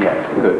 Yes, good.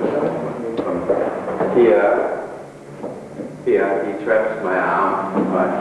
Here he traps my arm, right?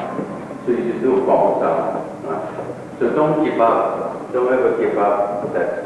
So you just do a ball down, right? So don't give up. Don't ever give up that,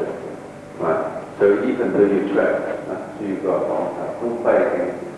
right? So even though you trap, so you got a ball down. Don't fight against it.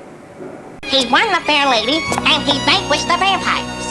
He won the fair lady, and he vanquished the vampires.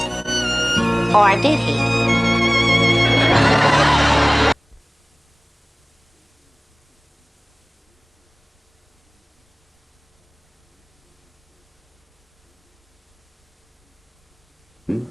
Or did he?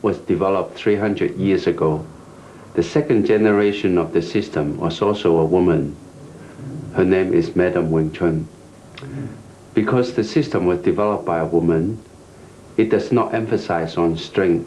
Was developed 300 years ago. The second generation of the system was also a woman. Her name is Madame Wing Chun. Because the system was developed by a woman, it does not emphasize on strength,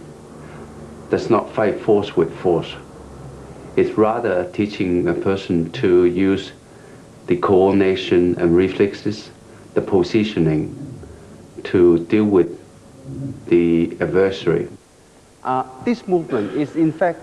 does not fight force with force. It's rather teaching a person to use the coordination and reflexes, the positioning to deal with the adversary. This movement is in fact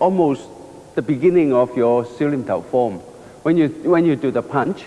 almost the beginning of your Silim Tao form. When you do the punch,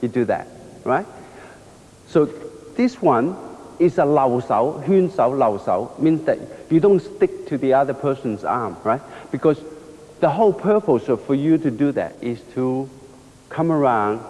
you do that, right? So this one is a lao sao, hyun sao, lao sao, means that you don't stick to the other person's arm, right? Because the whole purpose for you to do that is to come around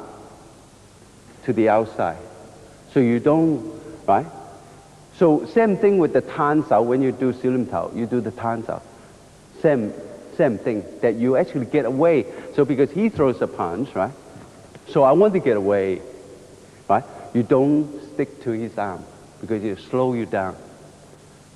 to the outside. So you don't, right? So same thing with the tan sao. When you do Silim Tao, you do the tan sao. Same thing, that you actually get away. So because he throws a punch, right? So I want to get away, right? You don't stick to his arm because it slow you down,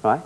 right?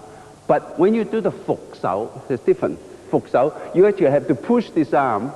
But when you do the fuk sao, it's different. Fuk sao, you actually have to push this arm,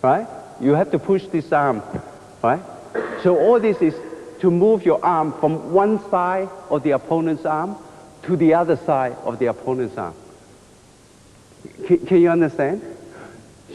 right? You have to push this arm, right? So all this is to move your arm from one side of the opponent's arm to the other side of the opponent's arm. Can you understand?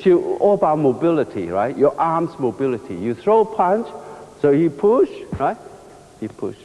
So all about mobility, right? Your arm's mobility. You throw a punch, so he push, right? He push.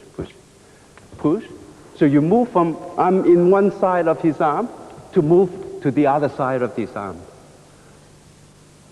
So you move from arm in one side of his arm to move to the other side of his arm,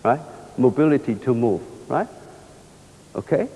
right? Mobility to move, right? Okay?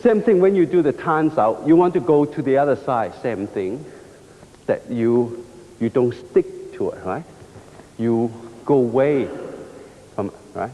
Same thing when you do the tan sao, you want to go to the other side, same thing, that you don't stick to it, right? You go away from it, right?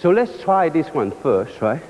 So let's try this one first, right?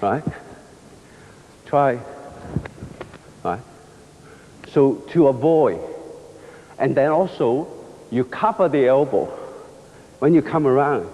Right? Try, right? So to avoid, and then also you cover the elbow when you come around.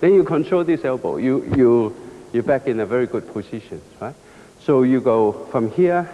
Then you control this elbow. You're back in a very good position, right? So you go from here,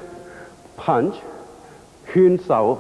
punch, hyun sao,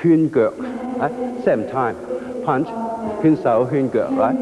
hyun gyeok, right? Same time, punch, hyun sao, hyun gyeok, right?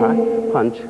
Right? Punch,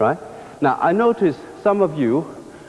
right? Now I notice some of you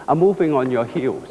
are moving on your heels,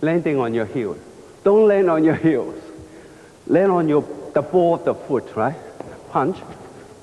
landing on your heels. Don't land on your heels. Land on the ball of the foot, right? Punch.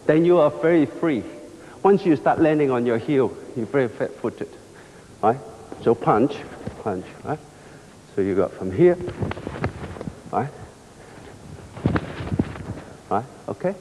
Then you are very free. Once you start landing on your heel, you're very flat-footed, right? So punch, right? So you go from here, right? Right, okay?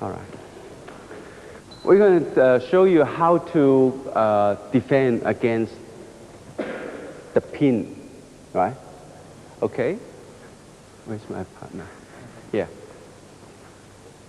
All right. We're going to show you how to defend against the pin, right? Okay? Where's my partner? Yeah.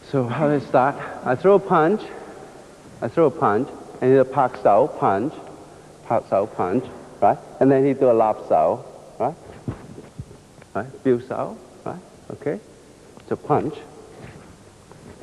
So how do I start? I throw a punch, and he'll pak sao, punch, right? And then he do a lap sao, right? Right? Biu sao, right? Okay? So punch.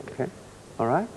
Okay? All right?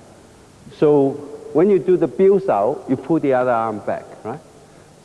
So when you do the biu sao, you pull the other arm back, right?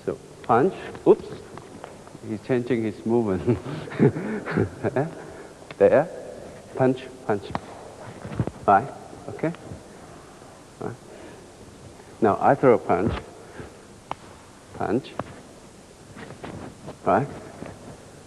So punch, oops. He's changing his movement. There, punch. Right? Okay? Right. Now I throw a punch. Right?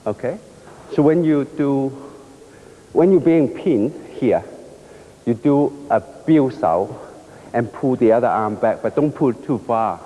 Okay? So when you're being pinned here, you do a biu sao and pull the other arm back, but don't pull too far.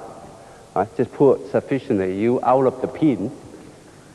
Right? Just pull sufficiently. You out of the pin.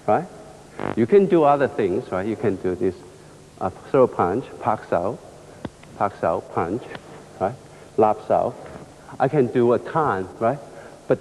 Right? You can do other things, right? You can do this. Throw a punch, pak sao, punch, right? Lap sao. I can do a tan, right? But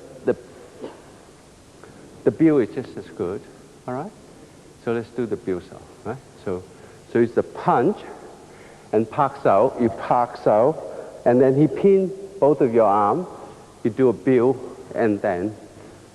the bill is just as good, all right? So let's do the bill sao, right? So it's the punch and pak sao. You pak sao, and then he pin both of your arms. You do a bill, and then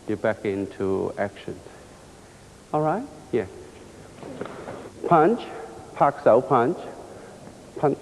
you're back into action. All right? Yeah. Punch, pak sao, punch, punch.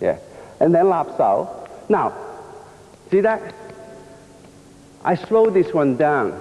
Yeah. And then lap sao. Now, see that? I slow this one down,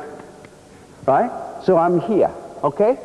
right? So I'm here, okay?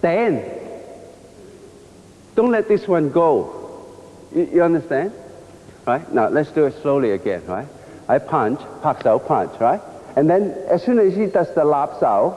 Then, don't let this one go. You understand? Right? Now, let's do it slowly again, right? I punch, pak sao, punch, right? And then, as soon as he does the lap sao,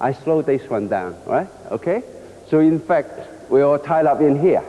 I slow this one down, right? Okay? So, in fact, we all tied up in here.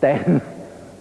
Then,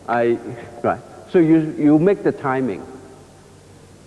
right? So, you make the timing,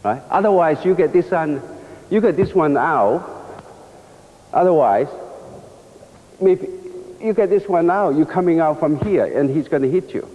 right? Otherwise, you get this one out. Otherwise, maybe you get this one out, you're coming out from here, and he's going to hit you.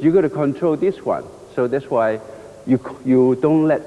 You're going to control this one. So that's why you don't let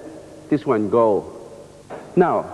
this one go. Now,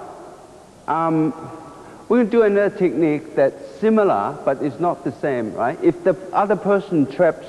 we're going to do another technique that's similar, but it's not the same, right? If the other person traps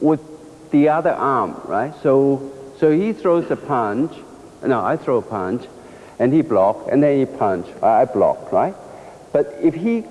with the other arm, right? So he throws a punch. No, I throw a punch, and he blocks, and then he punch. I block, right? But if he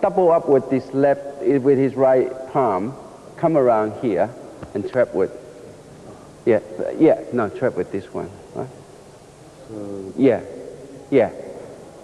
double up with this left, with his right palm, come around here and trap with, trap with this one, right? So, yeah.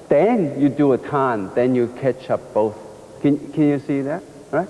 Then you do a tan, then you catch up both. Can you see that, right?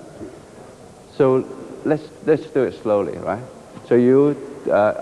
So let's do it slowly, right? So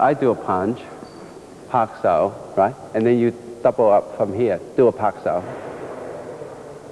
I do a punch, pak sao, right? And then you double up from here, do a pak sao.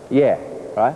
Yeah, right?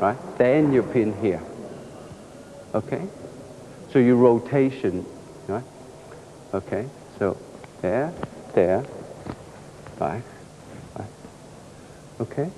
Right? Then you pin here. Okay? So you rotation, right? Okay? So there, right? Okay?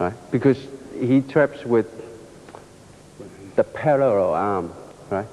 Right? Because he traps with the parallel arm, right?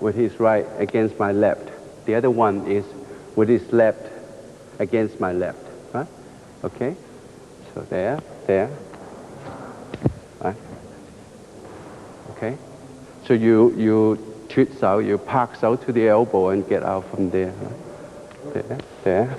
With his right against my left. The other one is with his left against my left, right? Okay? So there, right? Okay? So you twist out, you park out to the elbow and get out from there, right? There.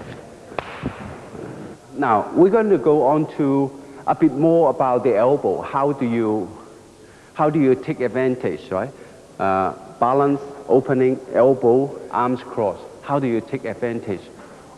Now, we're going to go on to a bit more about the elbow. How do you take advantage, right? Balance, opening, elbow, arms crossed. How do you take advantage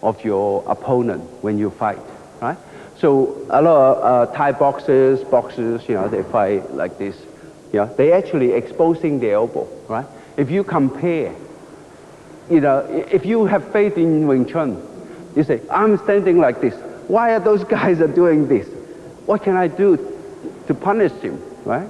of your opponent when you fight, right? So a lot of Thai boxers, they fight like this. They actually exposing the elbow, right? If you compare, if you have faith in Wing Chun, you say, I'm standing like this. Why are those guys are doing this? What can I do to punish him, right?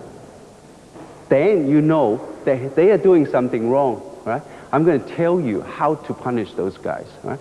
Then you know that they are doing something wrong, right? I'm going to tell you how to punish those guys, right?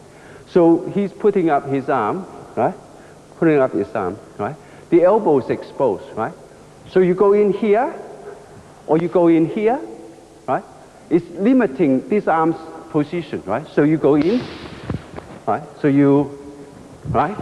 So he's putting up his arm, right? Putting up his arm, right? The elbow is exposed, right? So you go in here, or you go in here, right? It's limiting this arm's position, right? So you go in, right? Right?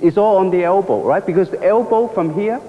It's all on the elbow, right? Because the elbow from here,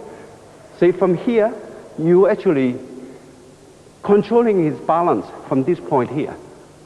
say from here, you actually controlling his balance from this point here,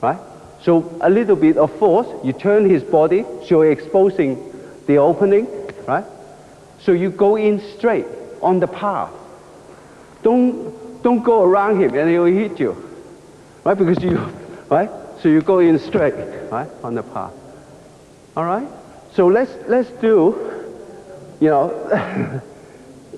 right? So a little bit of force, you turn his body, so you're exposing the opening, right? So you go in straight on the path. Don't go around him and he'll hit you, right? Because right? So you go in straight, right, on the path. All right? So let's do,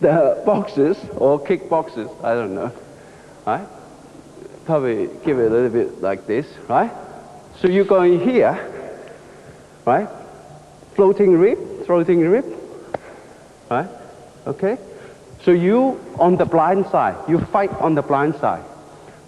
the boxes or kickboxes, I don't know, right? Probably give it a little bit like this, right? So you go in here, right? Floating rib, right? Okay? So you, on the blind side, you fight on the blind side.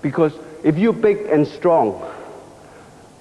Because if you're big and strong,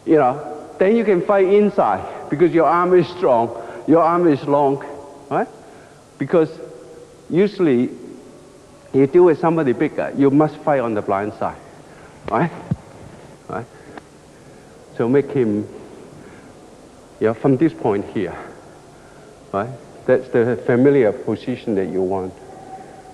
then you can fight inside because your arm is strong, your arm is long, right? Because usually You deal with somebody bigger, you must fight on the blind side, right? Right? So make him, from this point here, right? That's the familiar position that you want.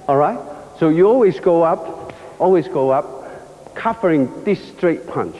All right? So you always go up, covering this straight punch.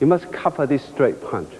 You must cover this straight punch,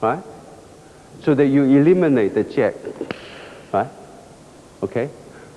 right? So that you eliminate the jab, right? Okay?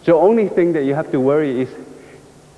So only thing that you have to worry is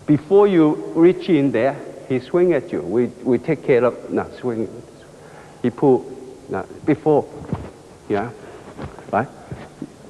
before you reach in there, he swing at you. We take care of, no, swing. He pull, no, before, right?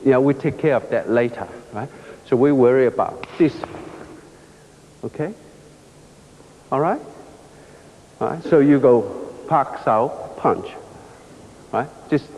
We take care of that later, right? So we worry about this, okay? All right? All right, so you go park south, punch, right? Just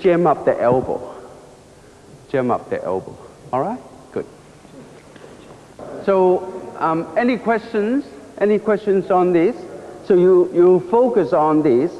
jam up the elbow. Jam up the elbow, all right? Good. So any questions? Any questions on this? So you focus on this,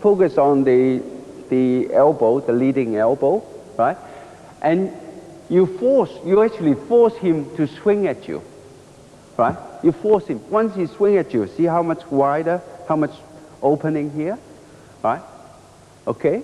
focus on the elbow, the leading elbow, right? And you actually force him to swing at you, right? You force him. Once he swing at you, see how much wider, how much opening here, right? Okay?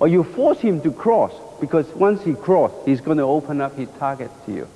Or you force him to cross, because once he cross, he's going to open up his target to you,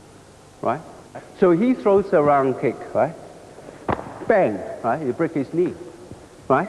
right? So he throws a round kick, right? Bang, right? You break his knee, right?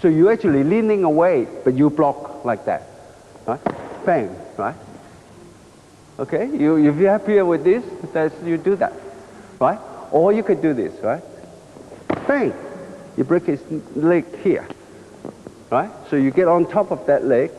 So you're actually leaning away, but you block like that, right? Bang, right? Okay, if you're happier with this, you do that, right? Or you could do this, right? Bang, you break his leg here, right? So you get on top of that leg,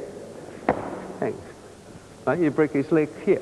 bang, right? You break his leg here,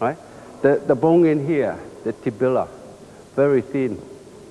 right? The bone in here, the tibia, very thin,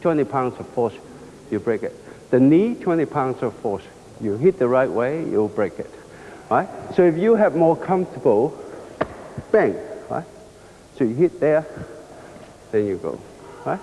20 pounds of force, you break it. The knee, 20 pounds of force. You hit the right way, you'll break it, right? So if you have more comfortable, bang, right? So you hit there, then you go, right?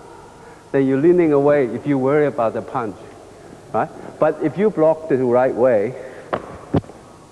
Then you're leaning away if you worry about the punch, right? But if you block the right way,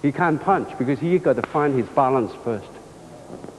he can't punch because he got to find his balance first,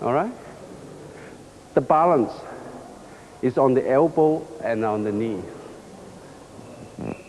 all right? The balance is on the elbow and on the knee.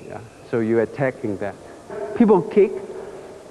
Yeah. So you're attacking that. People kick,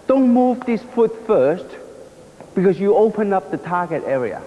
don't move this foot first because you open up the target area.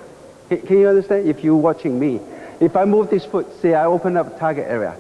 Can you understand? If you're watching me, if I move this foot, say I open up the target area,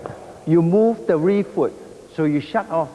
you move the rear foot, so you shut off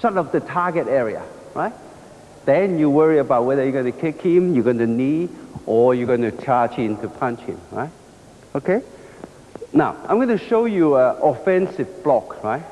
the target area, right? Then you worry about whether you're going to kick him, you're going to knee, or you're going to charge in to punch him, right? Okay? Now, I'm going to show you an offensive block, right?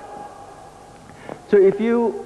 So if you,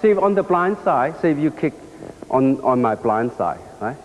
say on the blind side, say if you kick on my blind side, right?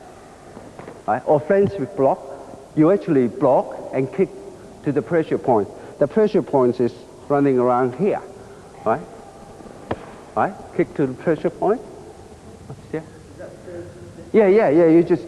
Offensive block, you actually block and kick to the pressure point. The pressure point is running around here, right? Right? Kick to the pressure point. Yeah, you just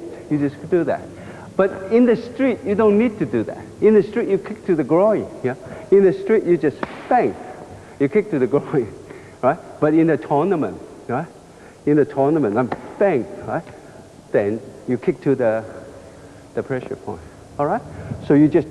do that. But in the street, you don't need to do that. In the street, you kick to the groin, yeah? In the street, you just bang. You kick to the groin, right? But in the tournament, right? In the tournament, bang, right? Then you kick to the pressure point, all right? So you just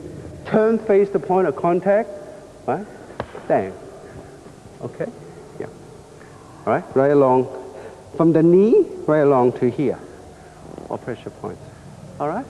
turn, face the point of contact, right? Bang, okay? Yeah, all right? Right along, from the knee, right along to here, all pressure points, all right?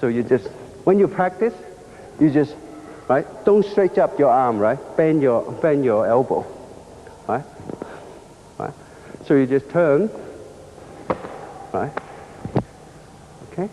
So you just, when you practice, you just, right? Don't stretch up your arm, right? Bend your elbow, right? Right? So you just turn, right? Okay?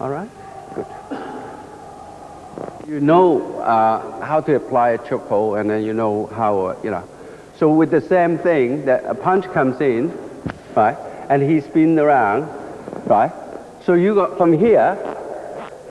All right? Good. You know how to apply a chokehold, and then you know how, So with the same thing, that a punch comes in, right? And he spins around, right? So you got from here,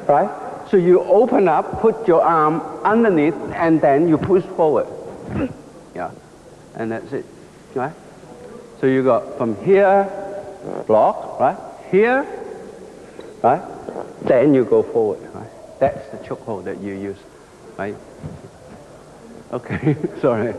right? So you open up, put your arm underneath, and then you push forward. Yeah, and that's it, right? So you got from here, block, right? Here, right? Then you go forward, right? That's the chokehold that you use, right? Okay, sorry.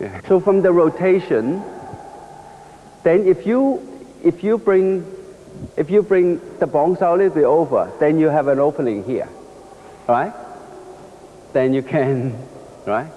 Yeah. So from the rotation, then if you bring if you bring the bong sao a little bit over, then you have an opening here, right? Then you can, right?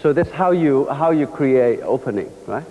So that's how you create opening, right?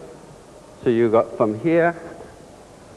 So you got from here,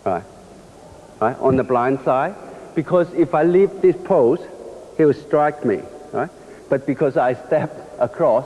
right, on the blind side, because if I leave this pose, he will strike me, right? But because I step across,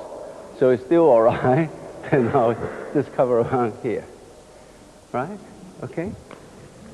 so it's still all right, then I'll just cover around here, right? Okay,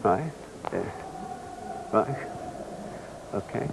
right, there, right, okay,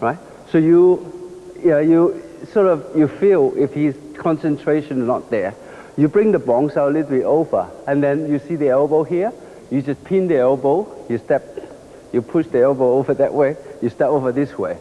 right. So you sort of, you feel if his concentration is not there. You bring the bong sao a little bit over, and then you see the elbow here, you just pin the elbow, you push the elbow over that way, you step over this way,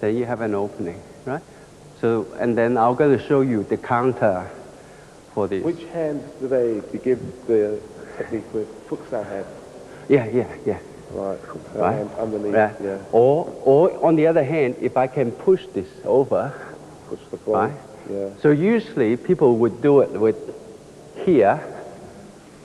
then you have an opening, right? So, and then I'm going to show you the counter for this. Which hands do they give the technique with? Foot sao hand? Yeah. Right, right. Hand underneath, yeah. Or on the other hand, if I can push this over, push the floor, right? Yeah. So usually people would do it with here,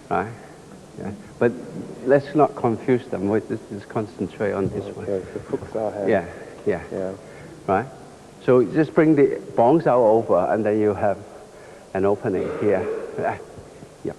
right? Yeah. But let's not confuse them. Let's just concentrate on this one. Okay, the foot sao hand. Yeah. Right? So just bring the bong sao over, and then you have an opening here. Yeah.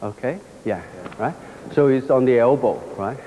Okay? Yeah. Right? So it's on the elbow, right?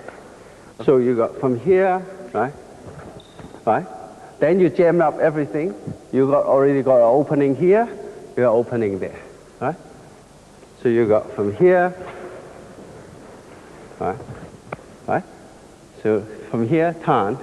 So you got from here, right? Right? Then you jam up everything. You already got an opening here, you got an opening there, right? So you got from here, right? So from here, tan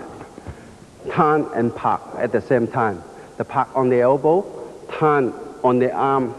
and pak at the same time. The pak on the elbow, tan on the arm,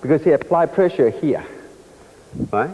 because he apply pressure here, right?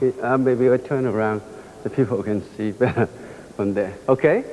Maybe I turn around so people can see better from there. Okay?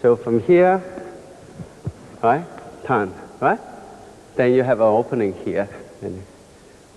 So from here, right, tan, right? Then you have an opening here,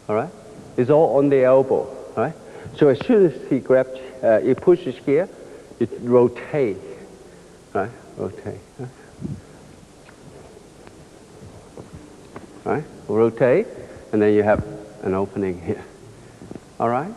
all right? It's all on the elbow, right? So as soon as he grabs, he pushes here, you rotate, right? Rotate, right? Rotate, and then you have an opening here, all right?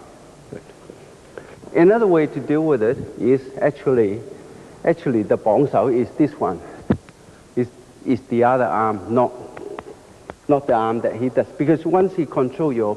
Good. Another way to deal with it is actually the bong sao is this one. Is the other arm, not the arm that he does. Because once he control your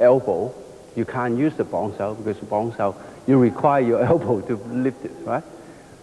elbow, you can't use the bong sao, because bong sao, you require your elbow to lift it, right?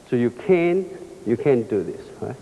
So you can do this, right?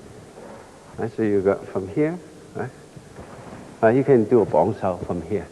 So you got from here, right? You can do a bong sao from here,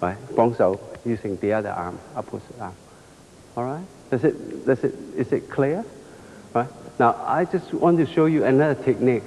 right? Bong sao using the other arm, opposite arm. All right? Is it clear? Right? Now, I just want to show you another technique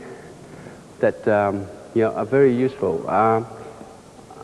that are very useful. A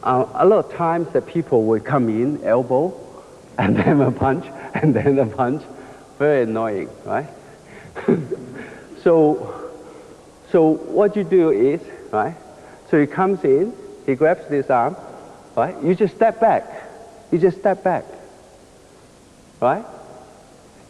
lot of times that people will come in, elbow, and then a punch, and then a punch. Very annoying, right? So what you do is, right? So he comes in, he grabs this arm, right? You just step back. Right?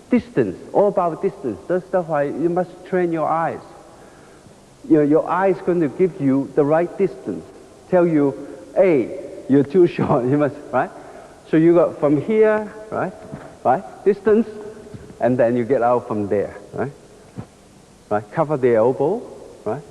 Distance, all about distance. That's why you must train your eyes. Your eye is going to give you the right distance. Tell you, hey, you're too short, you must, right? So you go from here, right? Distance, and then you get out from there, right? Cover the elbow, right?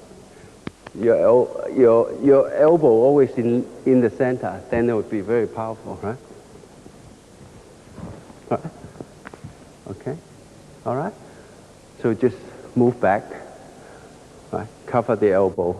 Your elbow always in the center, then it would be very powerful, right? Okay, all right? So just move back, right? Cover the elbow,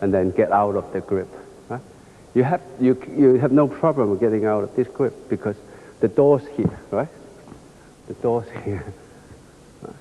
and then get out of the grip, right? You have no problem getting out of this grip because the door's here, right? The door's here. Right.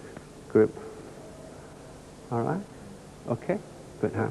Grip. All right? Okay, good, huh?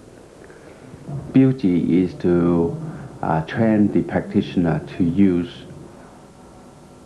Beauty is to train the practitioner to use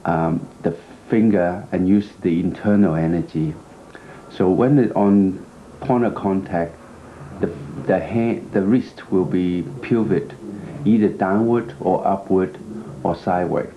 the finger and use the internal energy. So when it's on point of contact, the wrist will be pivot, either downward or upward or sideways.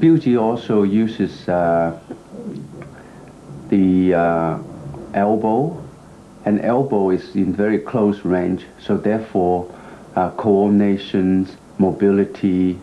Beauty also uses the elbow, and elbow is in very close range, so therefore coordinations, mobility,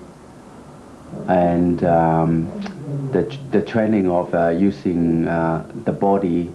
and the training of using the body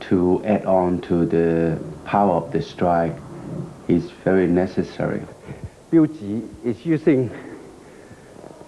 to add on to the power of the strike is very necessary. 標指 is using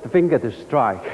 the finger to strike.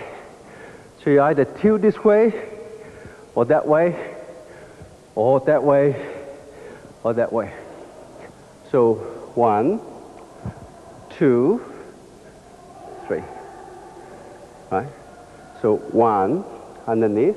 So you either tilt this way, or that way, or that way, or that way. So 1, 2, 3. Right? So 1 underneath,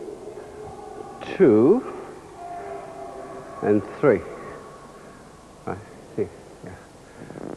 2, and 3. Right? See? Yeah.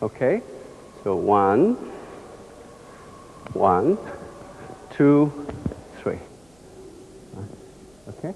Okay. So 1, 2, 3. Okay.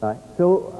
Right. So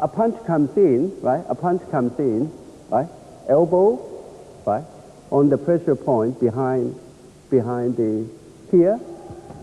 a punch comes in, right? A punch comes in, right? Elbow, right? On the pressure point behind the here,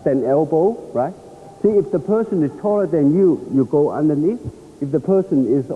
then elbow, right? See, if the person is taller than you, you go underneath. If the person is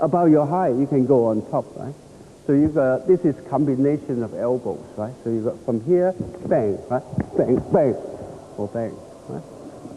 about your height, you can go on top, right? So you got, this is combination of elbows, right? So you got from here, bang, right? Bang, bang, or bang, right?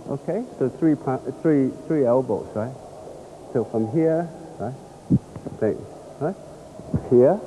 Okay, so three elbows, right? So from here, right? Bang, right? Here,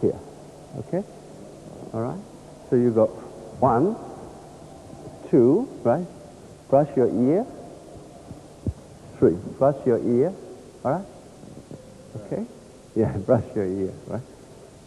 here, okay? All right? So you got 1, 2, right? Brush your ear. 3, brush your ear, all right? Okay? Yeah, brush your ear, right?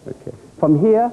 Okay. From here,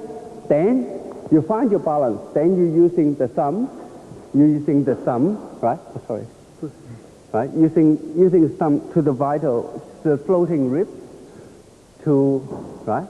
then you find your balance. Then you're using the thumb. You're using the thumb, right? Oh, sorry. Right? Using thumb to the vital, the floating rib to, right?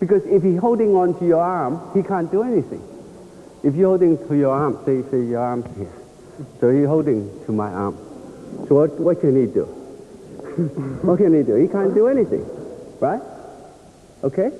Because if he's holding on to your arm, he can't do anything. If you're holding to your arm, say your arm's here. So he's holding to my arm. So what can he do? What can he do? He can't do anything, right? Okay?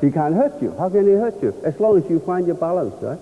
He can't hurt you. How can he hurt you? As long as you find your balance, right?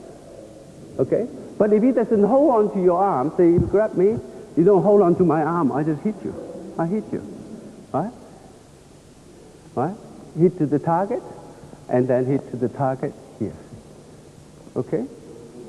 Okay? But if he doesn't hold on to your arm, say you grab me, you don't hold on to my arm, I just hit you. I hit you. Right? Right? Hit to the target, and then hit to the target here. Okay?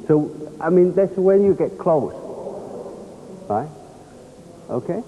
So, I mean, that's when you get close. Right? Okay?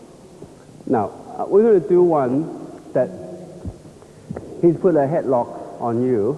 Now, we're going to do one that he's put a headlock on you.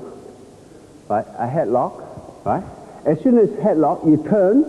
Right? A headlock. Right? As soon as headlock, you turn,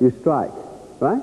you strike. Right?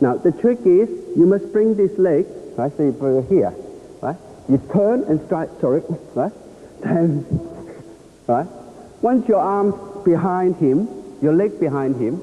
Now, the trick is you must bring this leg, right? So you put it here. Right? You turn and strike, sorry. Right? Then, right? Once your arm's behind him, your leg behind him,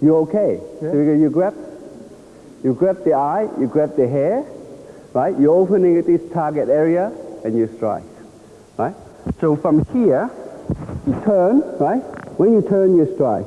you're okay. Yeah. So you grab the eye, you grab the hair, right? You're opening this target area and you strike, right? So from here, you turn, right? When you turn, you strike,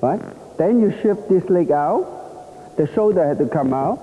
right? Then you shift this leg out. The shoulder had to come out.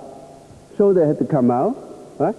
Shoulder had to come out, right?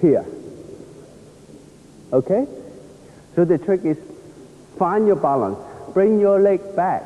Here. Okay? So the trick is find your balance. Bring your leg back,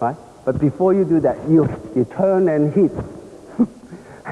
right? But before you do that, you turn and hit.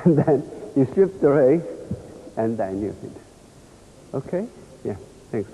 And then you shift the leg, and then you hit. Okay? Yeah, thanks.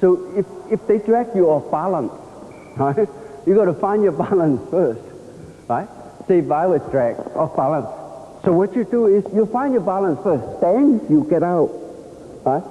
So if they drag you off balance, right? You got to find your balance first, right? Say if I was dragged off balance. So what you do is you find your balance first, then you get out, right?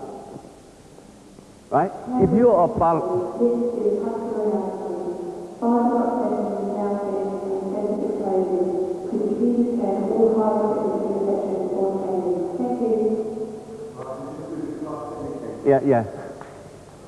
Right? If you're off balance.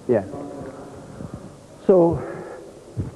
Yeah. So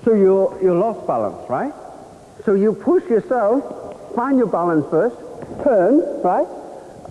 you lost balance, right? So you push yourself, find your balance first, turn, right?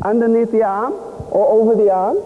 Underneath the arm or over the arm,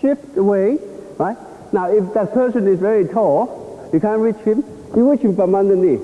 shift away, right? Now if that person is very tall, you can't reach him, you reach him from underneath,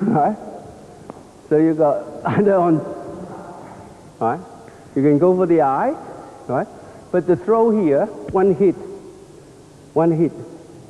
right? So you got either on, right? You can go for the eye, right? But the throw here, one hit,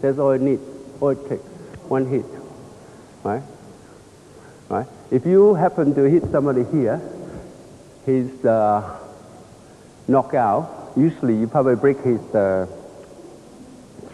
that's all it needs, all it takes, one hit, right? Right? If you happen to hit somebody here, he's knocked out. Usually you probably break his throat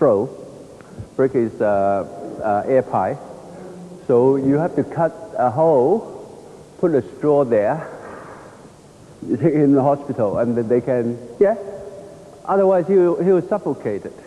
throat. Break is air pipe. So you have to cut a hole, put a straw there in the hospital, and then they can, yeah. Otherwise, he will suffocate it.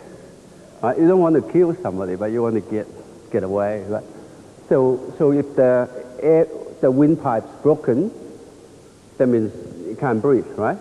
Right? You don't want to kill somebody, but you want to get away. Right? So if the windpipe's broken, that means you can't breathe, right?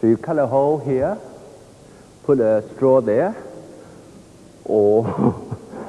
So you cut a hole here, put a straw there, or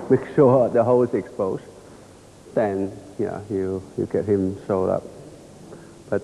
make sure the hole is exposed. Then, yeah, you get him sewed up. But,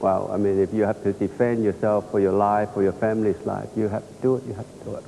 well, I mean, if you have to defend yourself for your life, for your family's life, you have to do it, you have to do it.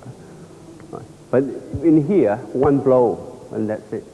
Right? But in here, one blow, and that's it.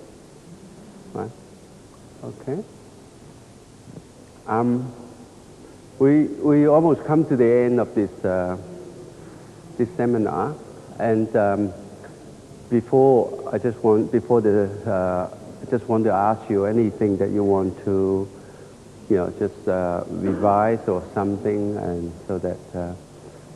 Right? Okay. We almost come to the end of this seminar, and I just want to ask you anything that you want to, just revise or something, and so that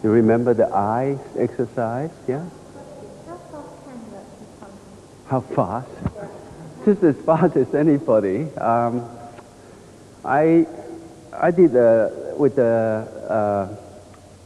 you remember the eyes exercise, yeah? How fast? Just as fast as anybody. I did with the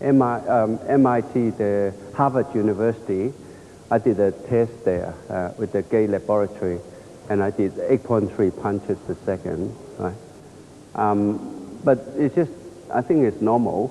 MIT, the Harvard University. I did a test there with the Gay Laboratory, and I did 8.3 punches per second. Right? But it's just, I think it's normal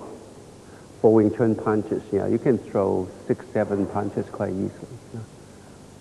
for Wing Chun punches. Yeah, you can throw 6, 7 punches quite easily.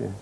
Yeah.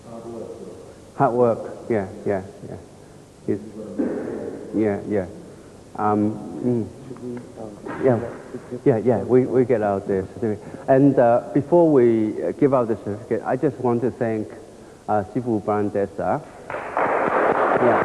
Hard work. Yeah. It's, yeah. We get out the certificate. And before we give out the certificate, I just want to thank Sifu Brian Dessa. Yeah.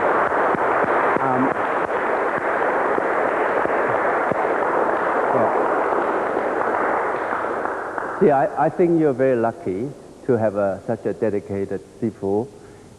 See, I think you're very lucky to have such a dedicated Sifu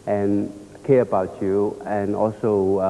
and care about you, and also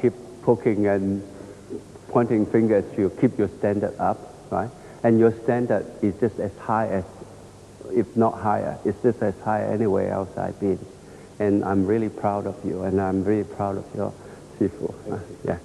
keep poking and pointing fingers to you, keep your standard up, right? And your standard is just as high as, if not higher, it's just as high anywhere else I've been. And I'm really proud of you, and I'm really proud of your Sifu. Yeah.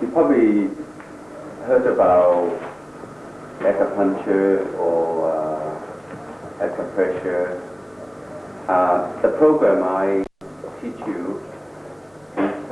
You probably heard about acupuncture or acupressure. The program I teach you is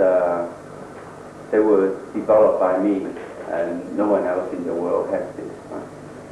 they were developed by me, and no one else in the world has this.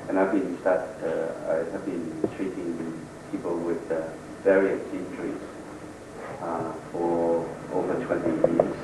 And I have been treating people with various injuries for over 20 years.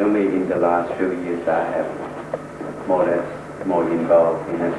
Only in the last few years I have more involved in it.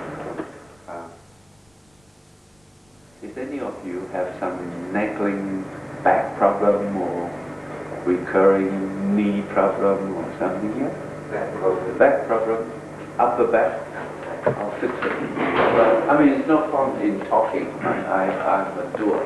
If any of you have some nagging back problem or recurring knee problem or something here? Back problem? Upper back? I'll fix it. But, I mean, it's no fun in talking. I'm a doer.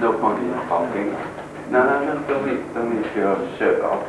No point in talking. No, don't leave your shirt off.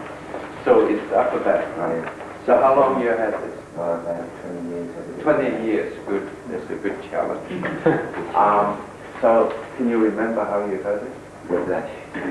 So it's upper back, right? So how long you had this? 20 years. 20 years, good. That's a good challenge. So can you remember how you heard it? Whiplash.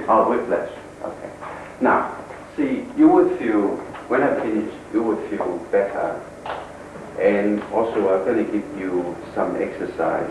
Oh, whiplash. Okay. Now, see, you would feel, when I finish, you would feel better. And also I'm going to give you some exercise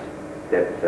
that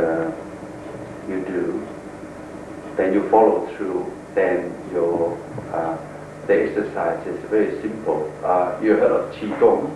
you do. Then you follow through, then your the exercise is very simple. You heard of qigong,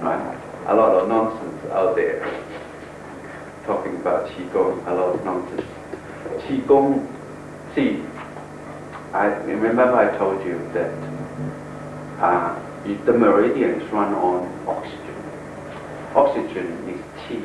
right? A lot of nonsense out there talking about qigong, a lot of nonsense. Qigong, see, I remember I told you that the meridians run on oxygen. Oxygen is qi.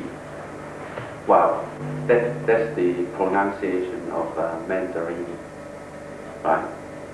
Wow, that's the pronunciation of Mandarin, right?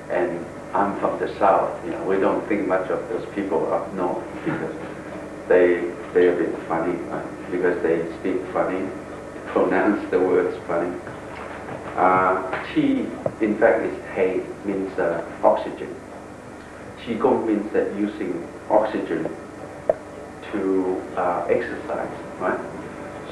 And I'm from the south. We don't think much of those people up north because they're a bit funny, right? Because they speak funny, pronounce the words funny. Qi, in fact, is Hei, means oxygen. Qigong means that using oxygen to exercise, right?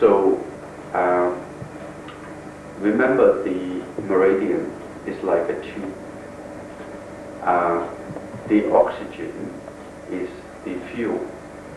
So remember the meridian is like a tube. The oxygen is the fuel,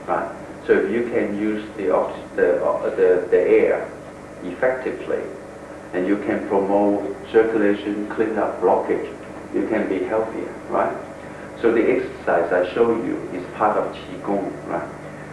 right? So if you can use the air effectively, and you can promote circulation, clean up blockage, you can be healthier, right? So the exercise I show you is part of Qigong, right?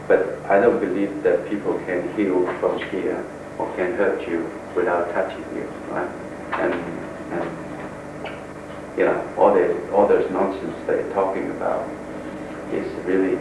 But I don't believe that people can heal from here or can hurt you without touching you, right? And all those nonsense they're talking about is really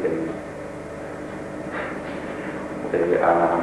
they are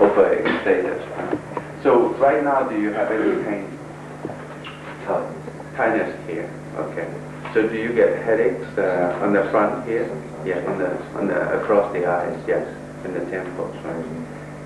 overextended. Right? So right now, do you have any pain? Tightness here. Okay. So do you get headaches on the front here? Yeah, on the across the eyes. Yes, in the temples, right?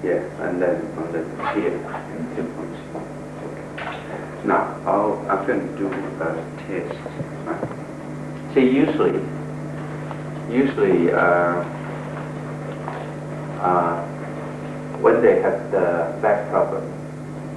Yeah, and then on the here in the temples. Okay. Now I'm going to do a test. Right? See, usually, when they have the back problem,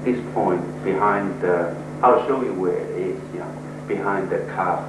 this point behind the, I'll show you where it is, behind the calf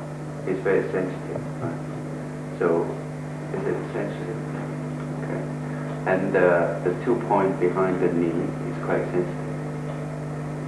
is very sensitive, right? So, is it sensitive? Okay. And the 2 points behind the knee is quite sensitive.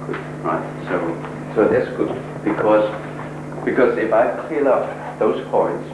Good, right? So that's good, because if I clear up those points,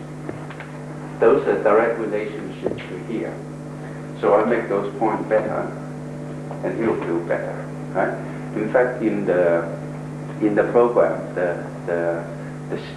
those are direct relationship to here. So I make those points better, and he'll feel better, right? In fact, in the program, the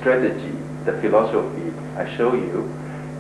strategy, the philosophy I show you,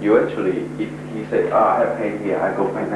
you actually, if he says, I have pain here, I go bang,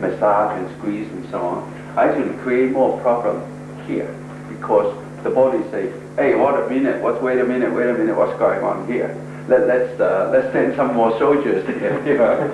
massage and squeeze and so on. I actually create more problem here because the body says, hey, wait a minute, what's going on here? Let's send some more soldiers here,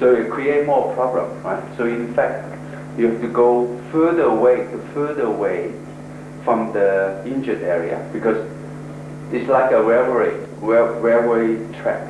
So you create more problem, right? So in fact, you have to go further away from the injured area because it's like a railway track,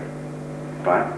right?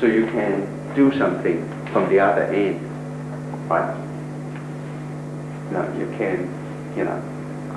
So you can do something from the other end, right? Now you can,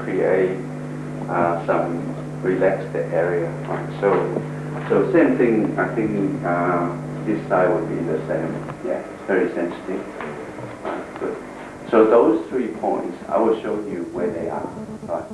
create some relaxed area, right? So same thing. I think this side would be the same. Yeah, it's very sensitive. Good. So those 3 points, I will show you where they are. Right.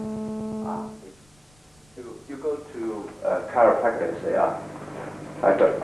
You go to chiropractor and say, I got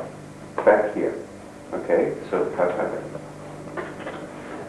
back here. Okay, so chiropractor.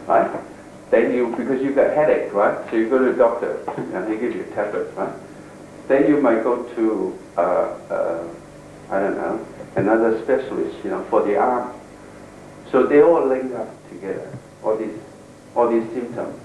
Right? Then because you got headache, right? So you go to the doctor and he gives you a tablet, right? Then you might go to, I don't know, another specialist, for the arm. So they all link up together. All these symptoms.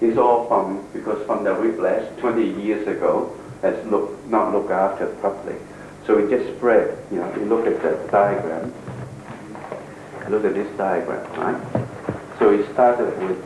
It's all because from the whiplash 20 years ago, that's not looked after properly. So it just spread. You look at the diagram. Look at this diagram, right? So it started with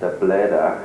the bladder.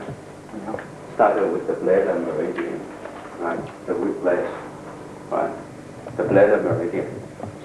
Started with the bladder meridian, right? The whiplash, right? The bladder meridian.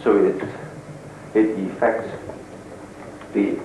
So it affects the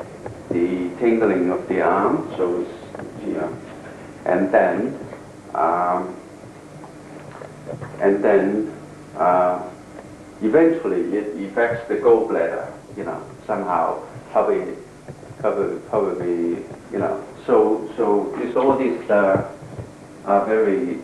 tingling of the arm, so it's, and then eventually it affects the gallbladder, somehow, probably, so it's all these are very,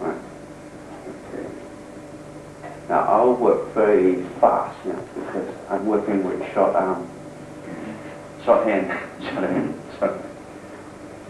right. Okay. Now I'll work very fast, because I'm working with short arm, short hand.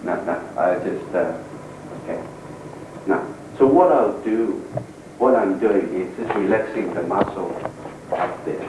No, I just, okay. Now, so what I'm doing is just relaxing the muscle up there.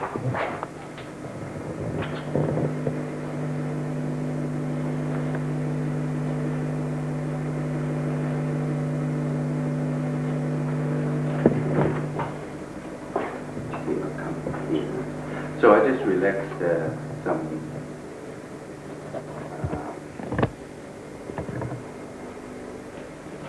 So I just relaxed some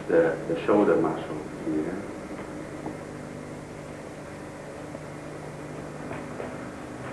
the shoulder muscle here.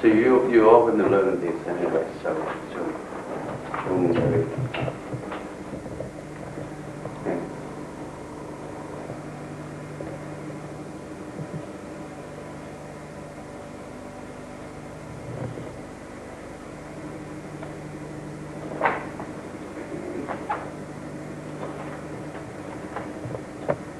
So you all going to learn this anyway. So don't worry. Okay.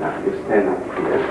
Now you stand up here.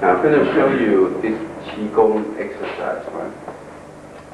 Now I'm going to show you this qigong exercise, right?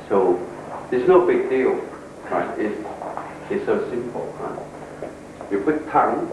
So it's no big deal, right? It's so simple, right? You put tongue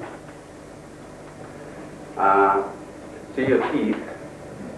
to your teeth.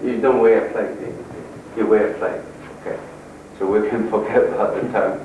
You don't wear a plate, you wear a plate. Okay. So we can forget about the tongue.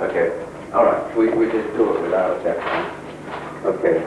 Okay. All right. We just do it without that. Okay.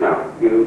Now, you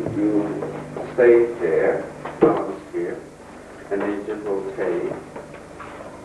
stay there, arms here, and then you just rotate,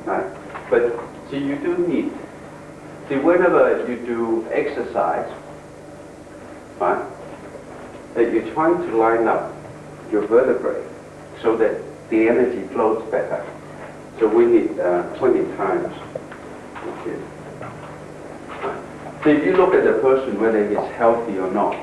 right? But, see, you do need, see, whenever you do exercise, right, that you're trying to line up your vertebrae so that the energy flows better. So we need 20 times. Okay. Right. So if you look at the person, whether he's healthy or not,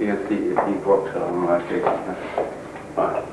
you can see if he walks along like this. Right.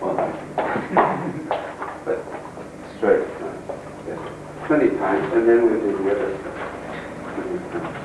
Well, but straight. Right. Yes. 20 times, and then we'll do the other stuff. 20 times.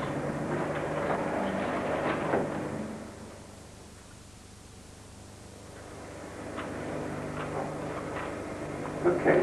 Okay.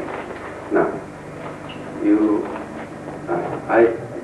Now, I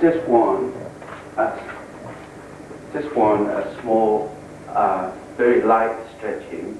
just want a small, very light stretching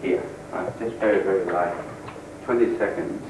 here. Just very, very light. 20 seconds.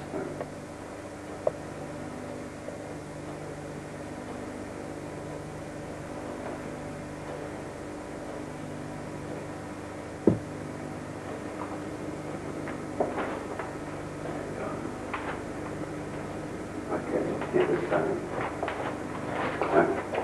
Okay, here's the sign.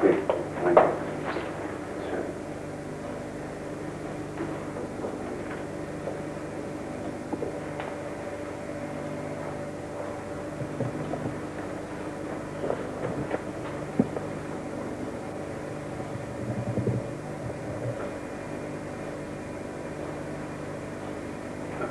Wait, like that. Sure.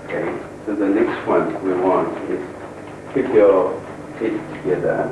Okay, so the next one we want is keep your feet together,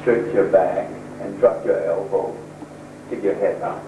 stretch your back, and drop your elbow, keep your head up,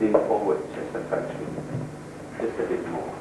lean forward just a touch, just a bit more.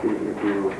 See if you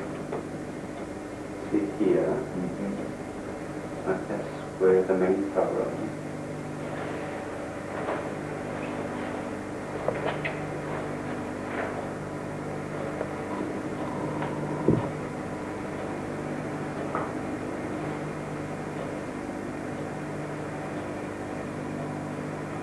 see here, that's where the main problem is.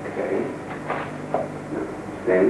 Okay. Then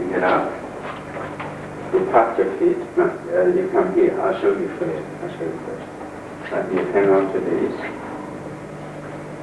you get up. You pat your feet. You come here. I'll show you first. You hang on to these.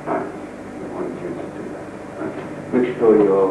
I want you to do that. Make sure your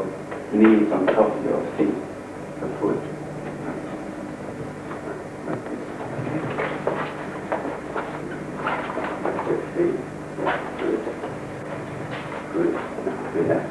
knees on top of your feet, the foot. Like this. Like your feet. Good. Good. Now relax.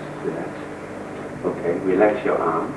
Okay, relax your arm,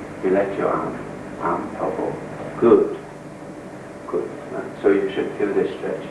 elbow. Good. So you should feel this stretch.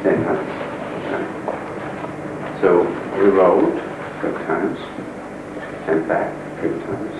Stand up. So we roll 2 times and back 2 times.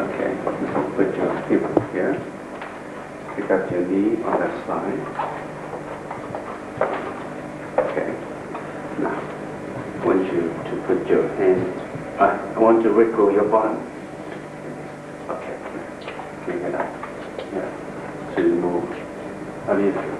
Okay, put your hip here. Pick up your knee on that side. Okay. Now, I want you to put your hand. I want to wrinkle your bottom. Okay. Bring it up. Yeah. So you move. How do you feel?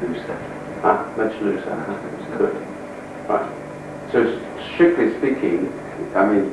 Looser. Much looser. Good. Right. So strictly speaking, I mean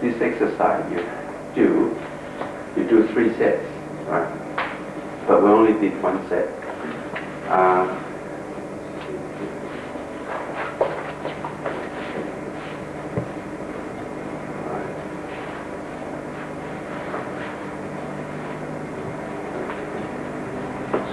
this exercise you do 3 sets, right? But we only did 1 set.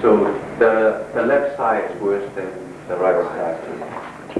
So the left side is worse than the right side.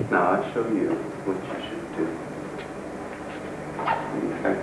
Now I'll show you what you should do. Okay.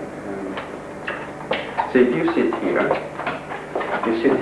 So if you sit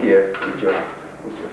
here with your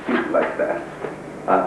feet like that.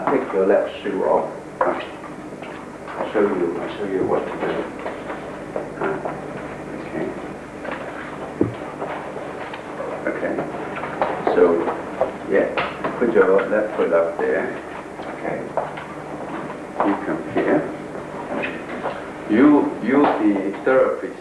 Take your left shoe off. I'll show you what to do. Okay. Okay. So yeah. Put your left foot up there. Okay. You come here. You use the therapy.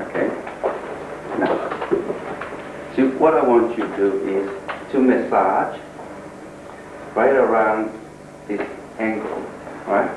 Okay. Now, see what I want you to do is to massage right around this angle, right?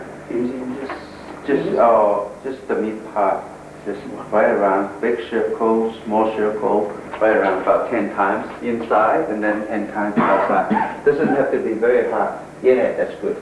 Just the mid part. Just right around, big circle, small circle, right around about 10 times inside and then 10 times outside. Doesn't have to be very hard. Yeah, that's good.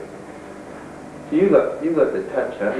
You got the touch, huh?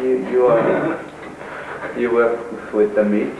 You work with the meat.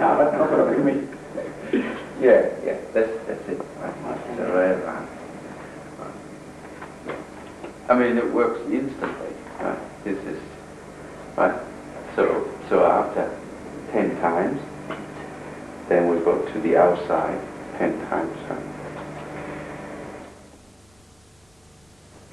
No, that's not going to be meat. Yeah, that's it. Right, so right around. I mean, it works instantly. Right? This is right. So after 10 times, then we go to the outside 10 times. Huh?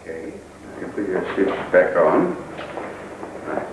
Okay, you put your shoes back on. Right.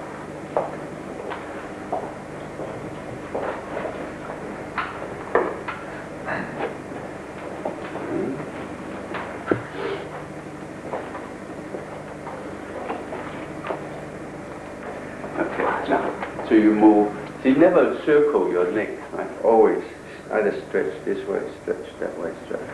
Okay, now. So you move, so you never circle your neck, right? Always either stretch this way, stretch that way, stretch.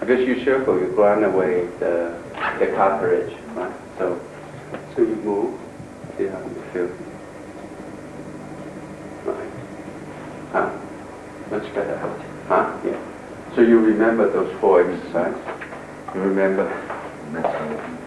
Because you circle, you grind away the cartilage, right? So you move, see how you feel. Right. Much better. Yeah. So you remember those 4 exercises? You remember?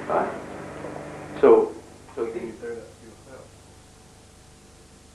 Right. So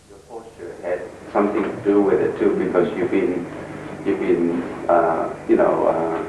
your posture had something to do with it too, because you've been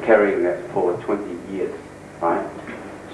carrying it for 20 years, right?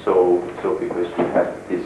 So because you have this,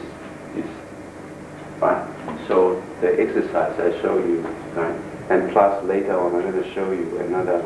right? So the exercise I show you, right? And plus later on I'm going to show you another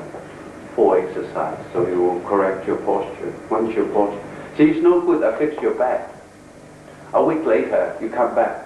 4 exercises, so you will correct your posture. Once your posture, see, it's no good I fix your back. A week later you come back.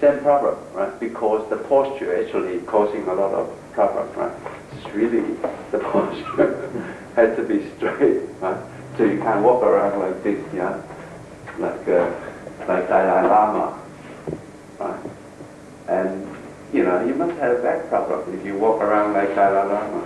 Same problem, right? Because the posture actually causing a lot of problem, right? It's really, the posture has to be straight, right? So you can't walk around like this, yeah? Like Dalai Lama, right? And, you must have a back problem if you walk around like Dalai Lama.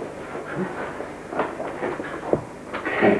Okay.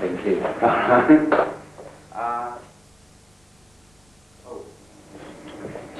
Thank you.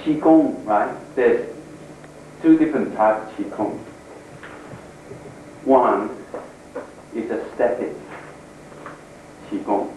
Qigong, right? There's 2 different types of Qigong. One is a static Qigong,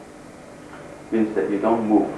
means that you don't move.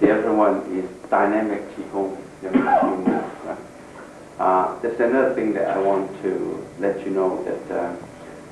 The other one is dynamic Qigong, you move. Right? There's another thing that I want to let you know, that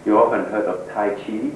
you often heard of Tai Chi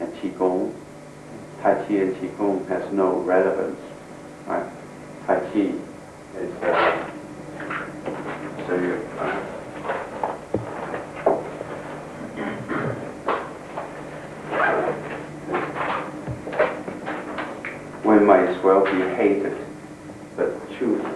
and Qigong. Tai Chi and Qigong has no relevance, right? Tai Chi is, so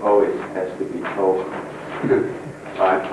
always has to be told. Right?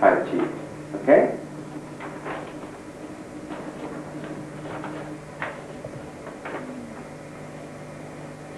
Tai Chi. Okay?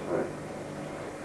Sorry.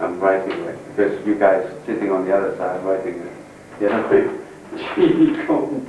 I'm writing it because you guys sitting on the other side writing it. The other way. Qi Gong.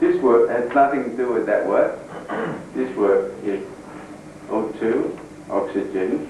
This word has nothing to do with that word. This word is O2, oxygen.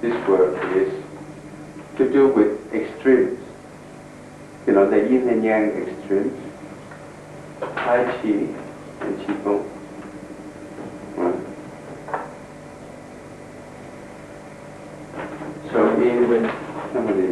This word is to do with extremes. You know, the yin and yang extremes. Tai Chi and Qi Gong. Right. So when somebody,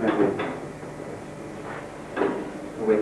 maybe.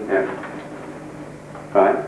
Yeah. Right?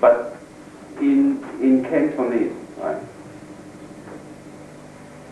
But in Cantonese, right?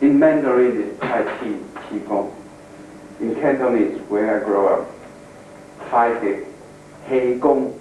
In Mandarin it's Tai Chi, Qi Gong. In Cantonese, where I grew up, Tai He Gong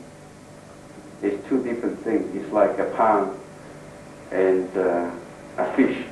is two different things. It's like a palm and a fish.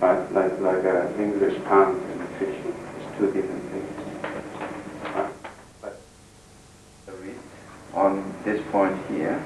Right? Like an English palm and a fish. It's two different things. Right? But the wrist on this point here,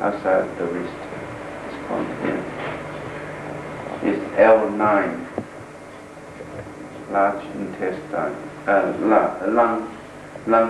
outside the wrist, this point here, is L9. Large intestine, lung 9,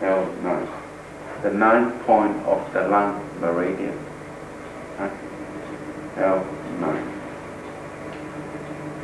L9, the 9th point of the lung meridian, L9.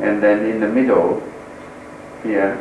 And then in the middle, here,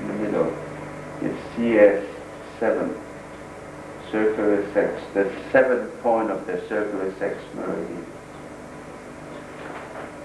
in the middle, is CS7, circular sex, the 7th point of the circular sex meridian.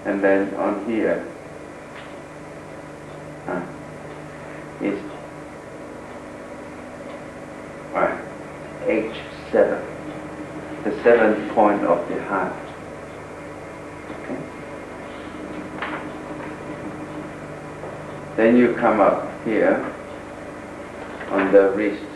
And then on here is H7, the 7th point of the heart. Okay. Then you come up here on the wrist,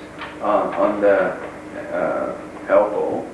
on the elbow.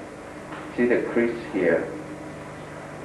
See the crease here.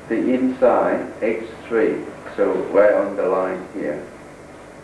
The inside, H3, so right on the line here,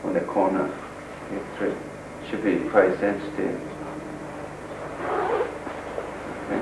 on the corner, H3, should be quite sensitive. Okay.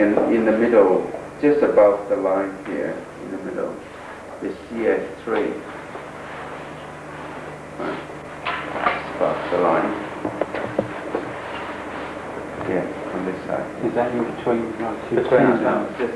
And in the middle, just above the line here, in the middle, is CS3. Right. It's above the line. Yeah, on this side. Is that in between? No, just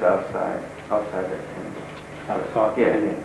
outside the tent. Outside? Yeah. Yeah.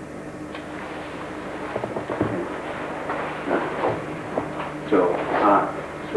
So, R3,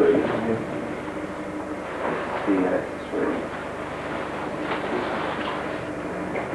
CS3.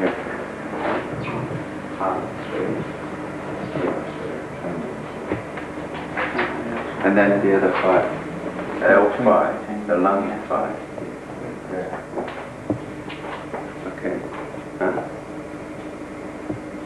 Yeah. R3, CS3. And then the other 5, L5, the lung 5. Okay.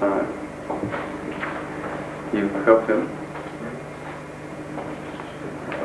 Alright. You help him?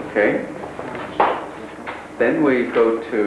Okay. Then we go to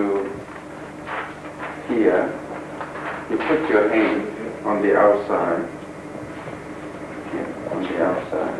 here. You put your hand on the outside. Yeah, on the outside.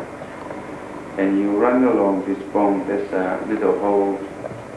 And you run along this bone. There's a little hole.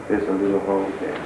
There's a little hole there.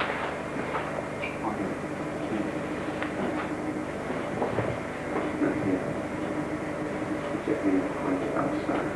On the outside.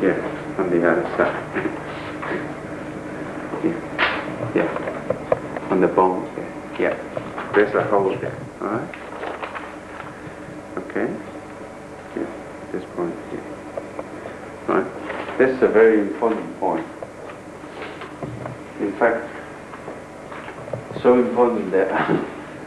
Yeah, on the other side. Yeah, on the bone there. Yeah, there's a hole there. All right. Okay. Yeah, this point here. All right. This is a very important point. In fact, so important that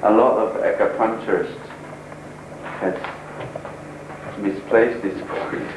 a lot of acupuncturists has misplaced this point.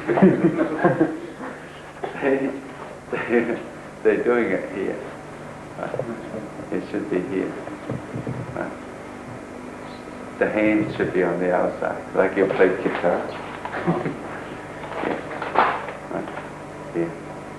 They're doing it here. It should be here. The hand should be on the outside, like you play guitar. Yeah. Right. Yeah.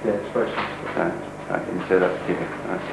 The expression. Right. Instead of here. Right.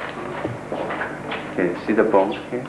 Okay, see the bones here?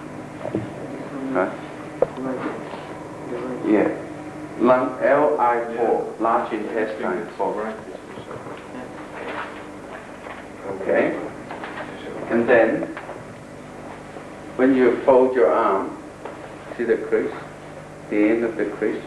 Right. Yeah. Lung, LI4, large intestine 4. Okay. And then, when you fold your arm, see the crease? The end of the crease?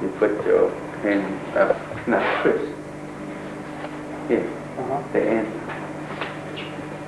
You put your hand up, not crease. Here, the end.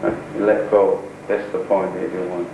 Right. You let go. That's the point that you want.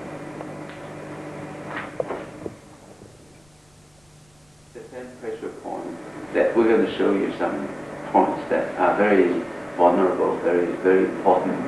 The same pressure point that we're going to show you some points that are very vulnerable, very, very important.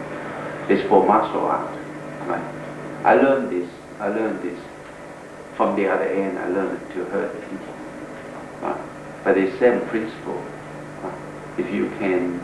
It's for martial art. Right? I learned this from the other end. I learned it to hurt people. Right? But the same principle. Right? If you can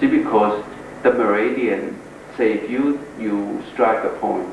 see, because the meridian, say if you strike a point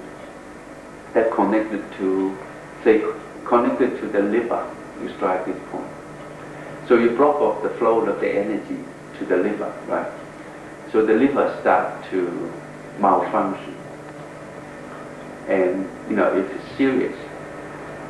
that connected to the liver, you strike this point. So you block off the flow of the energy to the liver, right? So the liver starts to malfunction. And if it's serious,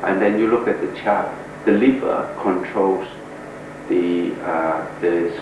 and then you look at the chart, the liver controls the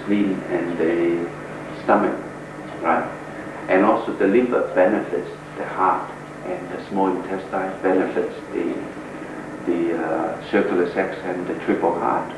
spleen and the stomach, right? And also the liver benefits the heart, and the small intestine benefits the circular sacs and the triple heart.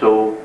So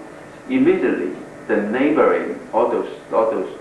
immediately the neighboring, all those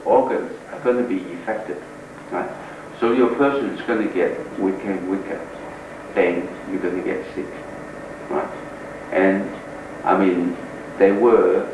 organs are going to be affected, right? So your person is going to get weaker and weaker, then you're going to get sick, right? And I mean, they were,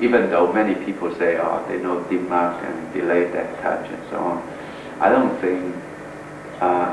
even though many people say, oh, they know demark and delay that touch and so on, I don't think,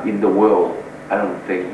in the world, I don't think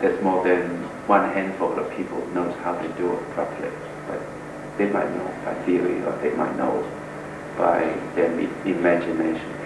there's more than one handful of people knows how to do it properly. But they might know by theory, or they might know by their imagination.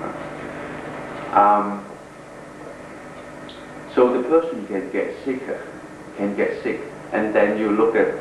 So the person can get sick, and then you look at,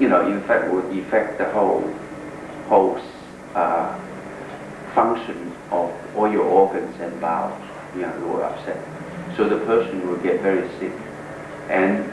in fact, would affect the whole function of all your organs and bowels. You will upset. So the person will get very sick, and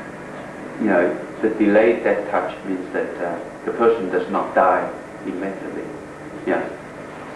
the delayed death touch means that the person does not die immediately.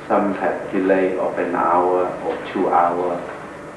Some have delay of an hour or 2 hours,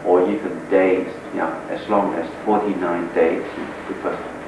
or even days. As long as 49 days, the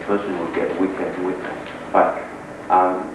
person will get weaker and weaker. But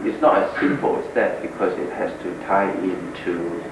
it's not as simple as that, because it has to tie into.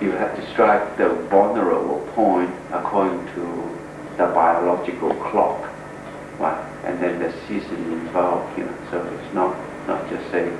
You have to strike the vulnerable point according to the biological clock, right? And then the season involved, so it's not just saying,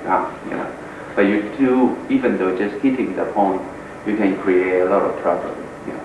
but you do, even though just hitting the point, you can create a lot of problem,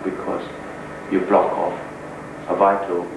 because you block off a vital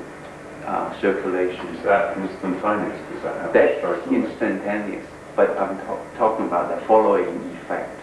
circulation. Is that instantaneous? Does that happen? That's instantaneous, but I'm talking about the following effect,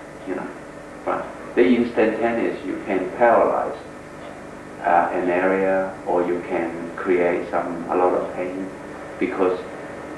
right? The instantaneous, you can paralyze an area, or you can create a lot of pain, because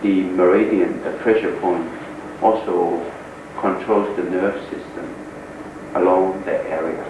the meridian, the pressure point, also controls the nerve system along the area.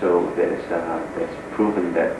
So there's proven that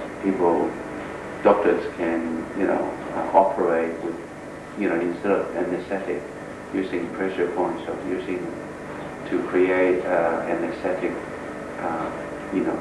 doctors can, operate with, instead of anesthetic, using pressure points, or using to create anesthetic,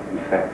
effect.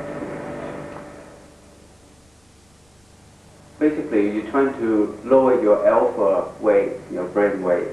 Basically, you're trying to lower your alpha weight, your brain weight,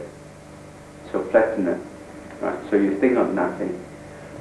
so flatten it, right? So you think of nothing.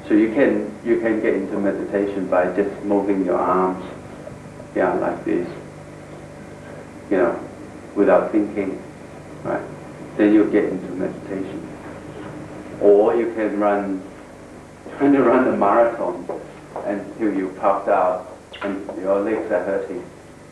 So you can get into meditation by just moving your arms, like this, without thinking, right? Then you get into meditation. Or you can trying to run a marathon until you passed out and your legs are hurting,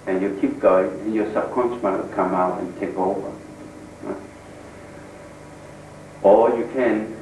and you keep going, and your subconscious mind will come out and take over. Right? Or you can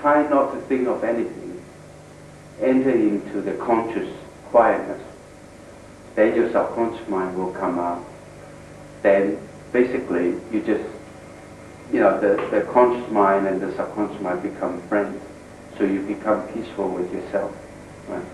try not to think of anything, enter into the conscious quietness, then your subconscious mind will come out. Then basically you just, the conscious mind and the subconscious mind become friends. So you become peaceful with yourself. Right?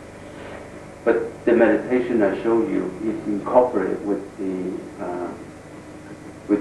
But the meditation I showed you is incorporated with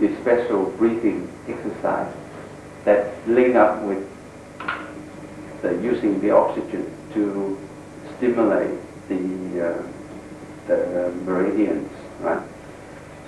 the special breathing exercise that link up with using the oxygen to stimulate the meridians, right?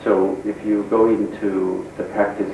So if you go into the practice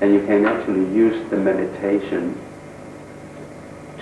and you can actually use the meditation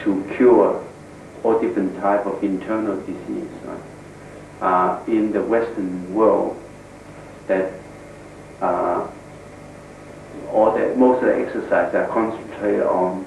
to cure all different type of internal disease, right? In the Western world, that most of the exercise are concentrated on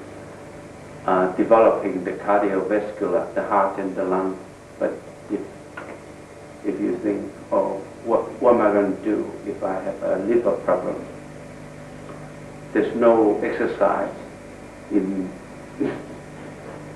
developing the cardiovascular, the heart and the lung. But if you think, oh, what am I going to do if I have a liver problem? There's no exercise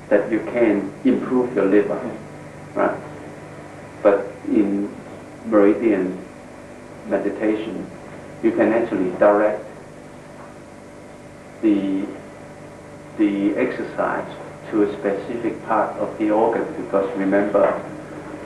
that you can improve your liver, right? But in meridian meditation, you can actually direct the exercise to a specific part of the organ, because remember,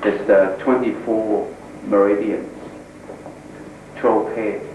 there's the 24 meridians, 12 pairs,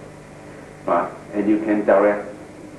right? And you can direct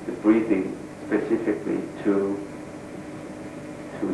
the breathing specifically to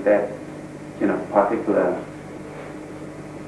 that, particular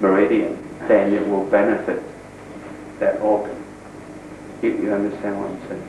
meridian, then it will benefit that organ. If you understand what I'm saying.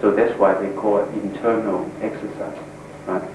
So that's why they call it internal exercise, right?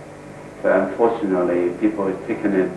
But unfortunately, people have taken it,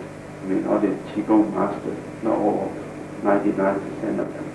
all the Qigong masters, not all, 99% of them,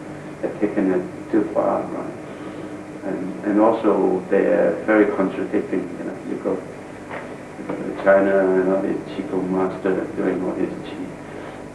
have taken it too far, right? And also they're very contradicting, you go to China and all the Qigong master doing all this Qi,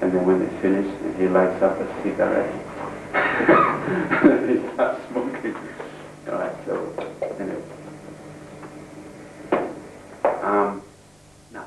and then when they finish, he lights up a cigarette. He starts smoking. All right, so anyway. Now.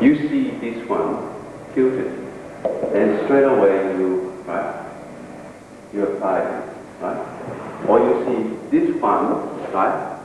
You see this one tilted, then straight away you apply it, right? Or you see this one, right?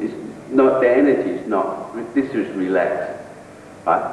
It's not, the energy is not, this is relaxed, right?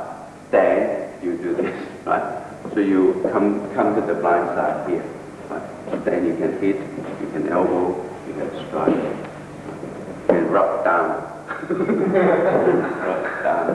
Then you do this, right? So you come to the blind side here, right? Then you can hit, you can elbow, you can strike, you can rub down. Rub down.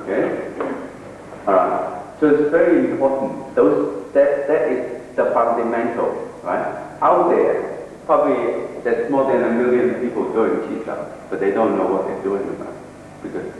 Okay? Alright. So it's very important. That is the fundamental, right? Out there, probably there's more than 1 million people doing Qigong, but they don't know what they're doing about it. Because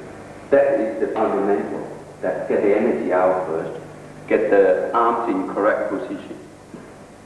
that is the fundamental. That get the energy out first, get the arms in correct position,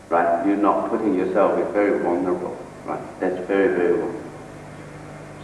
right? You're not putting yourself very vulnerable, right? That's very, very vulnerable.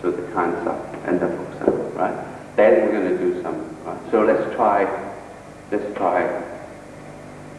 So the concept and the focus, right? Then we're going to do some, right? So let's try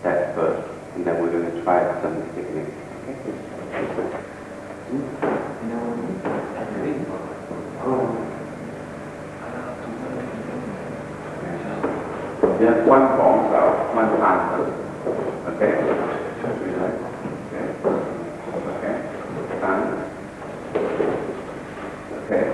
that first, and then we're going to try some techniques. Okay? Yeah, one form out, one answer. Okay? Okay? Okay?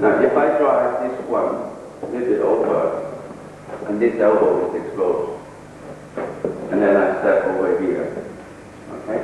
Now, if I drive this one a little bit over, and this elbow is exposed, and then I step over here, okay?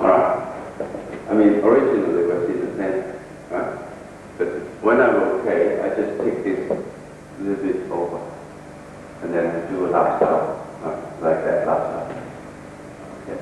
Alright. I mean, originally it was in the center, right? But when I'm okay, I just take this a little bit over. And then I do a lap stop, like that lap stop. Okay.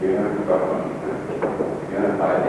You have to go on. You have to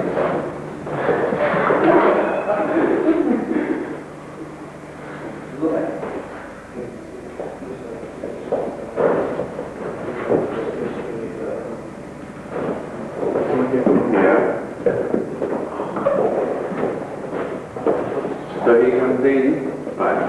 So he comes in, right?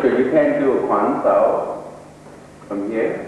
So you can do a Quan Sao from here.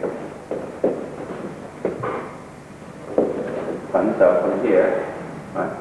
Quan Sao from here, right?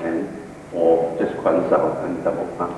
And or just Quan Sao and double punch.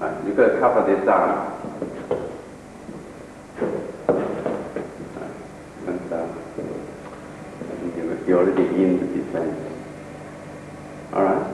Right, you got to cover this arm. You're already in the defense. Alright?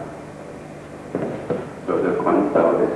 So the Quan Sao is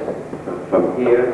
from here,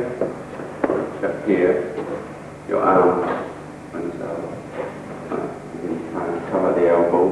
up here, your arm, Quan Sao. You can try and cover the elbow.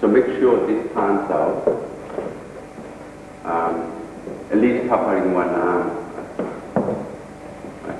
So make sure this Quan Sao at least covering one arm.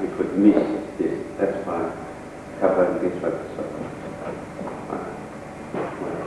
You could miss this, that's fine. Covering this one, so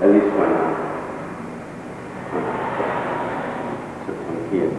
at least one arm. So from here.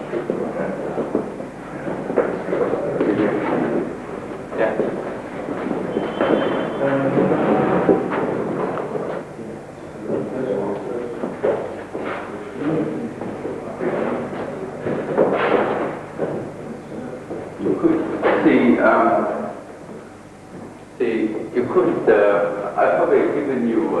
I've probably given you a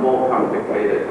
more complicated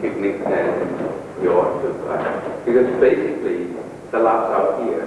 technique than you ought to, right? Because basically, the laps out here,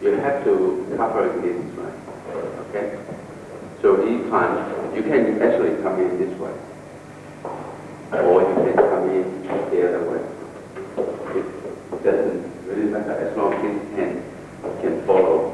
you have to cover this, right? Okay? So each time, you can actually come in this way, or you can come in the other way. It doesn't really matter as long as this hand can follow.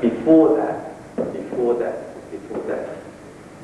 Before that,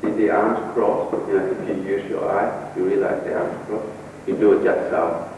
see the arms crossed, if you use your eye, you realize the arms crossed, you do a jut out.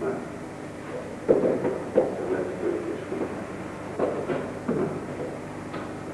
Right. So let's do it this way.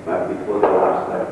Right, before the last step.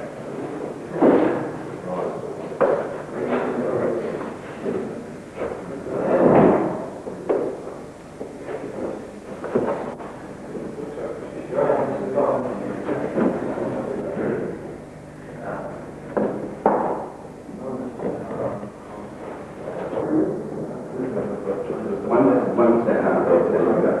Once they have those, then you got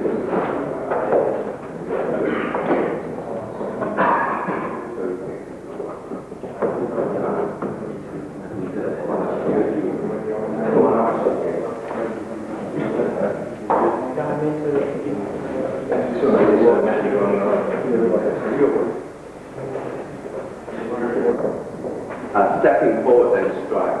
stepping forward and stride.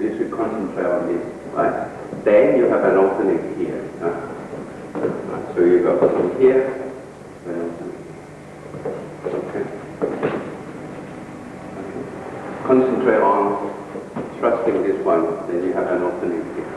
You should concentrate on this, right? Then you have an opening here. Right? So you go from here, an opening. Okay. Concentrate on thrusting this one, then you have an opening here.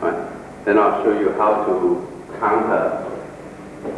Right? Then I'll show you how to counter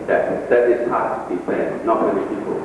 that. That is hard to defend. Not many people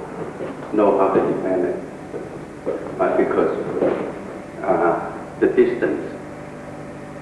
know how to defend it. Because the distance,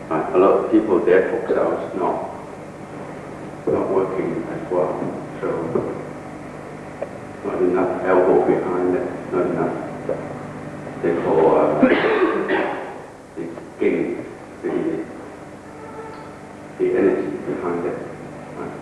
a lot of people, their hooks are not working as well. So not enough elbow behind it, not enough. They call the gain, the energy behind it. Right?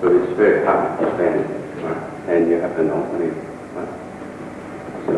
So it's very hard to defend, right? And you have an opening. Right? So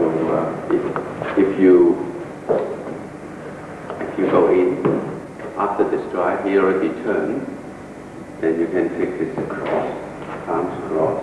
if you go in after the stride, he already turned, then you can take this across, arms across.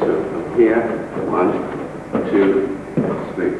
So from here, 1, 2, 3.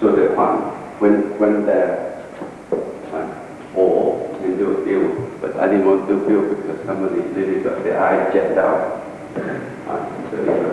So the when the or can do a field, but I didn't want to do field because somebody really got the eye jetted out. So you go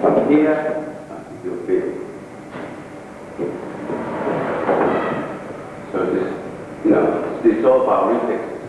from here, you do a field. So this, it's all about reflexes,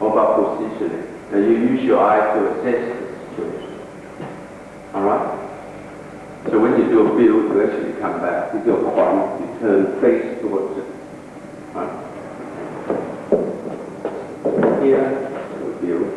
all about positioning. And you use your eye to assess the situation. All right? So when you do a field, you actually come back. You do a quant, you turn face towards it. Right? Here, do a field.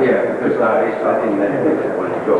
Yeah, because I didn't let this one go.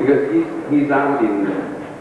Because his arm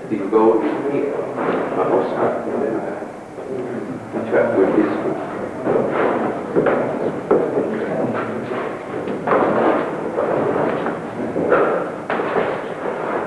didn't go here. Check with this one.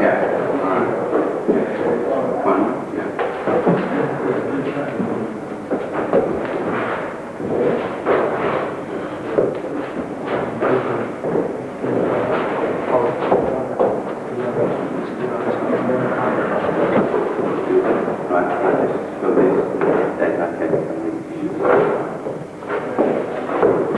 Yeah. Alright. One. Yeah.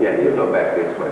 Yeah, you go back this way.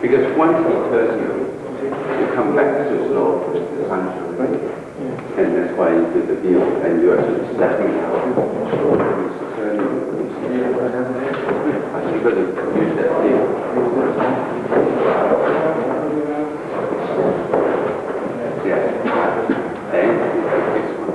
Because once he turns you come back too slow to the punch, right? And that's why you do the view, and you're actually stepping out. So he's turning. you've got to use that thing. Yeah. And this one.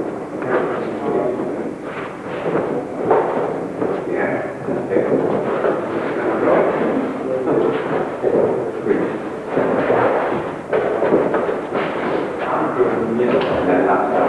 Yeah. Okay. And last time.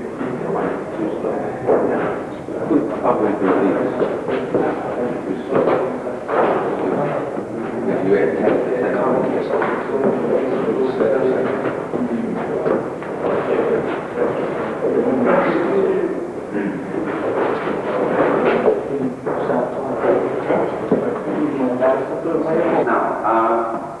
Now,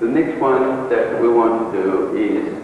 the next one that we want to do is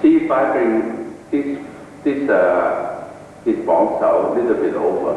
see if I bring this box out a little bit over,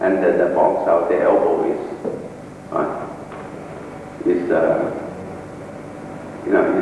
and then the box out, the elbow is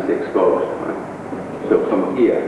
is exposed. Right? So from here.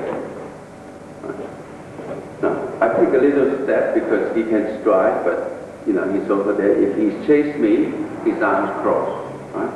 Now, I take a little step because he can strike, but he's over there. If he chased me, his arms crossed. Right?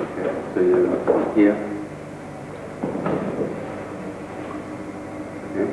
Okay, so you from here. Okay.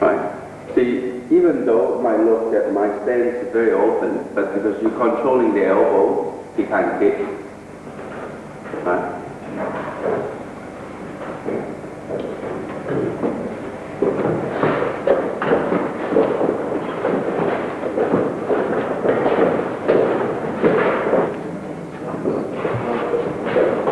Right. See, even though my stance is very open, but because you're controlling the elbow, he can't kick. Right.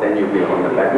Then you'll be on the back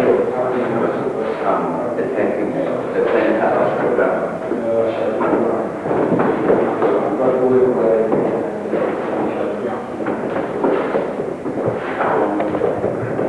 attacking the center of the ground.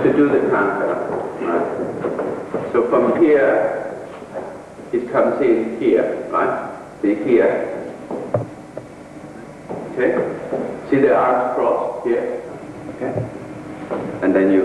To do the counter, right? So from here, it comes in here, right? See here. Okay? See the arms crossed here? Okay? And then you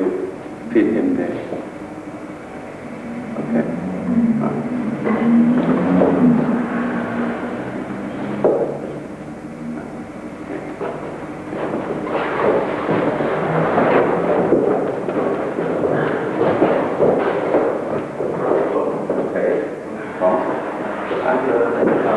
pin him there. Okay?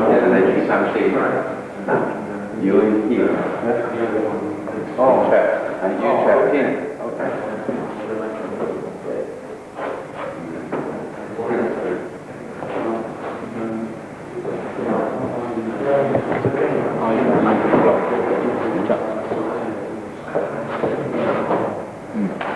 And then you something, you in here. Oh, trap. And you trap in. Okay.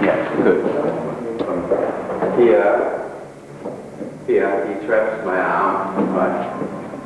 Yeah, good. Here he traps my arm, right?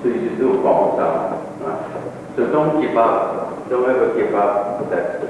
So you just do a bounce out, right? So don't give up. Don't ever give up that,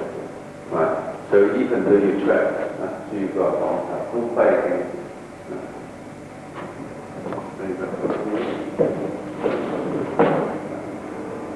right? So even though you trap, right? So you got a bounce out. Don't fight against it.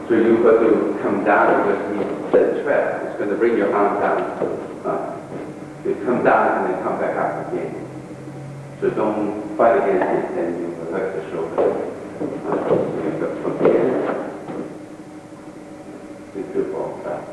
So you've got to come down because the trap is going to bring your arm down. You come down and then come back up again. So don't fight against it, then you will hurt the shoulder. So you got from here. You do both sides.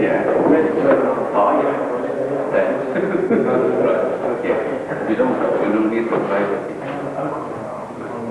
Yeah. Oh, yeah. Thanks. Okay. You don't need to fight with it.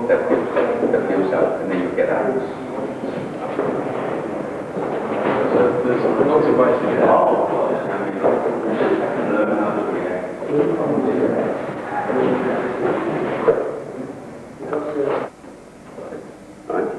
that feels out, and then you get out. So there's lots of ways to get out. Learn how to react. Right.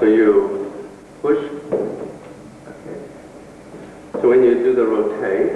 So you push. Okay. So when you do the rotate,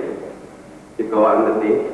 you go underneath.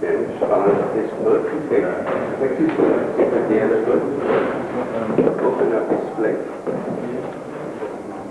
Then balance this foot. Okay. The other foot. Open up this plate.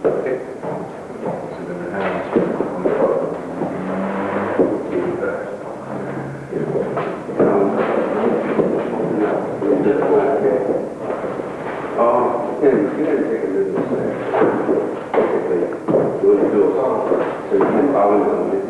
Okay. So then the hands on the bottom. Oh, Tim, you can take a little step. Basically, do so you can balance on this.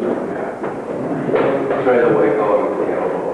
Straight away go into the elbow.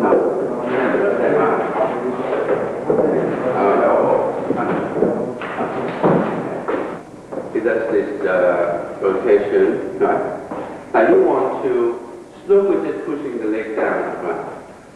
Now, step out. Elbow. He does this rotation, right? Now you want to, slowly just pushing the leg down, right?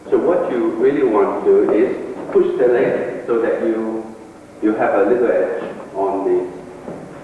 So what you really want to do is push the leg so that you have a little edge on the,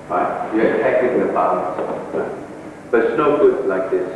right? You're attacking the balance, right? But it's no good like this.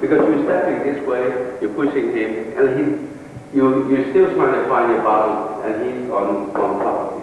Because you're stepping this way, you're pushing him, and you're still trying to find your balance, and he's on top of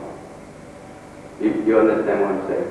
you. You understand what I'm saying?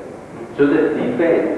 So the defense,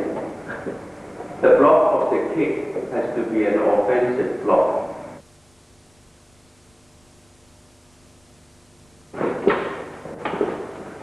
the block of the kick has to be an offensive block.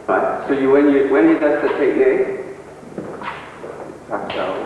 Right. So when he does the technique, tuck down.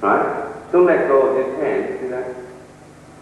Right. Don't let go of his hand. See that?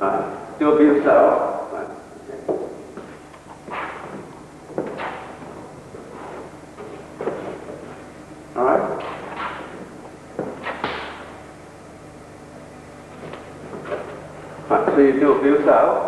Right. Still be yourself. Right. Okay. All right. Right. So you do a build out.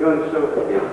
You want to show it again?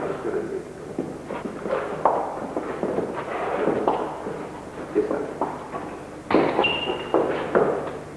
This one.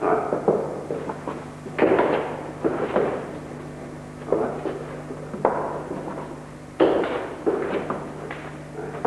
Alright.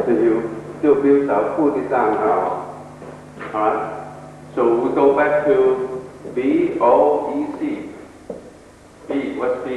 So you still build out, pull this down out. Alright? So we go back to B-O-E-C. B, what's B?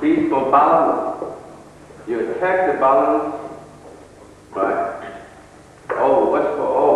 B for balance. You attack the balance, right? O, what's for O?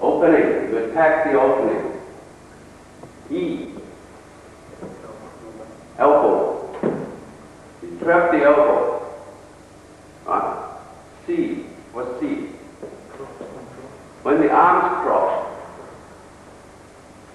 Opening. You attack the opening. E, elbow. You trap the elbow. Right? C, what's C? When the arms cross.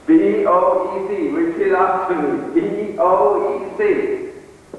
B-O-E-C, repeat after me. B-O-E-C.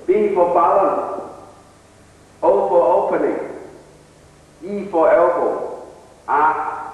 B for balance. O for opening. E for elbow.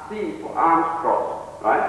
C for arms cross. Right?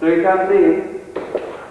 So he comes in.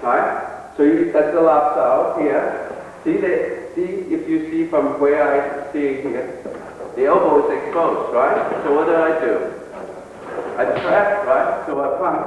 Right? So that's the last out here. See if you see from where I see it here. The elbow is exposed, right? So what do? I trap, right? So I punch.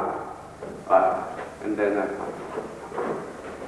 Right. And then I come.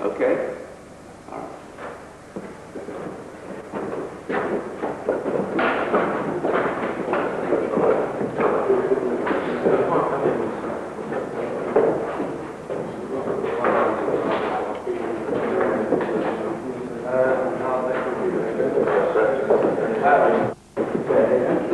Okay? All right.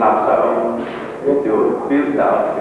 Làm sao? You build out.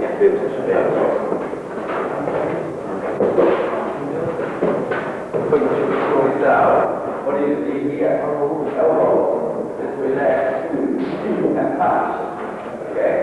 Yeah, build out. What do you see here? Elbow. Just relax and pass. Okay?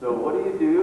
So what do?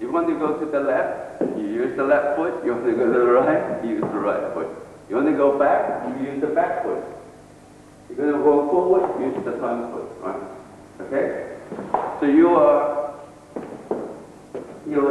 You want to go to the left, you use use the left foot, you want to go to the right, use the right foot. You want to go back, you use the back foot. You're going to go forward, use the front foot, right? Okay? So you're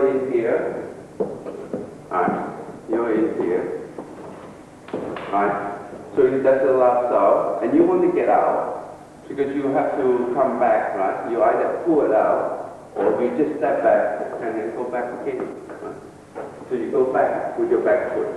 in here, right? You're in here, right? So that's the last out, and you want to get out, because you have to come back, right? You either pull it out, or you just step back, and then go back again, right? So you go back with your back foot.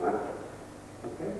Right? Okay?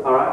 Alright?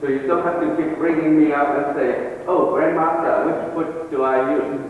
So you don't have to keep bringing me up and say, oh, Grandmaster, which foot do I use?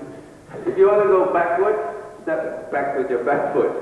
If you want to go backward, step back with your back foot.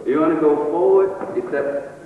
If you want to go forward, you step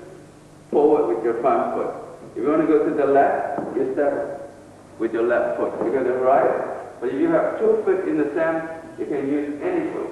forward with your front foot. If you want to go to the left, you step with your left foot. You go to the right, but if you have 2 foot in the sand, you can use any foot.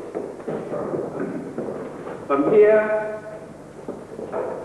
From here,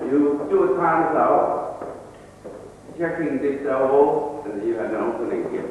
you do a times out, checking this elbow, and then you have an opening here.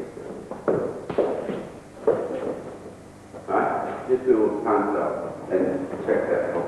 Right? Just do times out and check that elbow.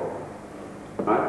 Right?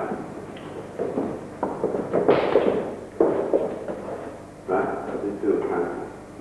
Right? Just do times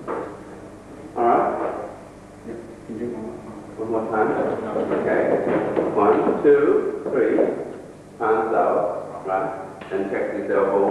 out. Alright? One more time. Okay. 1, 2, 3. Hands out. Right? And check this elbow.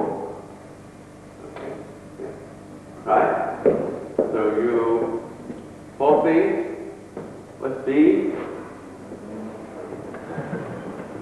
Okay. Yeah. Right? So you 4 things. What's B?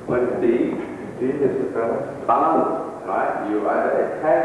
What's B? B is balance. Right? You either attack.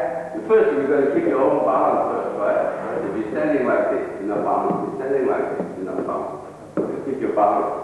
First, you're going to keep your own balance first, right? If you're standing like this, you're not balanced. You're standing like this, you're not balanced. You keep your balance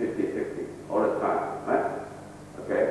50-50 all the time, right? Okay?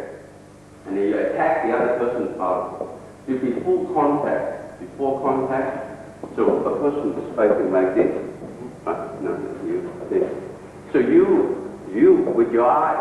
And then you attack the other person's balance. You be full contact. Before contact, so a person is fighting like this, right? No, you, this. So you, with your eyes,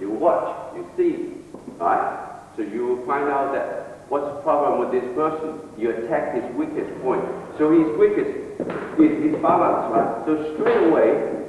you watch, you see, right? So you find out that what's the problem with this person? You attack his weakest point. So his weakest is his balance, right? So straight away,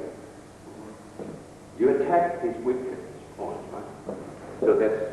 you attack his weakest point, right? So that's,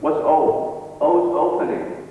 what's O? O is opening,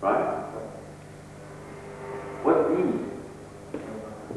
right? What's E?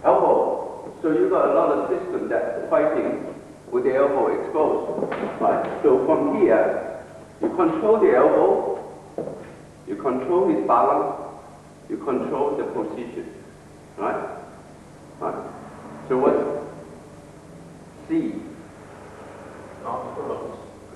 Elbow. So you got a lot of system that's fighting with the elbow exposed, right? So from here, you control the elbow, you control his balance, you control the position, right? Right? So what's C?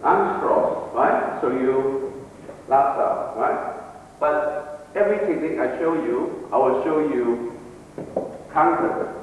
Arms crossed, right? So you last out, right? But every technique I show you, I will show you counter.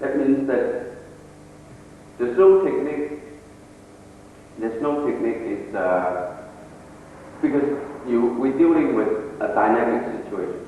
That means that there's no technique is because we're dealing with a dynamic situation.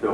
So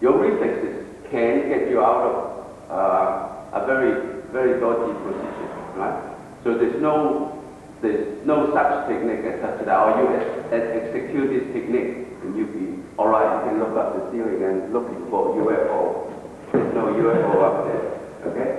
your reflexes can get you out of a very, very dodgy position, right? So there's no such technique as such that, or you execute this technique and you be, all right, you can look up the ceiling and looking for UFO. There's no UFO up there, okay?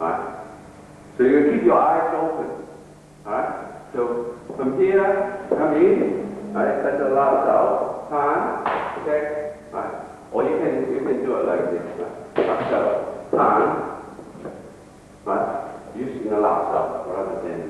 All right? So you keep your eyes open, all right? So from here, come in, all right? That's a last out, time, okay? All right? Or you can do it like this, right? So, time, right? Using the last out rather than,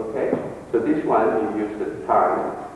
okay? So this one you use the time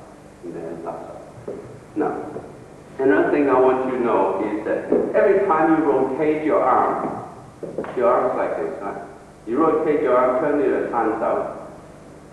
and then last out. Now, another thing I want you to know is that every time you rotate your arms like this, right? You rotate your arm, turn it hands out,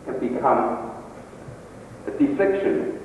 can become a deflection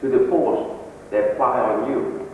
to the force that apply on you,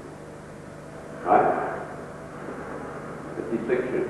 right? A deflection.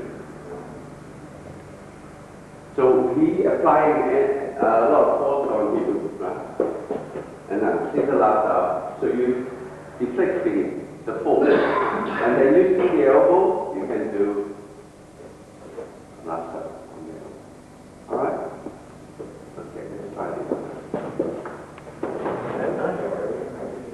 So he applying a lot of force on you, right? And then see the last out. So you deflecting the force. And then using the elbow, you can do last out. Alright? Okay, let's try this.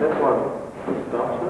This one starts.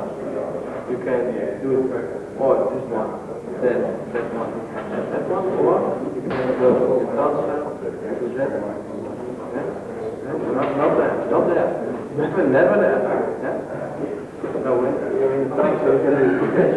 You can do it or Not there. Never there. Yeah? No, you're in place, so you can do it.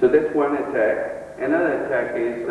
So that's one attack. Another attack is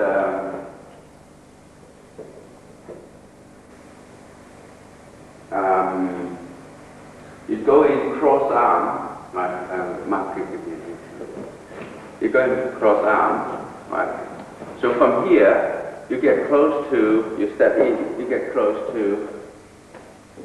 you go in cross arm, right? You go in cross arm, right? So from here, you get close to, you step in, you get close to,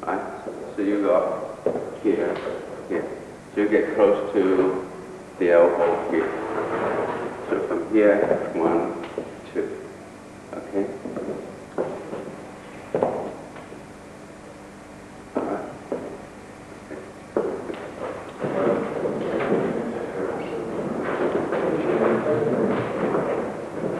right? So you go here. So you get close to the elbow here. So from here, 1, 2, okay?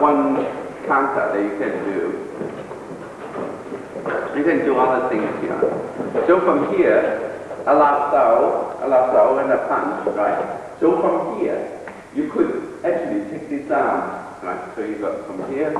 One counter that you can do. You can do other things here. So from here, a lao and a punch, right? So from here, you could actually take this down, right? So you got from here,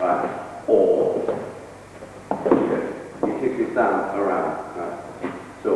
right? Or here, you take this down around, right? So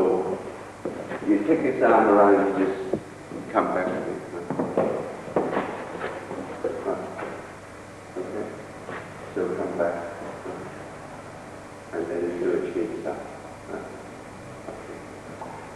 you take this down around, you just come back to it. So come back, and then you do a change up.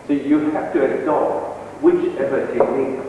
So you have to adopt whichever technique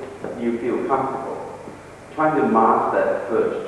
you feel comfortable. Try to master that first.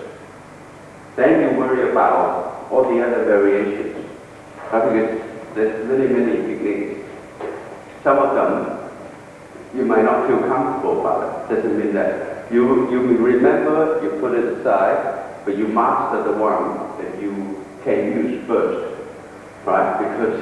Then you worry about all the other variations. Because there's many techniques. Some of them you might not feel comfortable about it. Doesn't mean that you remember, you put it aside. But you master the one that you can use first, right? Because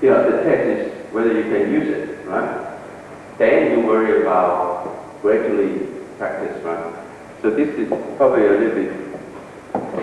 the test is whether you can use it, right? Then you worry about gradually practice, right? So this is probably a little bit,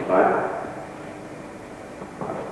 right?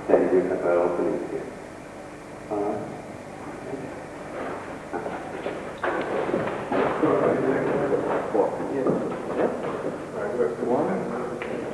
Then you have an opening here.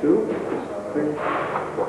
Two, three, four.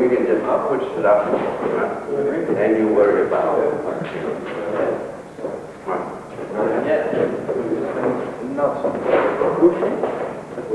You can just push it up, right? And you worry about it. Not pushing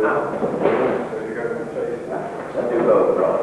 out. You go across.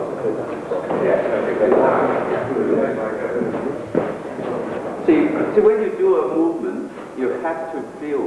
See, when you do a movement, you have to feel.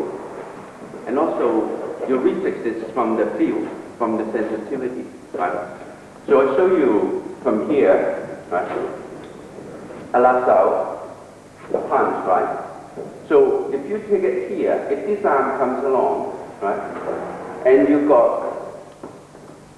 And also, your reflexes from the feel, from the sensitivity, right? So I'll show you from here, right? A lao, the punch, right? So if you take it here, if this arm comes along, right? And you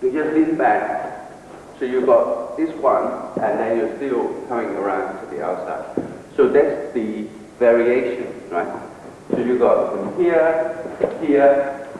just lean back. So you got this one, and then you're still coming around to the outside. So that's the variation, right? So you got from here,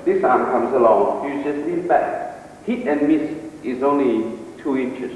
this arm comes along, you just lean back. Hit and miss is only 2 inches.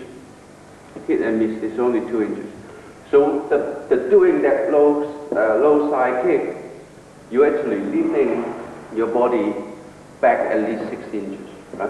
Hit and miss is only 2 inches. So the doing that low side kick, you actually leaning your body back at least 6 inches, right?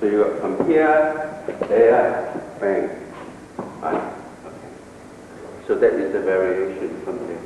So you got from here, there, bang, right? Okay. So that is the variation from there.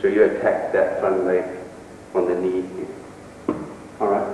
So you attack that front leg on the knee here. All right?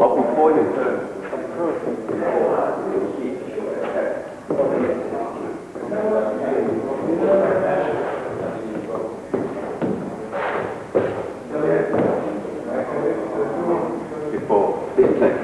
Or before you turn. Before this leg.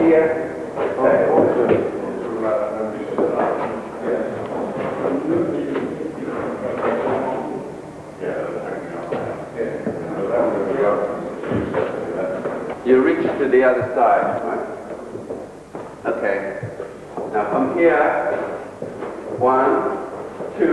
Here. You reach to the other side, right? Okay. Now from here, 1, 2,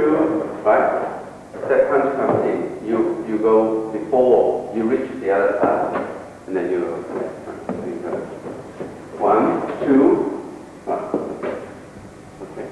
right? That punch comes in. You go before you reach the other side, and then you 1, 2, okay.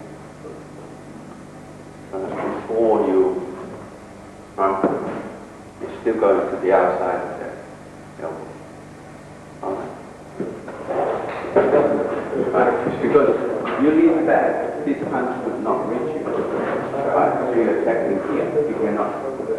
Before you, you're still going to the outside of that elbow. All right. Because you lean back, this punch would not reach you. Right? So you're attacking here, you cannot.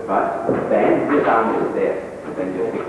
Right? Then this arm is there, then you pick it.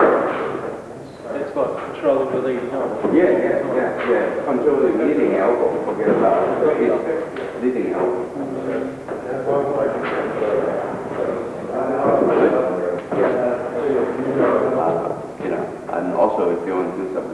It's what? Controlling the leading elbow? Yeah. Controlling the leading elbow, forget about it. Leading elbow. You know, and also if you want to do some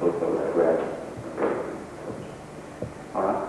also grab. All right.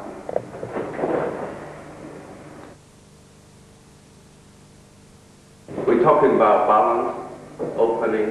We're talking about balance, opening,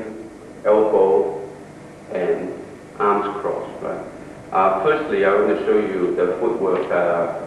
elbow, and arms crossed, right? Firstly, I want to show you the footwork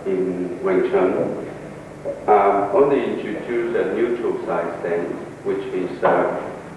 in Wing Chun. Only introduce a neutral side stance, which is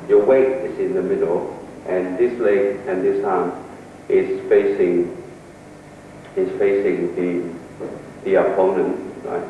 your weight is in the middle, and this leg and this arm is facing the opponent, right?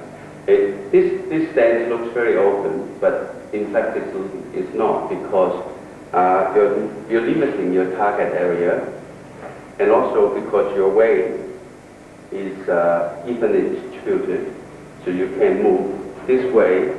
This stance looks very open, but in fact it's not, because you're limiting your target area, and also because your weight is evenly distributed, so you can move this way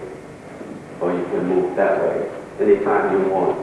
or you can move that way anytime you want.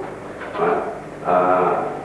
Right?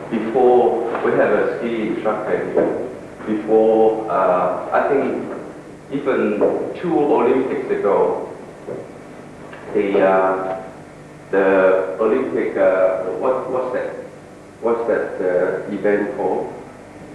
Before, we have a ski instructor here. Before, I think even 2 Olympics ago, the Olympic, what's that event called?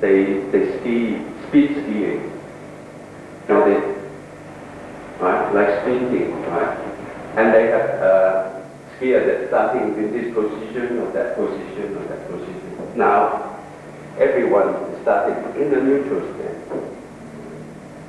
They ski, speed skiing. And they, right, like sprinting, right? And they have skier that's starting in this position or that position or that position. Now, everyone is starting in the neutral stance,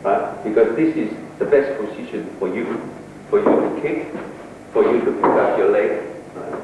right? Because this is the best position for you to kick, for you to pick up your leg. Right?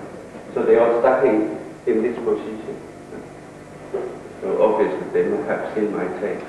So they are starting in this position. So obviously they must have seen my tape.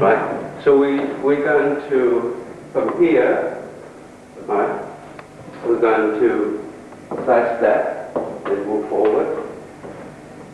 Right? So we're going to, from here, right, we're going to side step and move forward.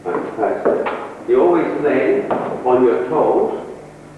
Right, side step. You always land on your toes,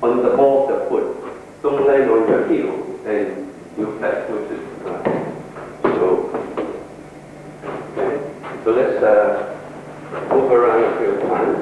on the ball of the foot. Don't land on your heel, and you flat footed. Right? So let's move around a few times.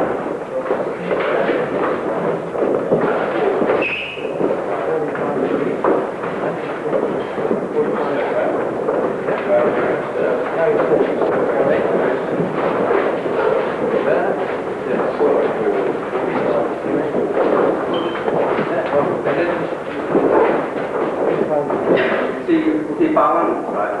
See, balance, right?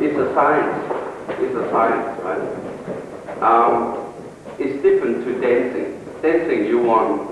It's a science. It's a science, right? It's different to dancing. Dancing, you want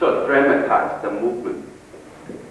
to dramatize the movement,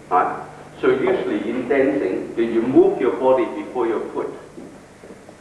right? So usually in dancing, you move your body before your foot.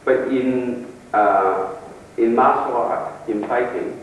But in martial art, in fighting,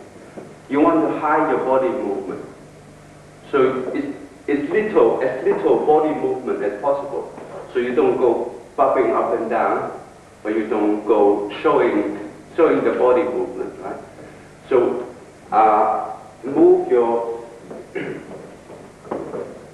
you want to hide your body movement. So it's as little body movement as possible. So you don't go bobbing up and down, or you don't go showing showing the body movement, right? So move your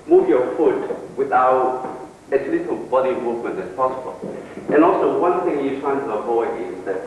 move your foot without as little body movement as possible. And also one thing you're trying to avoid is that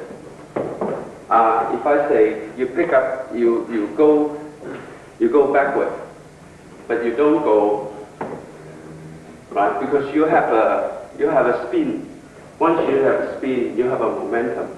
if I say you pick up, you go backward, but you don't go right, because you have a spin. Once you have a spin, you have a momentum,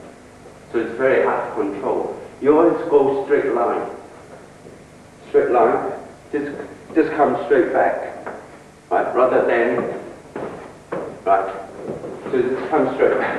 so it's very hard to control. You always go straight line, just come straight back, right, rather than right. So just come straight back,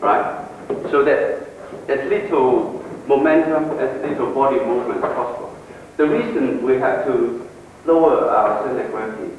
right, so that as little momentum, as little body movement as possible. The reason we have to lower our center of gravity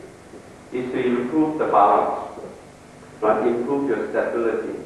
is to improve the balance, right? Improve your stability.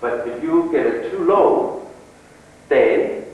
But if you get it too low, then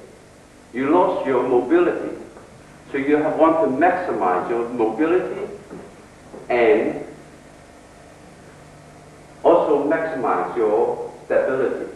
you lost your mobility. So you want to maximize your mobility and also maximize your stability.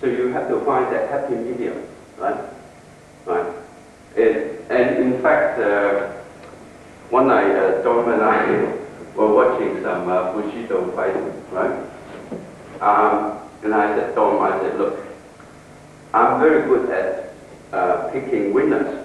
So you have to find that happy medium, right? Right. And in fact, one night, Dom and I were watching some Bushido fighting, right? And I said, Dom, I said, look, I'm very good at picking winners,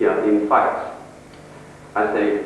in fights. I say,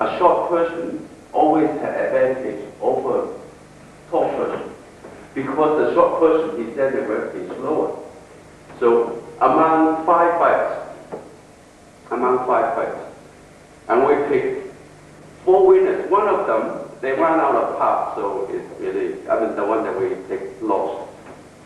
a short person always has advantage over a tall person, because the short person, his center of gravity is lower. So among five fights, and we picked 4 winners. One of them, they ran out of park, so it's really, the one that we take lost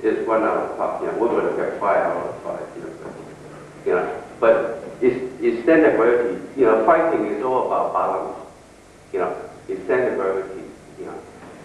is 1 out of park. We would have got 5 out of 5. But it's center of gravity. Fighting is all about balance. It's center of gravity.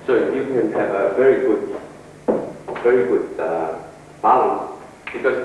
So if you can have a very good balance, because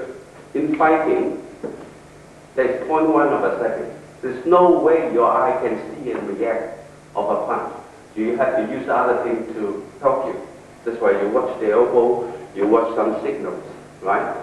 in fighting, there's 0.1 of a second. There's no way your eye can see and react of a punch. So you have to use other things to help you. That's why you watch the elbow, you watch some signals, right?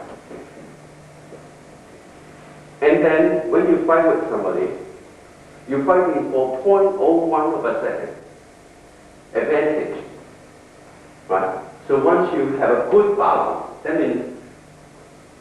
And then when you fight with somebody, you're fighting for 0.01 of a second advantage, right? So once you have a good balance, that means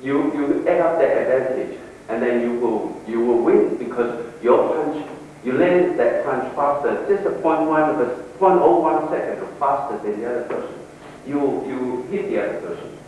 you add up that advantage, and then you will win, because your punch, you land that punch faster, just a 0.01 second faster than the other person. You hit the other person.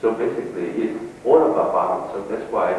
So basically, it's all about balance. So that's why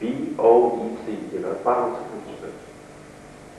BOEC, balance punch first.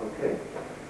Okay.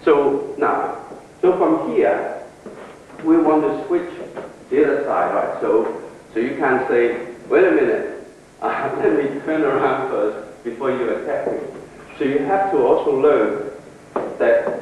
So now, from here, we want to switch the other side, right? So you can't say, wait a minute. Let me turn around first before you attack me. So you have to also learn that,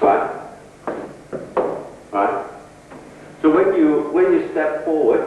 right? So when you step forward,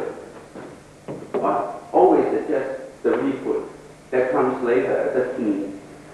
always adjust the rear foot. That comes later.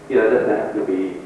It doesn't have to be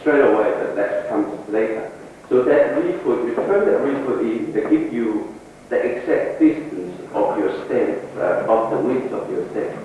straight away, but that comes later. So that rear foot, you turn that rear foot in to give you the exact distance of your stance, of the width of your stance.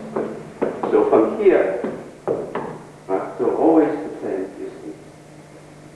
So from here, so always the same distance.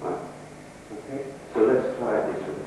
Okay, so let's try this one.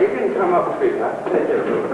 You can come up straight, take a look.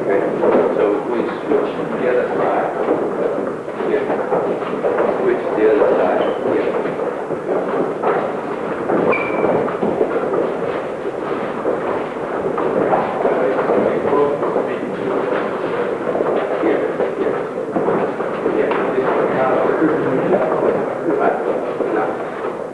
Okay, so we switch the other side. Switch the other side.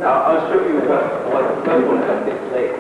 Now I'll show you what purple has displayed.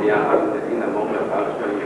In a moment I'll show you.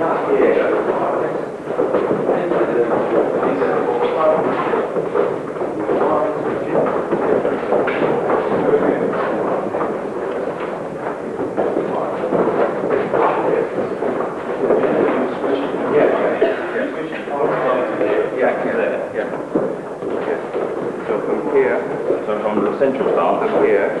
from the central stance. Up here,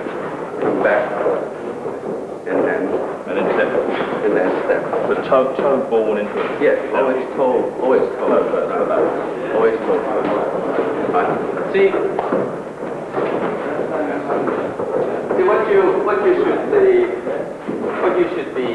come back, and then step. and then step. The toe born into it. Yes, always toe Toe first. like that. Always toe first. Right. See, what you should be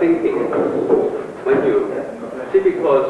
thinking when you see, because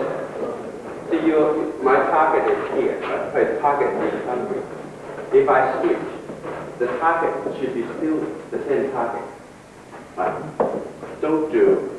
see my target is here. Right? My target is hungry. If I switch, the target should be still the same target. Right? Don't do.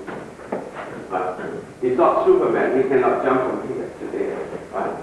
He's not Superman. He cannot jump from here to there. Right?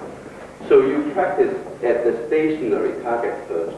So you practice at the stationary target first.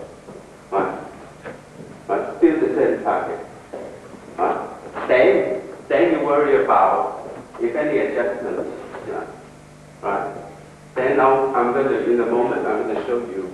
Right? Right? Still the same target. Right? Then you worry about if any adjustments. Yeah. Right? Then I'm going to, in a moment, I'm going to show you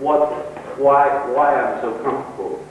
why I'm so comfortable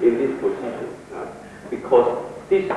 in this position. Right? Because this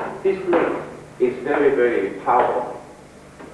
leg is very, very powerful.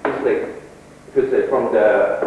This leg, because from the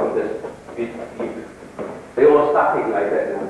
they all starting like that now.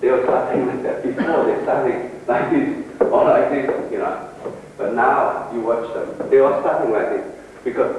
They were starting like that. Before they started like this or like this, you know. But now you watch them, they are starting like this because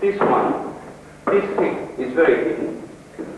this thing is very hidden,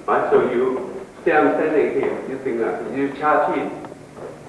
right? So you see, I'm standing here. You think that you charge in,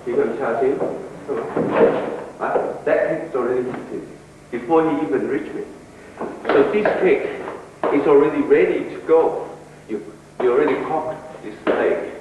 you can charge in, right? That kick is already hidden before he even reached me. So this kick is already ready to go. You already cocked this leg,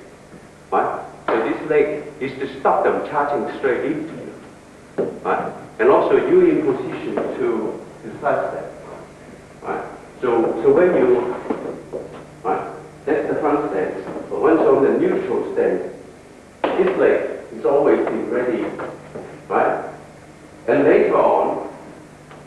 right? So this leg is to stop them charging straight into you, right? And also you in position to sidestep, right? So when you, right? That's the front stance. But once on the neutral stance, this leg is always been ready, right? And later on,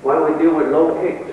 when we deal with low kicks,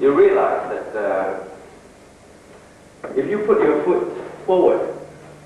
you realize that if you put your foot forward,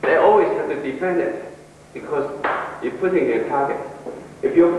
they always have to defend it because you're putting a target. If your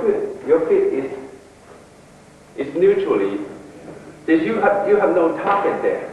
feet is neutrally, then you have no target there,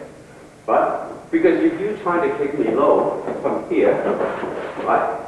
right? Because if you try to kick me low from here, right?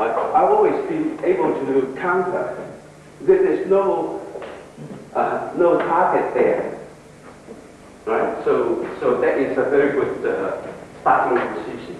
I've always been able to counter. There's no target there, right? So that is a very good starting position.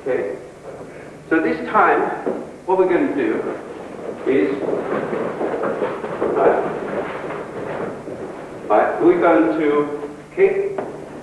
Okay. So this time, what we're going to do is, we're going to kick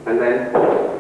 and then pull.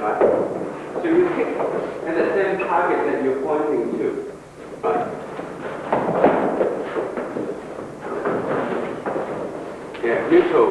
Right? So you kick at the same target that you're pointing to. Right? Yeah, neutral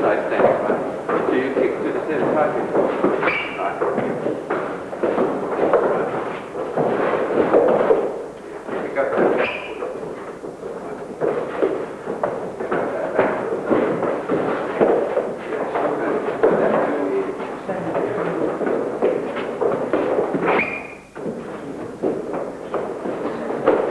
side stance. Right? So you kick to the same target. Right? Pick up that.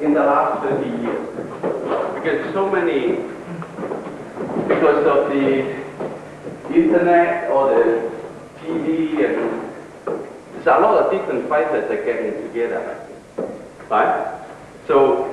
In the last 30 years, because of the internet or the TV, and there's a lot of different fighters that are getting together, right? So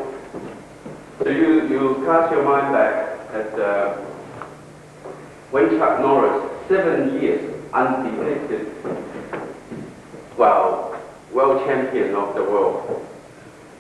you cast your mind back at when Chuck Norris, 7 years undefeated, world champion of the world.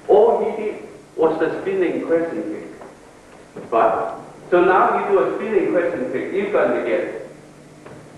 All he did was the spinning crescent kick. Right? So now you do a spinning question trick, you're going to get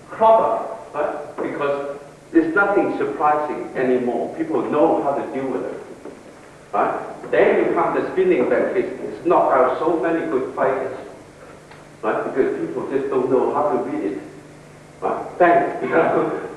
clobber, right? Because there's nothing surprising anymore. People know how to deal with it. Right? Then you come to spinning back fist. It's knocked out so many good fighters. Right? Because people just don't know how to read it. Right? Bang, you know,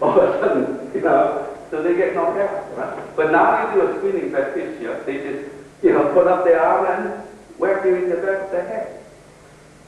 all of a sudden, you know, so they get knocked out. Right? But now you do a spinning back fist here, they just, you know, put up their arm and whack you in the back of the head.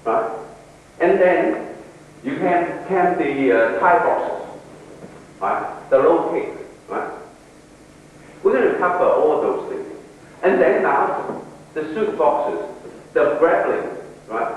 Right? And then you can the Thai boxes. Right? The low kick. Right? We're going to cover all those things. And then now, the suit boxes, the grappling, right?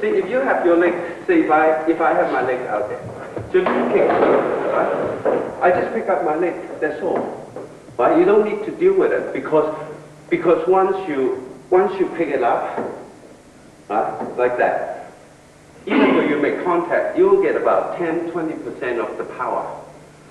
See, if you have your leg, see, if I have my leg out there, so if you kick, right? I just pick up my leg, that's all. Right? You don't need to deal with it because once you pick it up, right, like that, even though you make contact, you'll get about 10-20% of the power.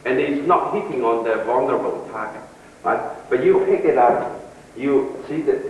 And it's not hitting on the vulnerable target. Right? But you pick it up, you see that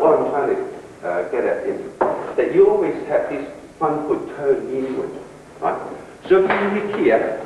what I'm trying to get at is that you always have this front foot turned inward. Right? So if you hit here,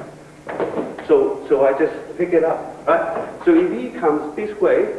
so I just pick it up. Right? So if he comes this way,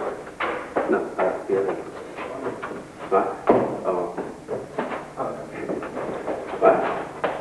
no, the other way. Right?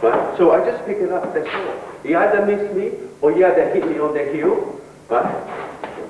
Right? So I just pick it up, that's all. He either miss me or he either hit me on the heel. Right?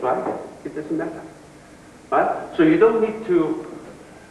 Right? It doesn't matter. Right? So you don't need to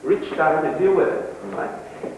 reach down to deal with it. Right?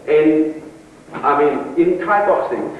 And I mean, in Thai boxing,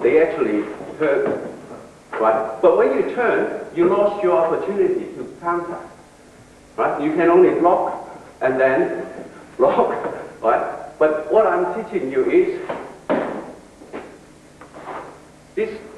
they actually turn. Right? But when you turn, you lost your opportunity to counter. Right? You can only block and then block. Right? But what I'm teaching you is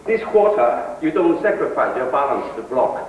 this quarter, you don't sacrifice your balance to block.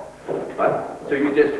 Right? So you just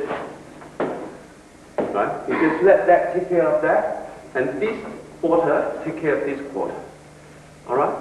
let that take care of that, and this quarter take care of this quarter. All right?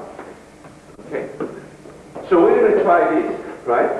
Okay. So we're going to try this, right?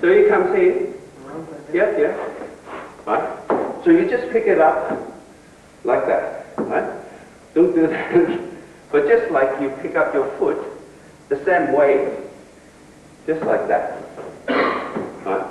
So he comes in. Yeah. Right? So you just pick it up like that, right? Don't do that. But just like you pick up your foot, the same way, just like that. Right?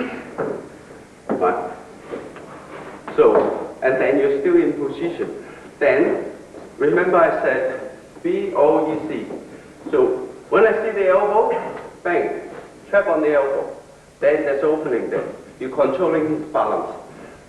Right? So, and then you're still in position. Then, remember I said B-O-E-C. So, when I see the elbow, bang, trap on the elbow. Then there's opening there. You're controlling his balance.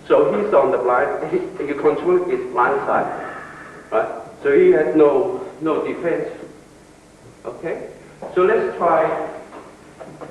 So he's on the blind, you're controlling his blind side. Right? So he has no defense. Okay? So let's try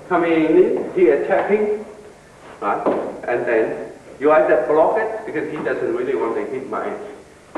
coming in, here tapping, right? And then you either block it, because he doesn't really want to hit my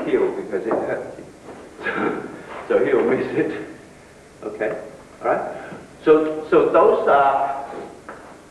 heel because it hurts him. So he'll miss it. Okay? Alright? So those are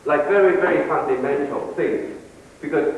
like very, very fundamental things. Because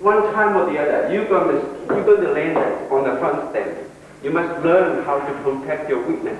one time or the other, you're going to land on the front stand. You must learn how to protect your weakness.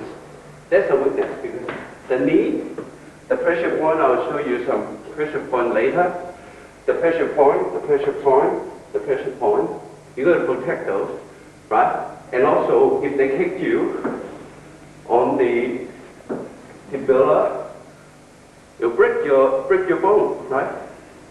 That's a weakness, because the knee, the pressure point, I'll show you some pressure point later. The pressure point, the pressure point, the pressure point. You're going to protect those, right? And also, if they kick you on the tibia, you'll break your bone, right?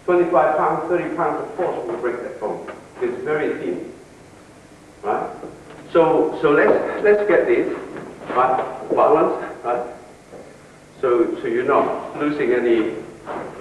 25 pounds, 30 pounds of force will break that bone. It's very thin, right? So let's get this, right? Balance, right? So you're not losing any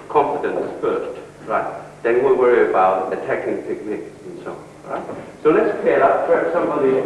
confidence first, right? Then we'll worry about attacking technique and so on, right? So let's pair up, grab somebody.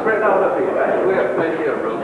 Spread out a bit, right? We have plenty of room.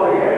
Oh, yeah.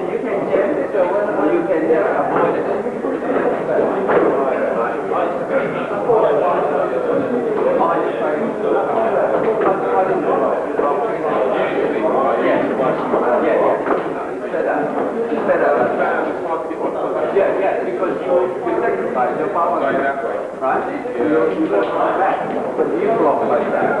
Yeah, because you sacrifice your power, right? You go back, but you block like that,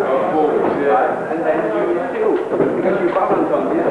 right? And then you still, because you balance on this,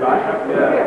right? Yeah.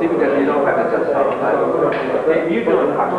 See, because you don't have a just right? You don't have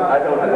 I don't have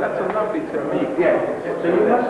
that's a lovely technique. Yeah. So you must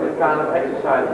this kind of exercise.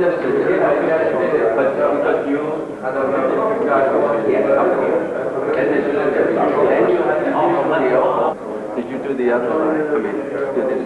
Just but because you, I don't know, you guys are and then you have to did you do the other side? I mean, do this.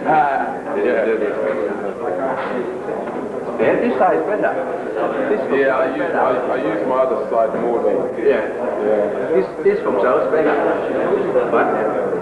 Did you do this? Yeah, this side is better. I use my other side more than. This comes out better. But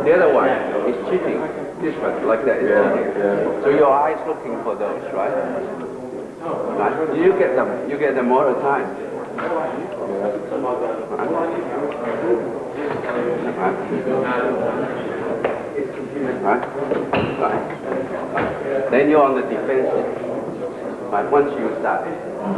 the other one is cheating. This one, like that, is cheating. So your eyes looking for those, right? Right? You get them all the time. Right? Then you're on the defensive. Right? Once you start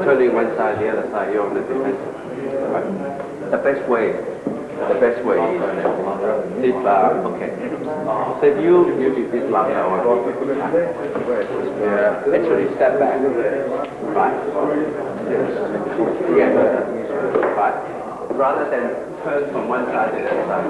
turning one side, the other side, you're on the defensive. Right? The best way is if, okay. So if you do this last hour, actually step back. Right? Yeah. Right? Rather than turn from one side to the other side.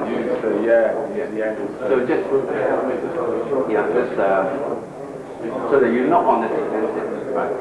So just, so that you're not on the defensive, right?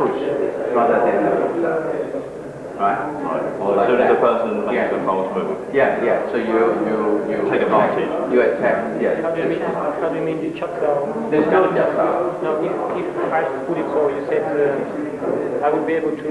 Push, rather than right? So the person makes the false move. So you Take advantage. You attack. Yeah. How do you mean you shut down? There's no just down. No, if I put it so, you said I would be able to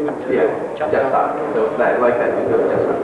shut just down. So like that, you do just down.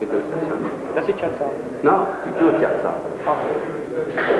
You do just down. Does it shut down? No, you do just down. Oh.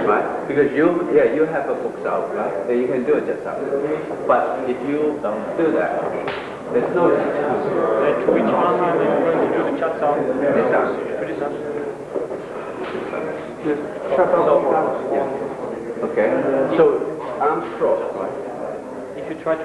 Right? Because you have a book out, right? Then you can do it just down. But if you don't do that, there's no just down. To which arm are you going to do the shut down? This down. This down. Shut down. Yeah. Okay. So arms crossed, right? If you try to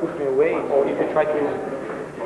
push me away, or if you try to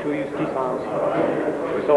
use these arms, so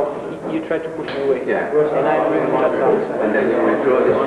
you try to push me away. Yeah. And I bring shut down. And then you withdraw this.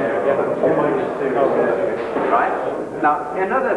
Right? Now another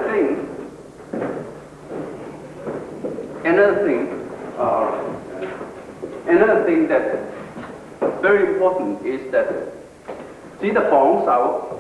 thing that's very important is that, see the bounce out,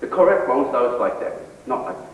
the correct bounce out is like that, not like that.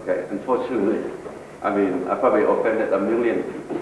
Okay, unfortunately, I mean, I probably offended a million people.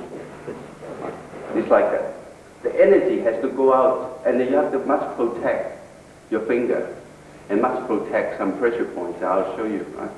It's like that. The energy has to go out, and then you have to must protect your finger, and must protect some pressure points. I'll show you, right?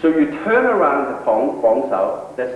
So you turn around the palm, bounce out, that's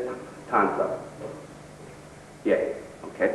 time's up. Yeah, okay.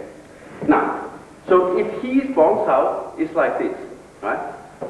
Now, so if he's bounce out, it's like this, right?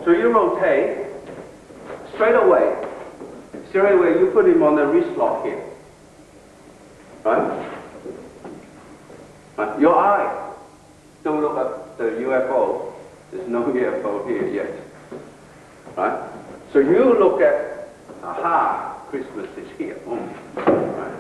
So you rotate, straight away, you put him on the wrist lock here, right? Right? Your eye, don't look at the UFO, there's no UFO here yet, right? So you look at, aha, Christmas is here, boom, right?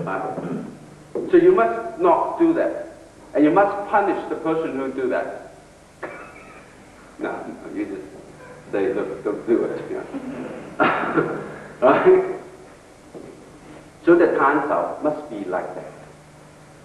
Right? So you must not do that. And you must punish the person who do that. No, you just say, look, don't do it. Yeah. Right? So the time out must be like that.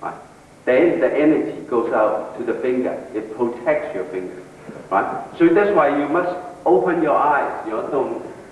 Right? Then the energy goes out to the finger. It protects your finger. Right? So that's why you must open your eyes. You know,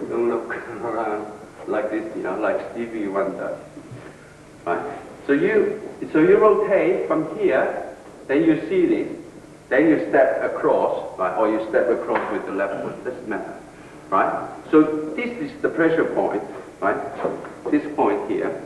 don't look around like this. You know, like Stevie Wonder. Right? So you rotate from here. Then you see this. Then you step across, right? Or you step across with the left foot. Doesn't matter. right? So this is the pressure point, right? This point here,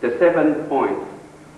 the 7th point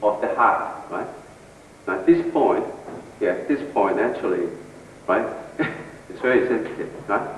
of the heart, right? Now this point, this point actually, right? It's very sensitive, right?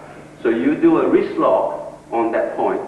So you do a wrist lock on that point.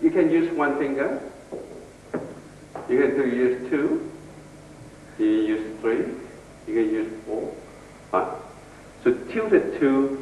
You can use one finger. You can use 2. You can use 3. You can use 4. Right? So tilt it to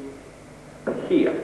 here.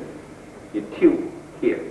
You tilt here,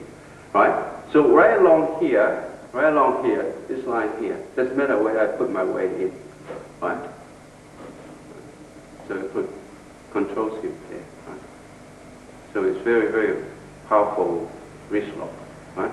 right? So right along here, this line here, doesn't matter where I put my weight in, right? So you put control shift there, right? So it's very, very powerful wrist lock, right?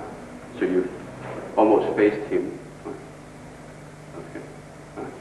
So you almost faced him, right? Okay, right?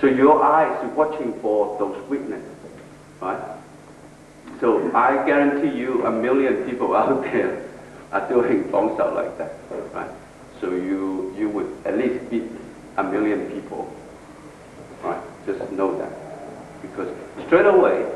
So your eyes are watching for those weaknesses, right? So I guarantee you 1 million people out there are doing bongsao like that, right? So you would at least beat 1 million people, right? Just know that, because straight away, right?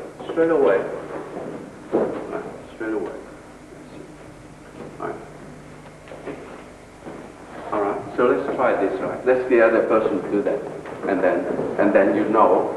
Straight away. Right. All right. So let's try this, right? Let's the other person do that, and then you know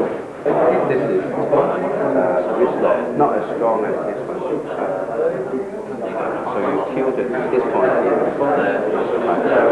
this is wrist lock, not as strong as this one. So you tilt it this point here. Right. So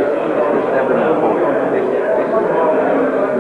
it's the 7th point. This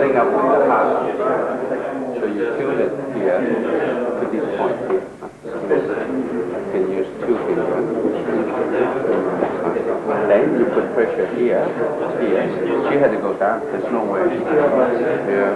link up with the heart. So you tilt it here to this point here. You can use 2 fingers. Then you put pressure here. She had to go down. There's no way. Here.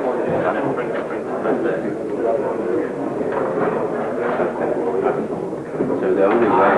So the only way.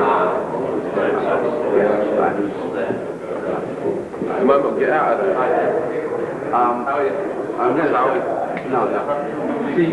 You might not get out of there. I'm going to no. See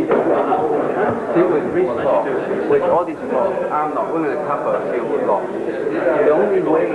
with wrist lock, with all these locks, I'm not going to cover with lock. The only way,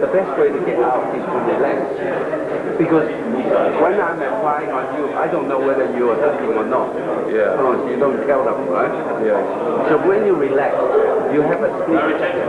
the best way to get out is to relax. Because when I'm applying on you, I don't know whether you are touching or not. Yeah. No, you don't tell them, right? Yeah. So when you relax, you have a split second,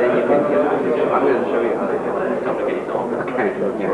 then you can get out. I'm going to show you how to get out. Okay. Yeah.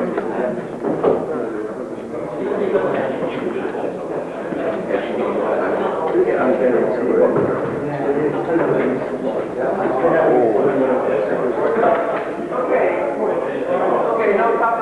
Okay, now come.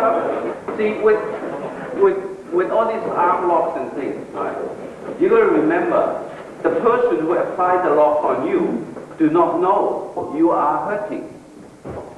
See, with all these arm locks and things, right? You got to remember, the person who applied the lock on you do not know you are hurting,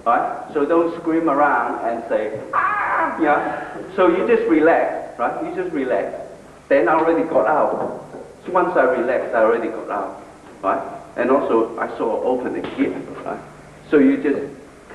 right? So don't scream around and say, ah, yeah. So you just relax, right? You just relax. Then I already got out. So once I relaxed, I already got out, right? And also, I saw an opening here, right? So you just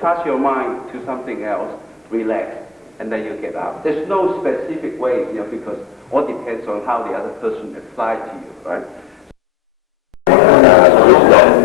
cast your mind to something else, relax, and then you get out. There's no specific way, because all depends on how the other person applied to you, right?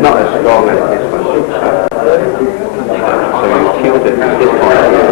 Not as strong as this one. So you tilt it this point here.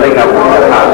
Link up with the heart.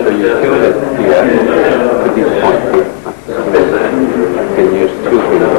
So you tilt it here to this point here. You can use 2 fingers.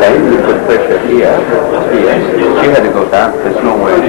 Then you put pressure here. She had to go down. There's no way. Here.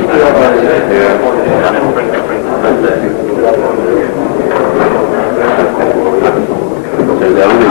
So the only way.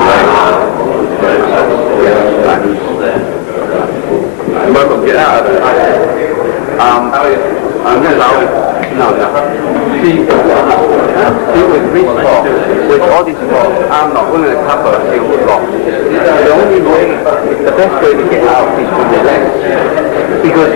You might not get out of there. I'm going to no. See with wrist lock, with all these locks, I'm not going to cover with lock. The only way, the best way to get out is to relax. Because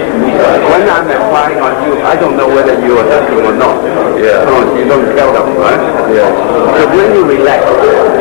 when I'm applying on you, I don't know whether you are touching or not. Yeah. No, you don't tell them, right? Yeah. So when you relax,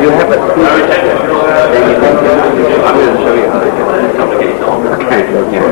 you have a split second, then you can get out. I'm going to show you how to get out. Okay. Yeah.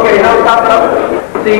Okay, now stop up. See,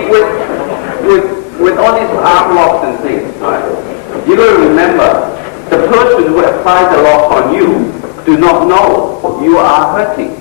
with all these arm locks and things, right? You got to remember, the person who applied the lock on you do not know you are hurting.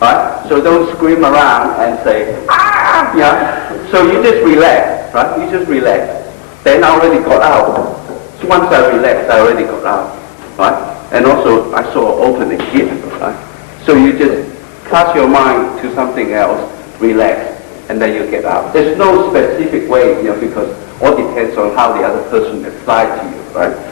Right? So don't scream around and say, ah, yeah. So you just relax, right? You just relax. Then I already got out. So once I relaxed, I already got out, right? And also I saw an opening here, right? So you just cast your mind to something else, relax, and then you get out. There's no specific way, you know, because all depends on how the other person applies to you, right?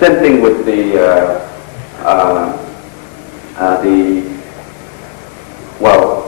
Same thing with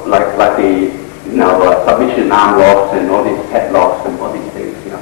like the submission arm locks and all these head locks and all these things, you know.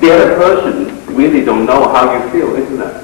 The other person really don't know how you feel, isn't it?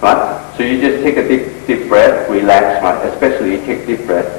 Right? So you just take a deep breath, relax, right? Especially you take deep breath.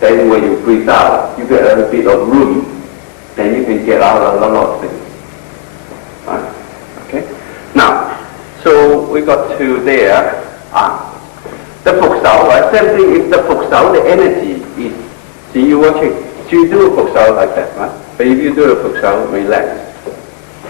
Then when you breathe out, you get a little bit of room. Then you can get out a lot of things. Right? Okay? Now, so we got to there. The phục sầu, right? Same thing if the phục sầu, the energy is, see you watching. So you do a phục sầu like that, right? But if you do a phục sầu, relax.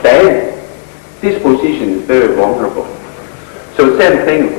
Then this position is very vulnerable. So same thing,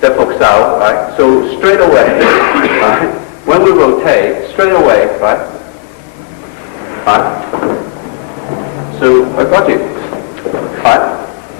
the phục sầu, right? So straight away, right? When we rotate, straight away, right? Right? So I got it, right?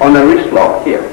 On the wrist lock here.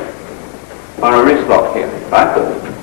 On a wrist lock here, right?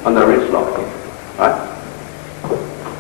On the wrist lock here, right?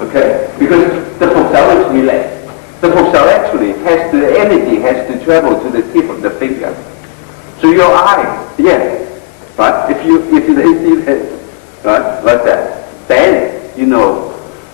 Okay? Because the phục sầu is relaxed. The phục sầu actually has to, the energy has to travel to the tip of the finger. So your eye, yes, right? If you see that, right, like that, then you know,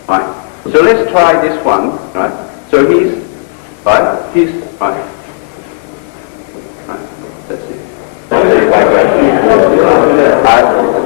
right? So let's try this one, right? So he's right. That's it.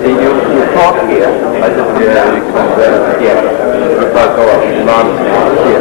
See you talk here. Yeah. If I go up and run here.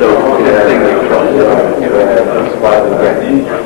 So this thing you cross.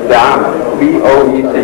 The arm, B-O-E-C.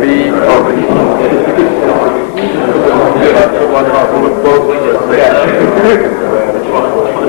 B-O-E-C.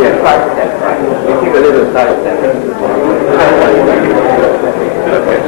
Yeah, side step, right? You take a little side step. Okay.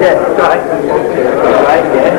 Yeah, right. Right, yeah.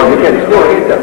You can still hit them.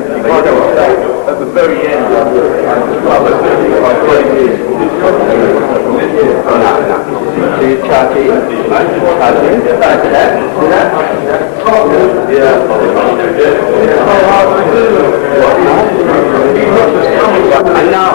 At the very end. See, charging, right? Charging, like that. See that? Yeah. I know.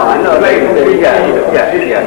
Yeah.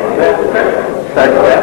Like that.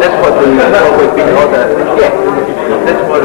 That's what would be all the, yeah. That's what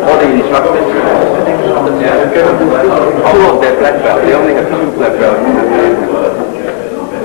all the instructors. Two of their black belts. They only have 2 black belts.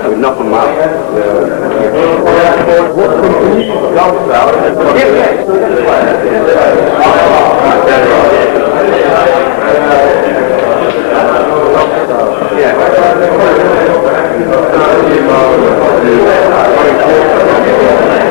I would knock them out.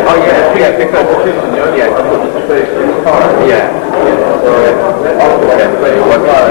Oh yeah, because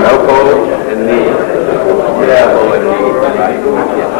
elbow and knee, elbow and knee.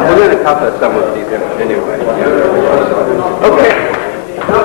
We're going to cover some of these anyway. Okay, no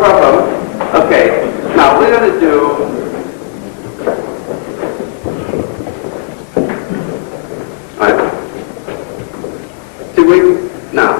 problem. Okay, now we're going to do. Right. Now,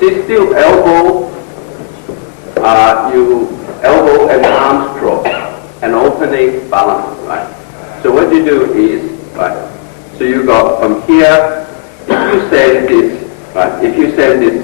this still elbow. You elbow and arms cross, and opening balance, right? So what you do is, right, so you go from here, if you send this, right, if you send this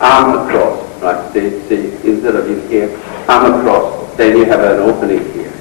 arm across, right, see, instead of in here, arm across, then you have an opening here.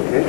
Okay?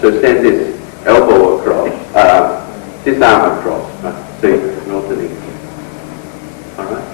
So send this elbow across, this arm across, right? So you have an opening. Alright?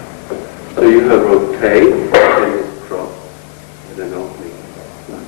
So you have rotate, send this across, and an opening. Right?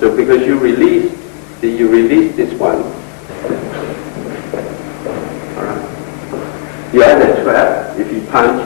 So because you release this one, alright? You either trap if you punch,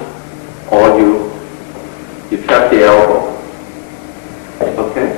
or you trap the elbow. Okay?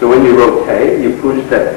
So when you rotate, you push that.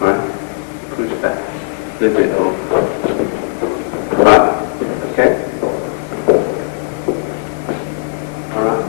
Right? Push back. A little bit over. Right? Okay? Alright?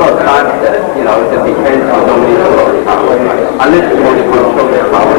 So how to do it? It depends on only a lot of power. Unless you want to control the power.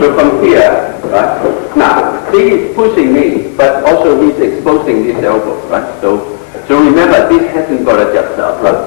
So from here, right? Now, he is pushing me, but also he's exposing this elbow, right? So remember, this hasn't got to adjust up, right?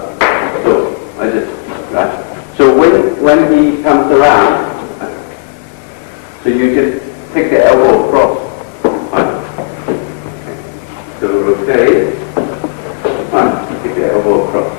So I just, right? So when he comes around, so you just take the elbow across. So rotate, take the elbow across.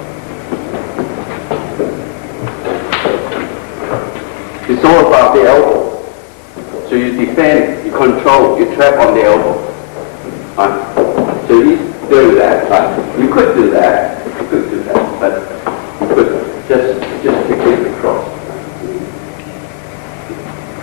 It's all about the elbow. So you defend, you control, you trap on the elbow. So he's doing that, right? You could do that, but you could just take it across.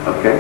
Okay?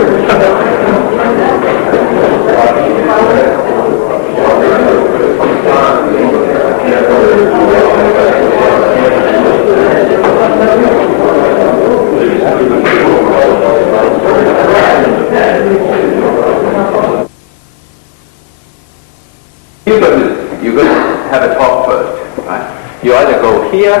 You're going to have a talk first, right? You either go here,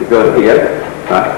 you go here, right?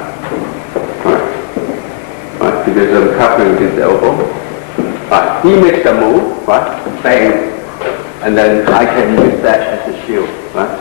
Right, because I'm covering this elbow. Right, he makes a move, right? Bang, and then I can use that as a shield, right?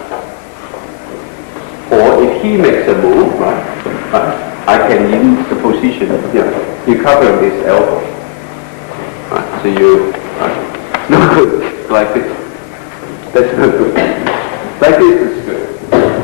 Or if he makes a move, right? I can use the position here. You cover this elbow, right? So you, right? No good, like this. That's not good. Like this is good.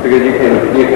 Because you can keep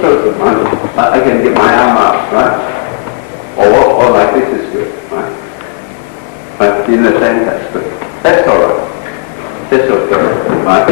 close to front. I can get my arm up, right? Or like this is good, right? But in the center, that's good. That's alright. That's okay, right?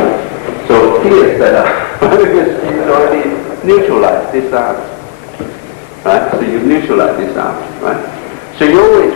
So here is better. Because you already neutralized this arm. Right? So you neutralize this arm, right? So you always,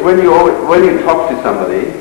when you talk to somebody,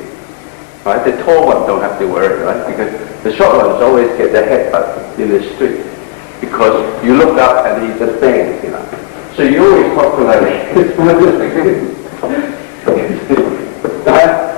right, the tall one don't have to worry, right? Because the short ones always get their head up in the street. Because you look up and he just bangs, you know. So you always talk to like this.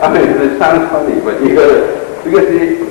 I mean, it sounds funny, but you gotta,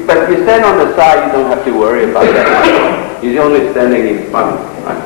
but you stand on the side, you don't have to worry about that. He's only standing in front, right?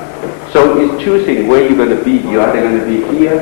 So he's choosing where you're going to be. You're either going to be here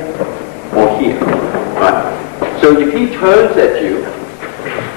or here, right? So if he turns at you,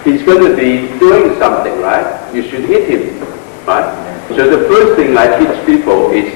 he's going to be doing something, right? You should hit him, right? So the first thing I teach people is,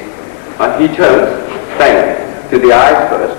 he turns, bang, to the eyes first,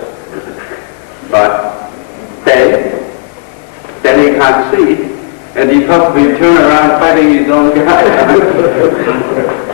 right? Then he can't see, and he possibly turn around fighting his own guy.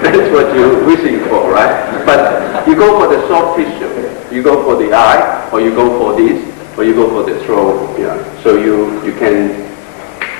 That's what you're wishing for, right? But you go for the soft tissue. You go for the eye, or you go for this, or you go for the throat. Yeah. So you can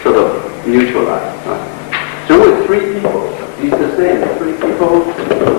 sort of neutralize. Right? So with three people, it's the same. Three people,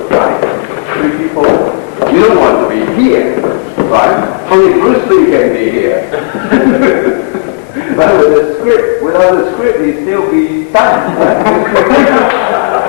right? Three people. You don't want to be here, right? Only Bruce Lee can be here. But with the script, without the script, he'd still be done.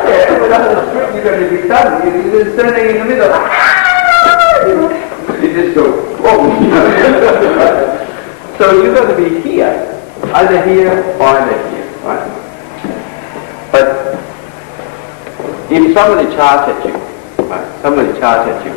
Yeah, without the script, you're going to be done. You're just standing in the middle. You just go, whoa. So you're going to be here, either here or either here, right? But if somebody charges at you, right? Somebody charges at you.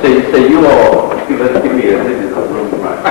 So you say, you all, give me a little room, right?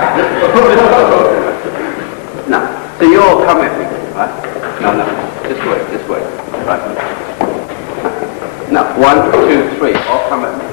come at me, right? No, this way, right? Now, 1, 2, 3, all come at me.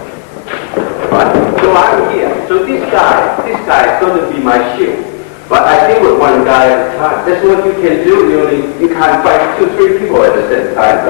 Right? So I'm here. So this guy is going to be my shield. But I deal with one guy at a time. That's what you can do. You can't fight 2, 3 people at the same time.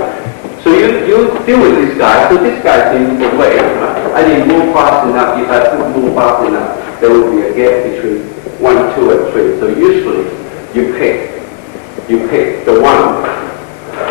So you deal with this guy. So this guy's in the way. Right? I didn't move fast enough. If I could move fast enough, there would be a gap between 1, 2, and 3. So usually you pick the one.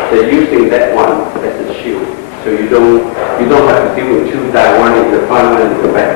They're using that one as a shield. So you don't have to deal with 2 guys, one in the front, one in the back.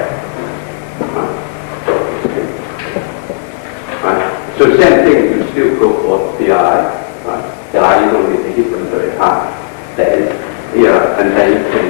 Right? So same thing, you still go for the eye. Right? The eye, you don't need to hit them very hard. Then, and then you can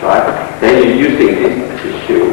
try. Then you're using this to shoot.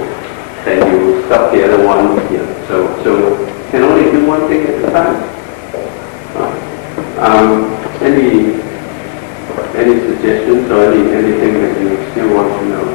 Then you stop the other one here. So can only do one thing at a time. Right? Any suggestions or anything that you still want to know?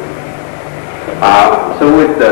So with the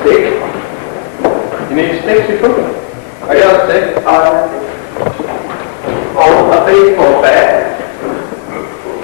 stick. You need sticks to cook? I got a stick. A baseball bat.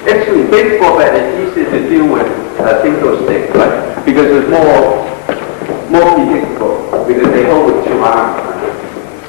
Actually, baseball bat is easier to deal with a single stick, right? Because it's more predictable. Because they hold with 2 arms.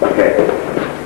Okay.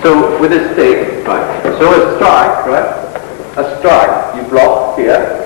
So with a stick, right? So a strike, right? A strike, you block here,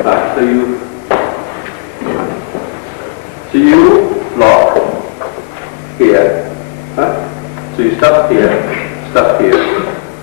right? So you block here, right? So you stop here,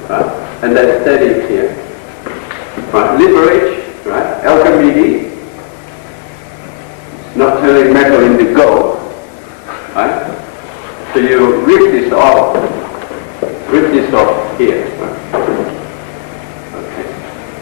right? And then steady here, right? Leverage, right? Alchemy, not turning metal into gold, right? So you rip this off here, right? Okay,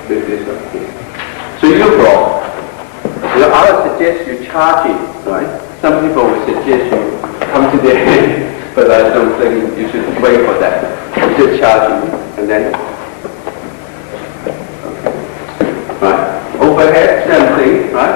rip this off here. So you block. I would suggest you charge it, right? Some people would suggest you come to the end, but I don't think you should wait for that. You just charge it, and then, okay. Right? Overhead, same thing, right?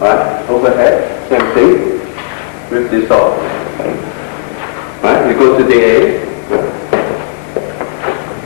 Right? Overhead, same thing. Rip this off. Right? You go to the A.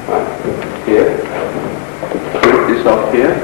Right? Here. Rip this off here.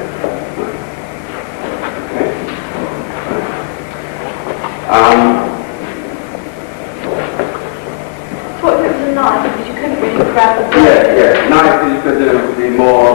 What if it was a knife, because you couldn't really grab the blade? Yeah. Knife is going to be more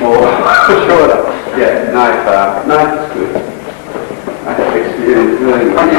shorter. Yeah, knife is good. I have experience doing knife.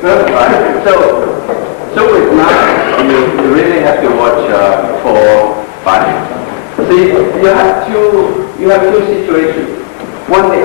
Right. So with knife, you really have to watch for fighting. See, you have two situations. One, the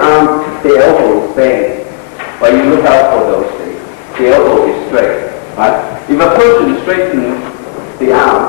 elbow is bent, but you look out for those things. The elbow is straight, right? If a person straightens the arm,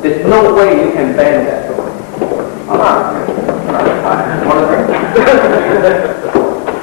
there's no way you can bend that.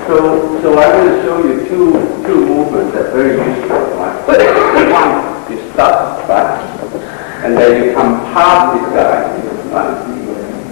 So I'm going to show you two movements that are very useful. Right? One, you stop, right? And then you come past this guy, right?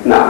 Now,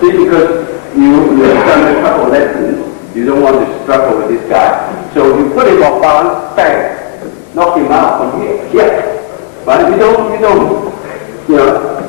see, because you've done a couple lessons, you don't want to struggle with this guy. So you put him off balance, bang, knock him out from here. Yeah. Right? You don't,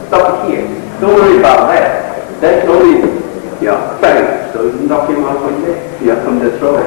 stop here. Don't worry about that. That's only, bang. So you knock him out from there, from the throat.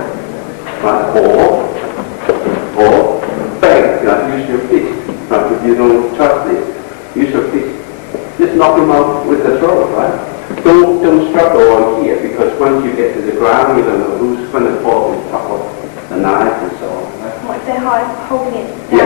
Right? Or bang, use your fist. Right? If you don't trust this, use your fist. Just knock him out with the throat, right? Don't struggle on here, because once you get to the ground, you don't know who's going to fall on top of the knife and so on. Right? What if they're holding it Yeah.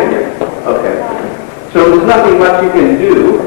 Okay. So there's nothing much you can do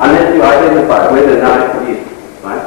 unless you identify where the knife is, right?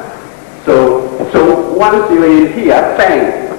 So once you're in here, bang,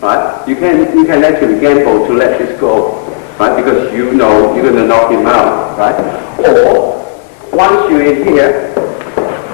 right? You can actually gamble to let this go, right? Because you know you're going to knock him out, right? Or once you're in here,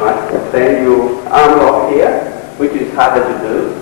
right, then you arm lock here, which is harder to do,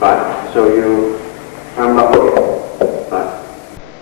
right? So you arm lock here, right?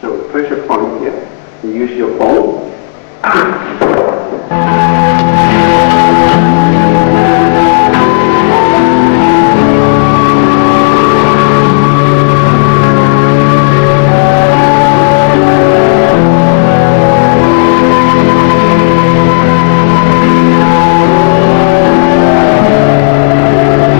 So pressure point here, you use your bone.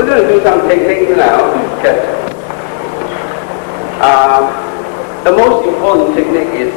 we're going to do some techniques now. Okay. The most important technique is,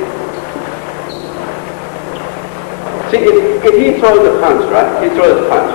see, if he throws the punch, right? He throws the punch.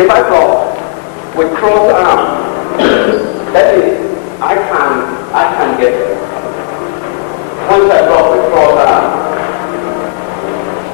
If I block with cross arm, that means I can't get it. Once I block with cross arm,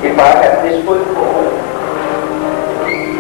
if I have this foot forward,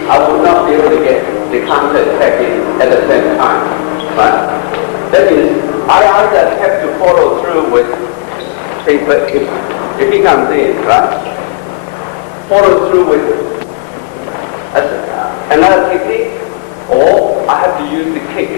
I will not be able to get the counter attack in at the same time. Right? That means I either have to follow through with, if he comes in, right? Follow through with another technique, or I have to use the kick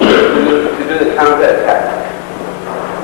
to do the counter attack.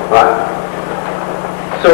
Right? So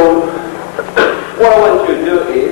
what I want you to do is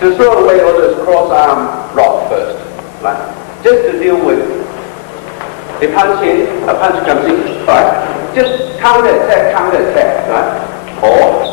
to throw away all those cross arm blocks first. Right? Just to deal with the punch in, a punch comes in, right? Just counter attack, right? Or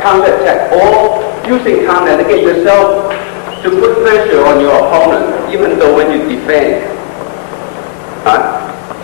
counter attack, or using counter to get yourself to put pressure on your opponent, even though when you defend. Right?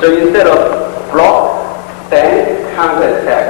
So instead of block, then counter attack,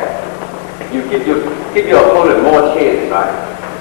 you give your opponent more chance, right?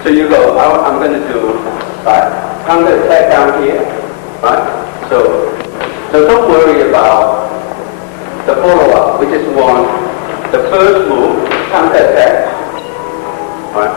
So you go, I'm going to do, right, counter attack down here, right? So don't worry about the follow-up. We just want the first move, counter attack. Right.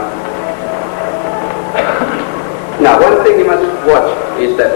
Now, one thing you must watch is that,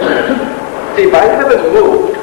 see, if I haven't moved,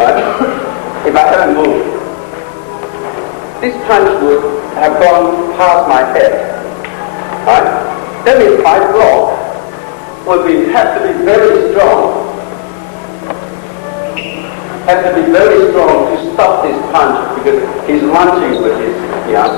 right? If I haven't moved, this punch would have gone past my head. Right? That means my block would have to be very strong. Have to be very strong to stop this punch because he's launching with his, yeah.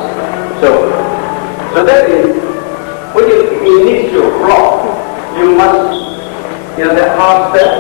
So that is, when you initial block, you must, that half step,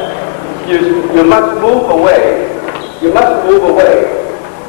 you must move away. You must move away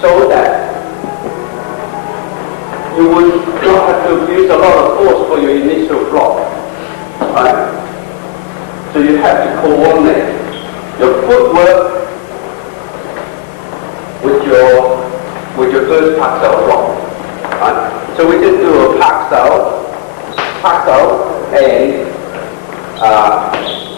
so that you will not have to use a lot of force for your initial block. Right? So you have to coordinate your footwork with your first pak sao block. Right? So we just do a pak sao,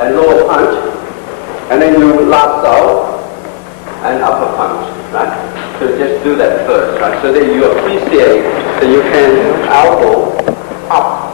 and lower punch, and then you last sao and upper punch. Right? So just do that first, right? So that you appreciate that you can elbow up.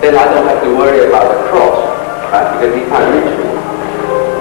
Then I don't have to worry about the cross, right? Because he can't reach me,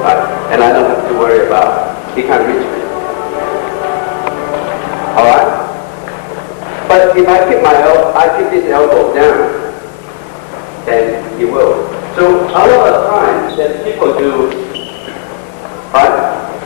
right? And I don't have to worry about he can't reach me. All right? But if I kick this elbow down, then he will. So a lot of times that people do, right?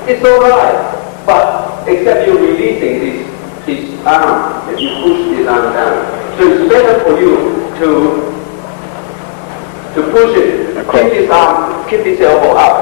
It's all right, but except you're releasing his arm, if you push his arm down. So it's better for you to push it, keep his elbow up.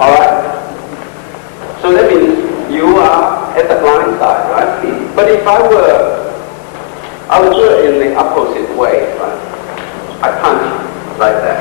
Alright? So that means you are at the blind side, right? But if I would do it in the opposite way, right? I punch like that.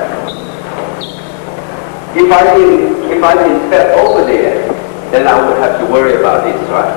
If I didn't step over there, then I would have to worry about this, right?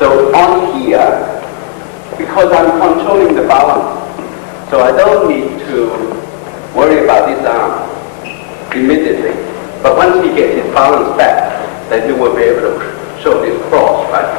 So on here, because I'm controlling the balance, so I don't need to worry about this arm immediately. But once he gets his balance back, then he will be able to show this cross, right?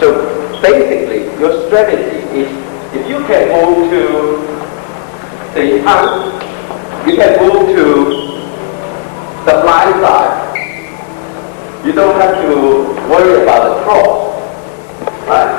So basically, your strategy is, if you can move to the punch, you can move to the blind side. You don't have to worry about the cross, right?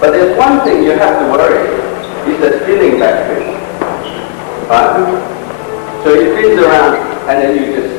But there's one thing you have to worry, is the spinning back spin, right? So he spins around, and then you just,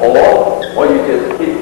or you just hit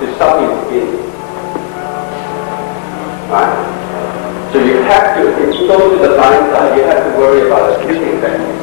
to stop him spin, right? So you have to, if you go to the blind side, you have to worry about the spinning back spin.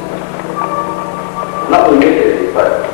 Not immediately, but,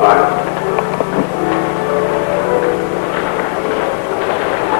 right?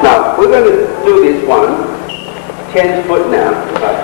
Now, we're going to do this one 10 foot now, right?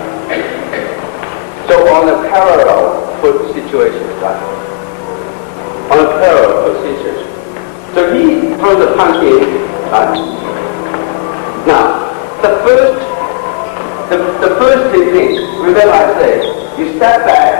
So on a parallel foot situation, right? On a parallel foot situation. So he throws the punch in, right? Now, the first technique, remember I said, you step back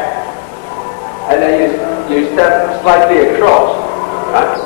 and then you step slightly across, right?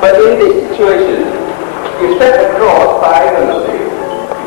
But in this situation, you step across diagonally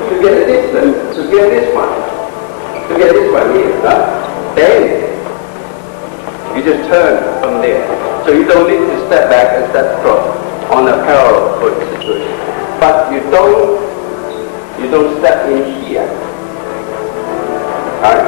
to get a distance, to get this one here, right? Then you just turn from there. So you don't need to step back and step across on a parallel foot situation. But you don't step in here. Alright?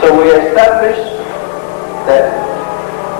So we established that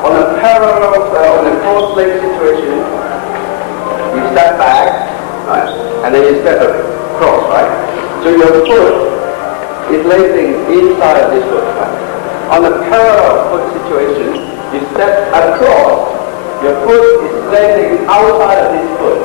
on a parallel, on a cross-leg situation, you step back, right? And then you step across, right? So your foot is landing inside of this foot, right? On a parallel foot situation, you step across, your foot is landing outside of this foot.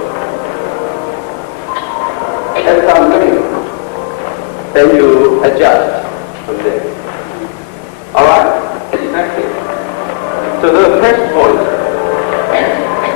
That's how I'm doing. Then you adjust from there. Alright? Exactly. So the press point.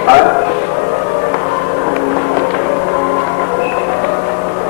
Alright?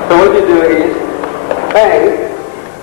So what you do is bang,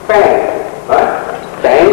bang, right? Bang.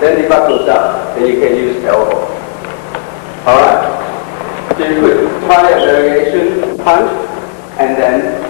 Then the butt goes up. Then you can use elbow. Alright? So you could try a variation punch and then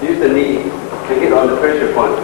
use the knee to hit on the pressure point.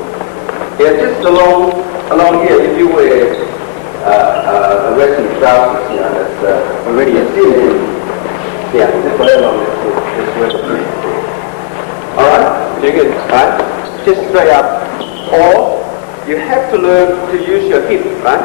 Yeah, just along here, if you wear a wrestling trousers, you know, that's already a ceiling. Yeah, just right along this where the pressure. Alright? So you can, right? Just straight up. Or you have to learn to use your hip, right?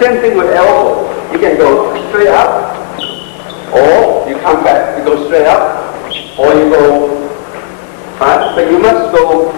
Same thing with elbow. You can go straight up, or you come back, you go straight up, or you go, right? But you must go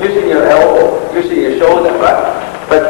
using your elbow, using your shoulder, right? But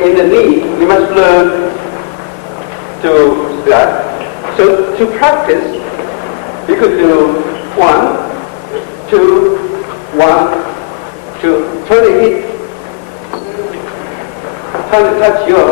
in the knee, you must learn to, right? So to practice, you could do 1, 2, 1, 2, turn the hip, turn to touch your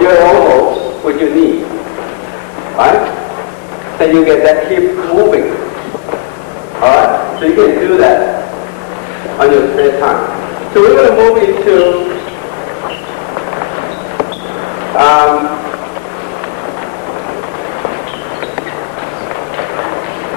elbow with your knee, right? Then you get that hip moving, alright? So you can do that on your spare time. So we're going to move into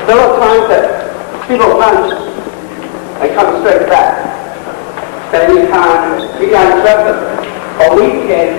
there are times that people punch and come straight back. Then you can't trap them. Or what we can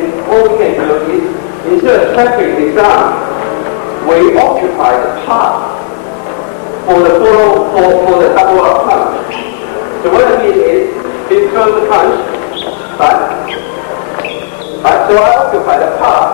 do is, instead of trapping the arm, we occupy the part for the double up punch. So what I mean is, you throw the punch, right? So I occupy the part,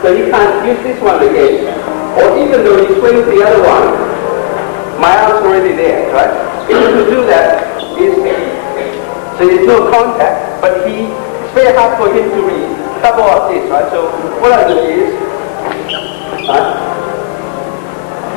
so you can't use this one again. Or even though you swing the other one, my arm's already there, right? If you do that, so there's no contact, but it's very hard for him to double up this, right? So what I do is,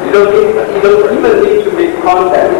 you don't even need to make contact. You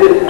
just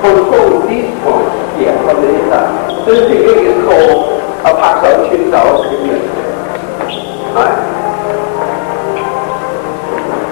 control these points here from the inside. So the technique is called a pak sao chin sao technique, right?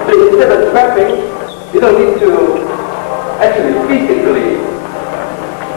So instead of trapping, you don't need to actually physically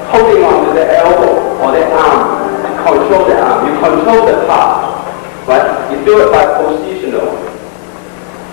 holding on to the elbow or the arm to control the arm. You control the part, right? You do it by positional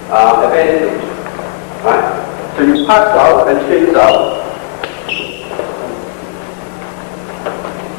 advantage, right? So you pass out and change out.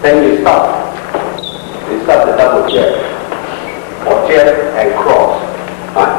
Then you stop. You start the double jab or jab and cross, right?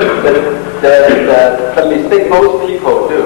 The mistake most people do,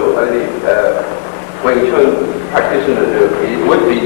Wing Chun practitioners do, it would be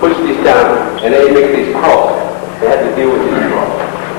push this down and then make this cross. They have to deal with this cross.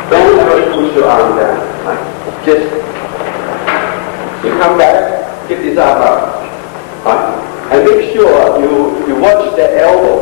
Don't ever push your arm down. Right? Just you come back, get this arm up, right? And make sure you watch the elbow.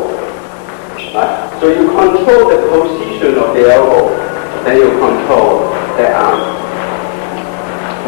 Right? So you control the position of the elbow, then you control the arm.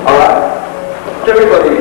Alright? everybody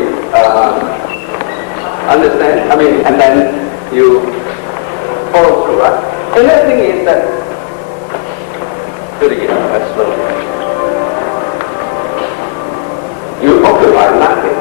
understand? I mean, and then you follow through, right? Another thing is that, do it again, that's slowly. You occupy nothing.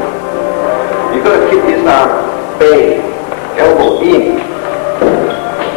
You got to keep this arm bent, elbow in,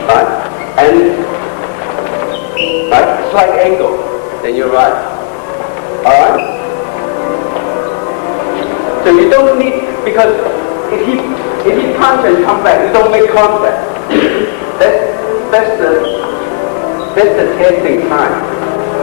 right? And right, slight angle, then you're right. All right. So you don't need, because if he punch and come back, you don't make contact. That's the testing time.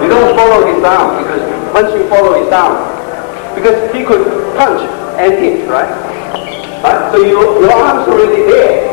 You don't follow his arm, because once you follow his arm, because he could punch and hit, right? Right? So your arm's already there,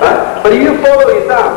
right? But if you follow his arm,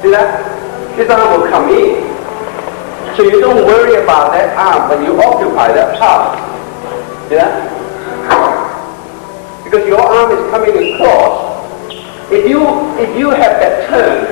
see that? His arm will come in. So you don't worry about that arm, but you occupy that part. See that? Because your arm is coming across. If you have that turn,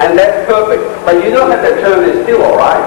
and that's perfect, but you don't have that turn, it's still alright.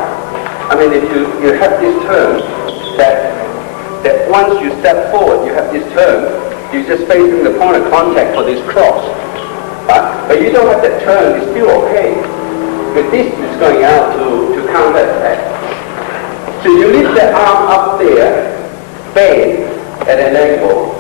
I mean, if you have this turn, that once you step forward, you have this turn, you're just facing the point of contact for this cross. But you don't have that turn, it's still okay. But this is going out to counter that. So you lift the arm up there, bend at an angle,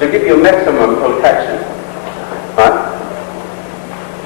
to give you maximum protection. Right?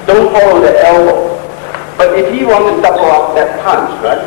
Don't follow the elbow. But if you want to double up that punch, right?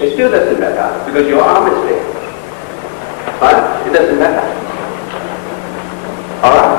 It still doesn't matter, because your arm is there. Right? It doesn't matter. Alright?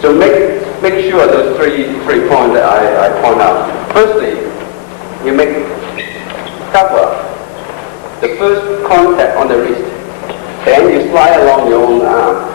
So make sure those three points that I point out. Firstly, you make cover the first contact on the wrist. Then you slide along your own arm.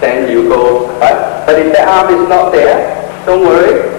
Then you go, right? But if the arm is not there, don't worry.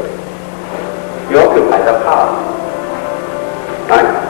You occupy the part. Right?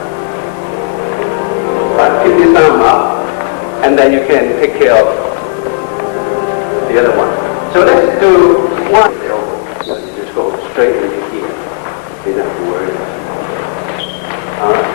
Right? Keep this arm up, and then you can take care of the other one. So let's do one elbow. You just go straight into here. You don't have to worry. Alright?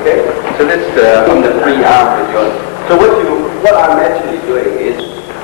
Okay? So that's from the free arm with yours. So what I'm actually doing is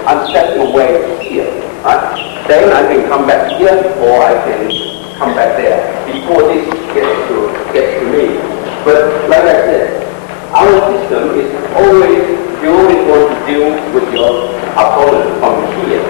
I'm stepping away here. Right? Then I can come back here, or I can come back there before this gets to me. But like I said, our system is always, you always want to deal with your opponent from here.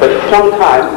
But sometimes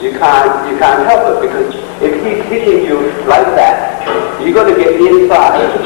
you can't help it, because if he's hitting you like that, you got to get inside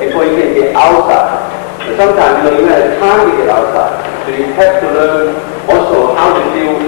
before you can get outside. And sometimes you have time to get outside, so you have to learn also how to deal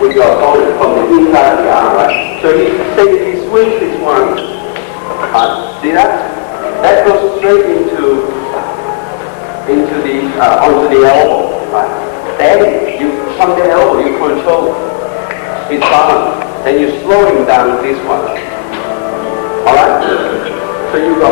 with your opponent from the inside of the arm, right? So he swings this one. See that? That goes straight into the onto the elbow. Right? Then you from the elbow you control his balance. Then you slow him down with this one. All right? So you go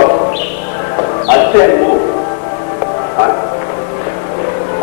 a 10 move. Right?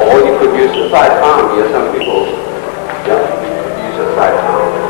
Or you could use the side arm here. Some people use the side arm.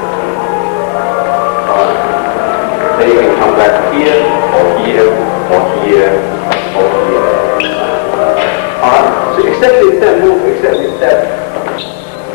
Then you can come back here, or here, or here, or here. Alright? So exactly that move, exactly that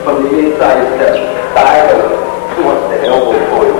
from the inside is that diagonal towards the elbow point.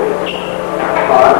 Alright?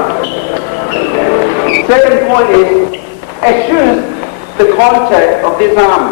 Second point is, as soon as the contact of this arm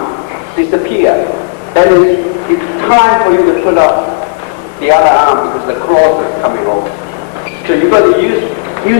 disappears, then it's time for you to put up the other arm, because the cross is coming over. So you've got to use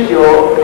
your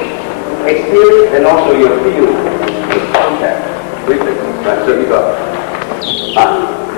experience and also your feel to contact with it. Right? So you got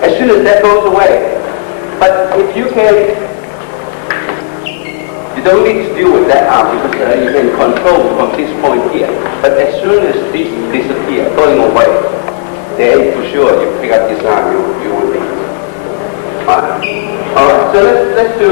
as soon as that goes away. But if you don't need to deal with that arm, because you can control from this point here. But as soon as this disappears, going away, then for sure you pick up this arm, you will be. Alright, so let's do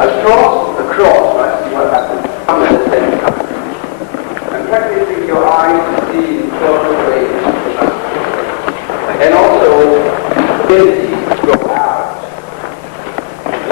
a cross, right? See what happens. Come at the same time. And practicing your eyes to see closer range. And also ability to go out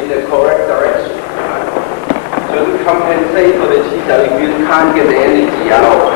in the correct direction. So to compensate for the cheetah, if you can't get the energy out,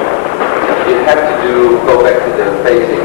you have to go back to the basic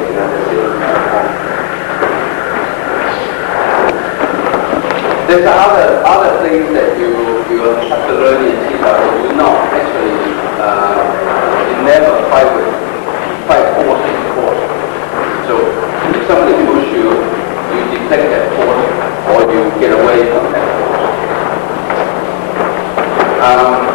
There's other things that you have to learn in Tita. You know, actually, you never fight force in force. So if somebody push you, you detect that force, or you get away from that force.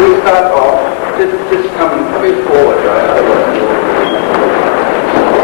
We start off just coming forward, right?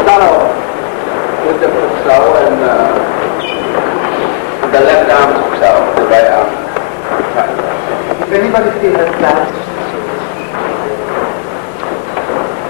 Start off with the futsal and the left arm futsal, the right arm. Right. If anybody still has that,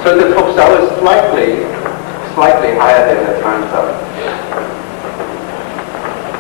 so the futsal is slightly higher than the transal.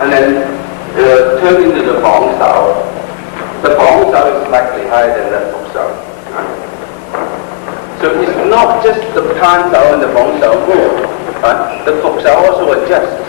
And then turn into the bong sao. The bong sao is slightly higher than the futsal. Right? So it's not just the transal and the bong sao move. Right? The futsal also adjusts.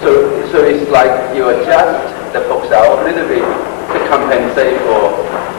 So it's like you adjust the futsal a little bit to compensate for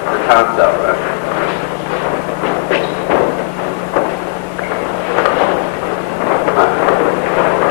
the transal. Right?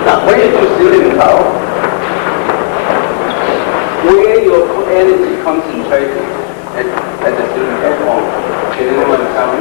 Now, when you do ceiling tao, where your energy concentrated at the ceiling tao, can anyone tell me?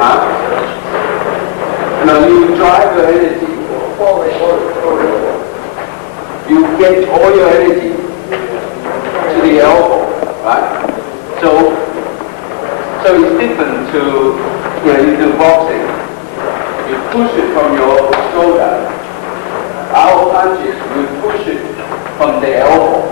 Huh? Now you drive your energy forward. You get all your energy to the elbow, right? So it's different to, you do boxing. You push it from your shoulder. Our punches, we push it from the elbow.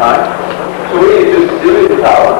Right? So when you do ceiling power,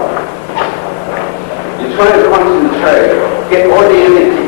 you try to concentrate, get all the energy,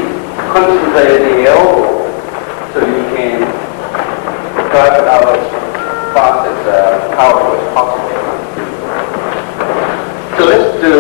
concentrate at the elbow, so you can drive it out as fast as powerful as possible. So let's do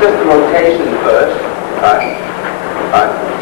just rotation first, right?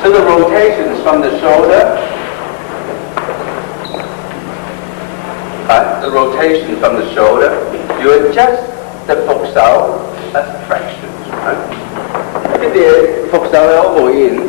So the rotation is from the shoulder, right? The rotation from the shoulder. You adjust the futsal as traction, right? Get the futsal elbow in,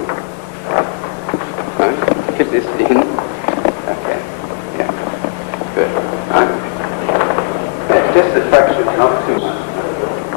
right? Get this in. Okay, yeah, good, right? Yeah, just the traction, not too much.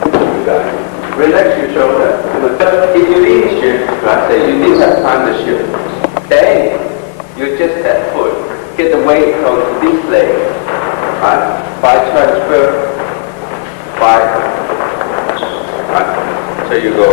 You got it. Relax your shoulder. If you didn't shift, right, say you didn't have time to shift, then you just that foot, get the weight onto this leg, right, by transfer, right. So you go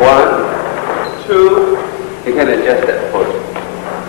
1, 2, you can adjust that foot.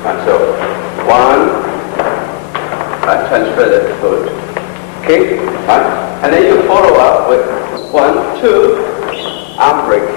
Right, so 1, right, transfer that foot. Okay, right, and then you follow up with 1, 2, arm break.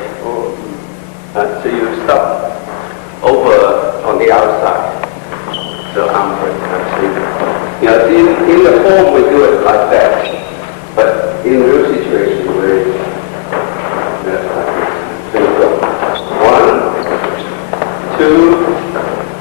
So you stop over on the outside. So arm break. In the form we do it like that, but in real situation we so you go 1, 2,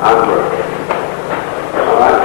arm break. All right.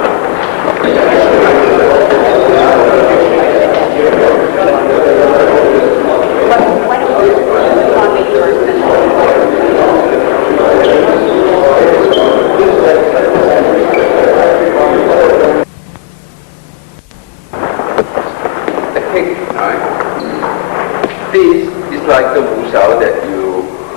This is like the wusao that you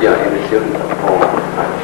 in the ceiling form. Right?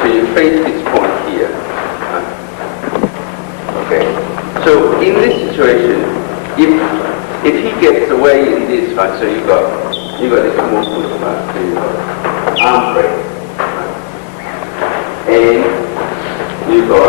So you face this point here. Right? Okay. So in this situation, if he gets away in this, right? So you got this movement, right? So you got arm break, right? And you got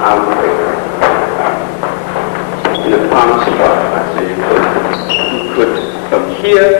arm break. In a palm strike, right? So you could from here,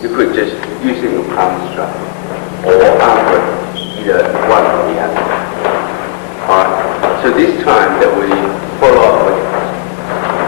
you could just using a palm strike or arm break, either one or the other. Alright. So this time that we follow up with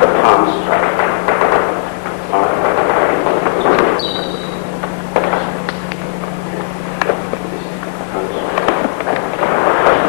the palm strike. Alright.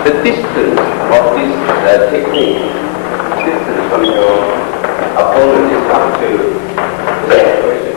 The distance of this technique, distance from your opponent is up to the situation.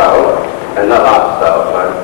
style and a last style, right?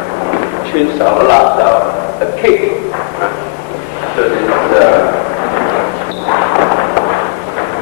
Cheung style, a last style, a kick. Right? So this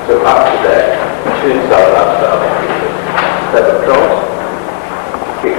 so after that, cheung style, last style, step across, kick.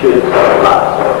Cheung style, last style.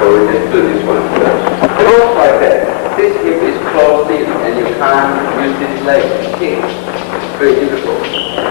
So we just do this one first. It looks like that. This hip is closed in and you can't use this leg to kick. It's very difficult.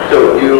So you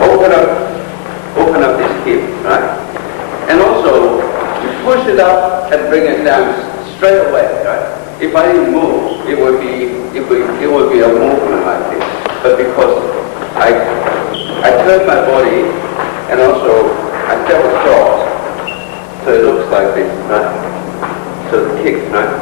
open up this hip, right? And also you push it up and bring it down straight away, right? If I didn't move, it would be a movement like this. But because I turn my body and also I step across, so it looks like this, right? So the kick, right?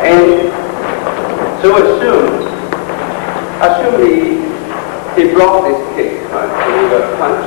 And so assume he blocked this kick, right? So you got punch,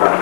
right?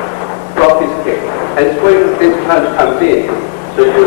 Block this kick. And when this punch comes in, so you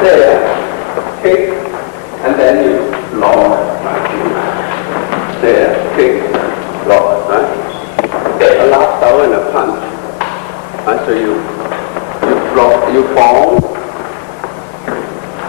there, kick, and then you block, right? There, kick, block, right? A last style and a punch. Right, so you block, you form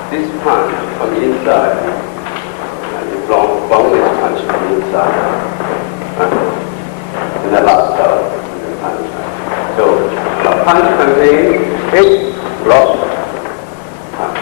this punch from the inside, and you form this punch from the inside, right? And the last style, and the punch. Right? So a punch comes in, hit, block, punch.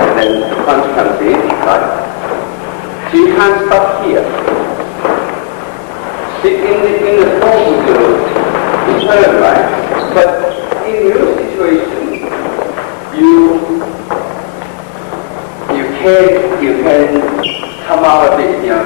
And then the punch comes in, right? So you can't stop here. In the form you turn, right? But in your situation, you can come out of it, you know.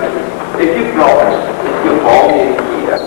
If you block, if you fall in here,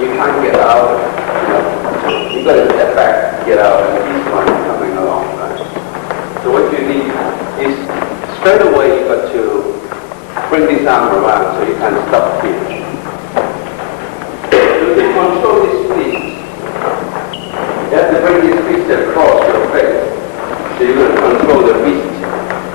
you can't get out, you know. You've got to step back, get out, and this one is coming along, right? So what you need is straight away you've got to bring this arm around so you can stop here. Control this fist. You have to bring this fist across your face. So you're going to control the fist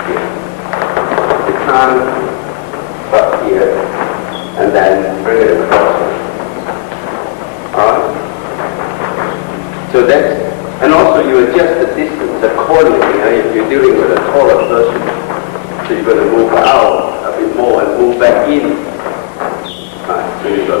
here. You can't stop here and then bring it across. Alright? So that's, and also you adjust the distance accordingly. You know, if you're dealing with a taller person, so you're going to move out a bit more and move back in. Right, so you've got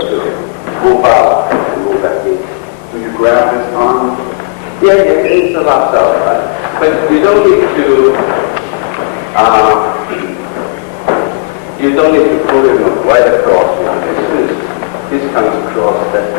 to move out and move back in. Do you grab this arm? Yeah, it's the last out, right? But you don't need to pull him right across. You know? As soon as this comes across, that's the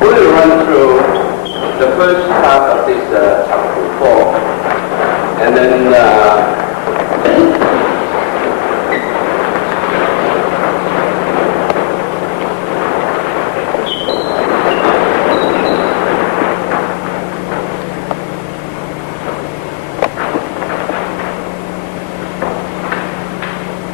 we're going to run through the first part of this form, and then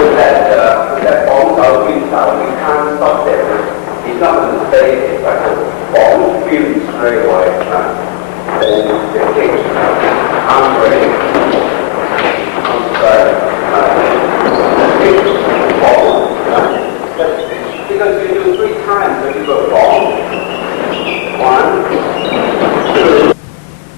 with that form, I'll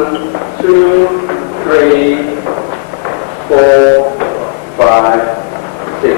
1, 2, 3, 4, 5, 6,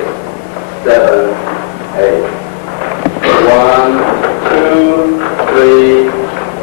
7, 8. 1, 2, 3,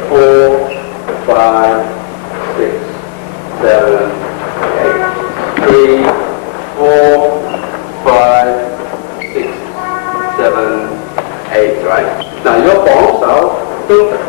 4, 5, 6, 7, 8. 3, 4, 5, 6, 7, 8, right? Now your bones are filtered.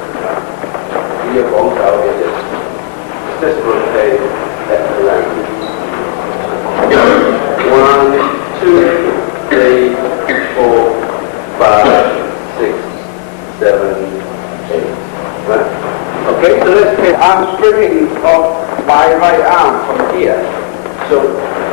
Your bones are just rotate that around. 1, 2, 3, 4, 5, 6, 7, 8. Right? Okay, so let's say I'm stripping off my right arm from here. So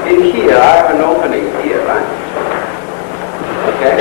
in here I have an opening here, right? Okay?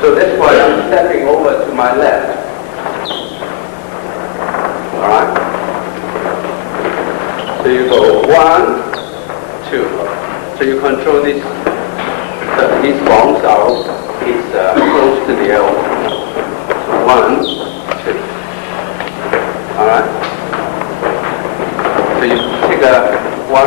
So that's why I'm stepping over to my left. Alright? So you go 1, 2. So you control this. These bones are close to the elbow. So 1, 2. Alright? So you take a 1,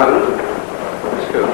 2.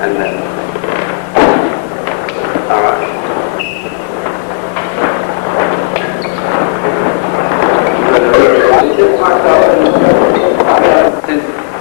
And then. Alright.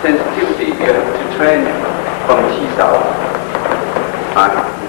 Sensitivity, you have to train from Qi-Sao.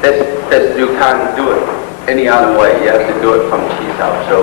That's you can't do it any other way. You have to do it from Qi-Sao. So,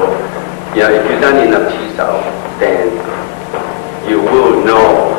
if you've done enough Qi-Sao, then you will know.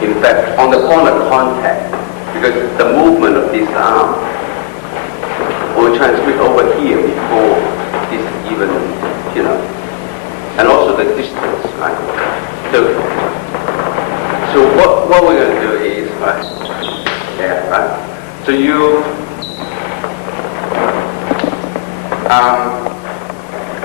In fact, on the point of contact, because the movement of this arm will transmit over here before this even, and also the distance, right? So what we're going to do is, right? Yeah, right. So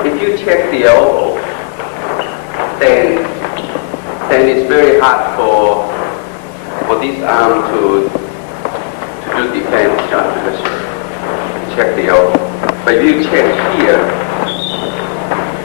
if you check the elbow, then it's very hard for this arm to do defense, because you check the elbow. But if you check here,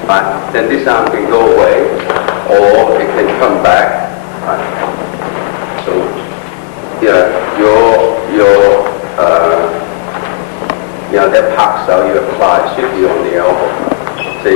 right, then this arm can go away, or it can come back. Right. So, that park cell you apply should be on the elbow. So,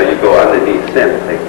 you go underneath, same thing.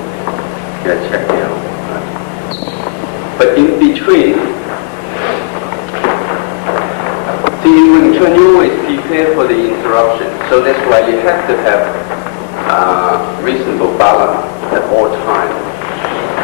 Check the elbow. Right. But in between, Wing Chun, you always prepare for the interruption. So that's why you have to have reasonable balance at all times.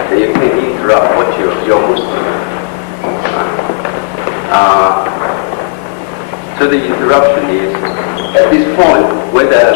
And you can interrupt what your movement. So the interruption is at this point whether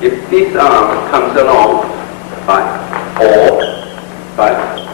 if this arm comes along, right,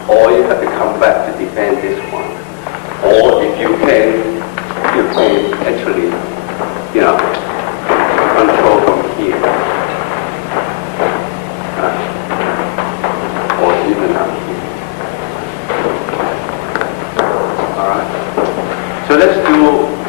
or you have to come back to defend this one, or if you can actually, control from here, or even up here. All right. So let's do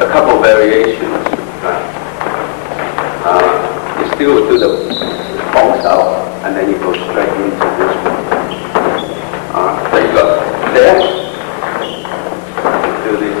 a couple variations. You still do the bounce out, and then you go straight into this one. So you got there. Do this.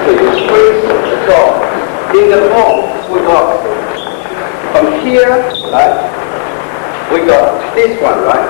So you squeeze the jaw. In the palm, we got from here, right? We got this one, right?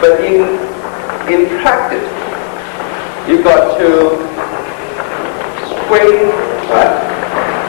But in practice, you got to swing, right?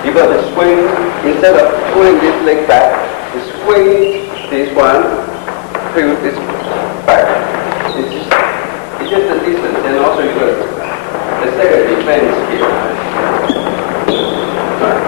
You got to swing, instead of pulling this leg back, you swing this one, pull this back. It's just the distance, and also you got the second defense here. Right.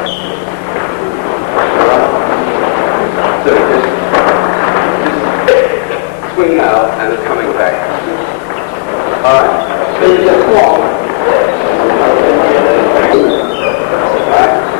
So just swing out and coming back. Alright, so you just walk.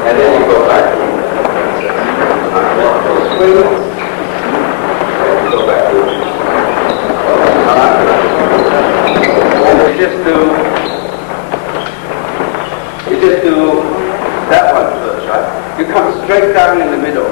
And then you go back. Swing. And go back. And you just do that one first, right? You come straight down in the middle.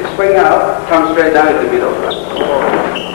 You swing out, come straight down in the middle. Right?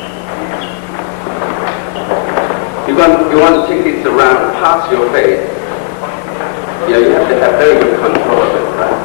you want to take this around past your face. You have to have very good control of it, right?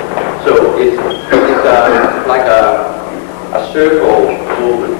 So it's like a circle movement.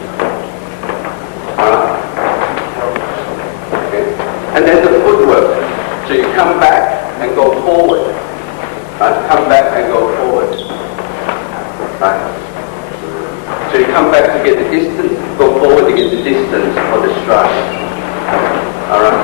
Alright? Okay. And then the footwork. So you come back and go forward. Right? Come back and go forward. Right? So you come back to get the distance, go forward to get the distance for the stride. Alright?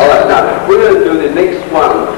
Alright, now we're going to do the next one.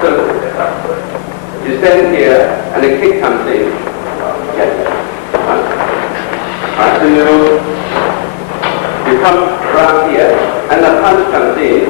So you stand here and the kick comes in. Okay. Alright, so you come around here and the punch comes in.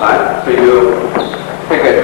Right? So you take it.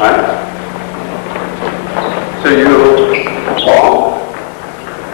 Right? So you fall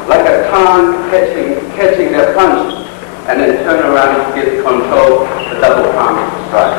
like a tongue catching that punch, and then turn around and get control the double palm strike.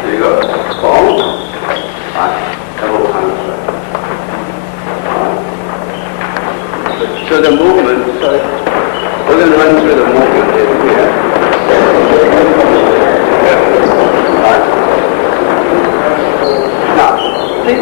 So you go fall, right? Double palm strike. Right? So the movement. So we're going to run through the movement in here. Right? Now, see,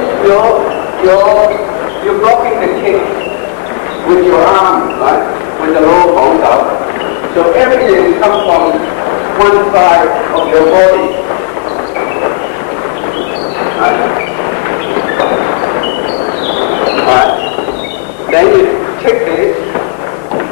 you're blocking the kick with your arm, right? With the lower bones out. So everything comes from one side of your body. Right? Right? Then you take this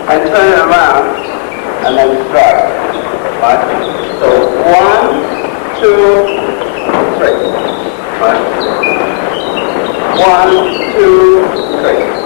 and turn it around and then strike. Right? So 1, 2, 3. Right? 1, 2, 3.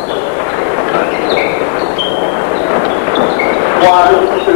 1, 2,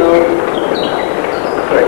3.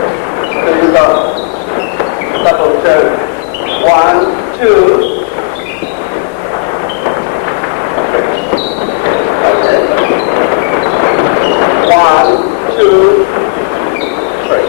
So you got double turn. 1, 2, 3. Okay. 1, 2, 3.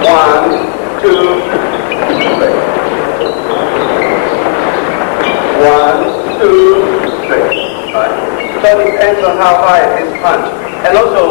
1, 2, 3. 1, 2, 3. Right. So it depends on how high this punch. And also,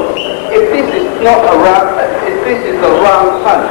if this is not a round, if this is a round punch,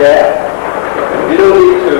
yeah, you don't need to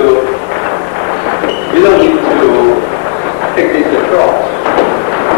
take this across.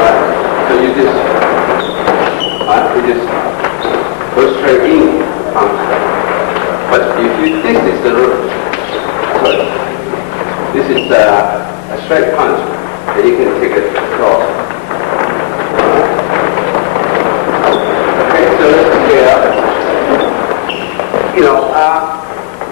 Right? So you just go straight in. But if this is a straight punch, then you can take it across. Okay, so here,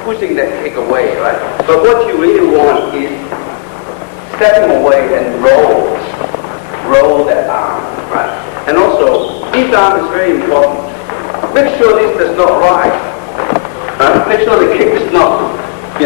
pushing that kick away, right? But what you really want is stepping away and roll that arm, right? And also, this arm is very important. Make sure this does not rise. Right? Make sure the kick is not, he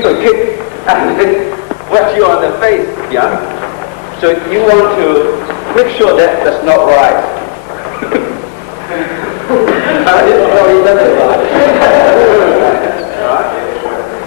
could kick and then whack you on the face, yeah? So you want to make sure that does not rise. Right?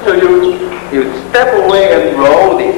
So you step away and roll this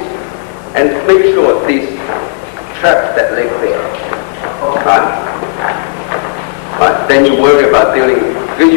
and make sure this traps that leg there. Right? Right? Then you worry about dealing, because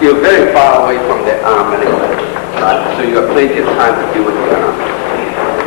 you're very far away from the arm anyway. Right? So you have plenty of time to deal with the arm.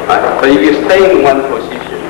Right? But if you stay in one position,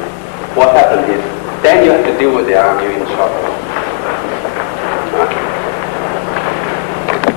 what happens is, then you have to deal with the arm, you're in trouble. Right?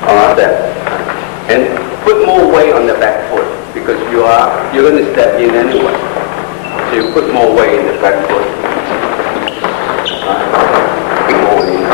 Alright then. And put more weight on the back foot, because you're going to step in anyway. So you put more weight in the back foot. Right? More in.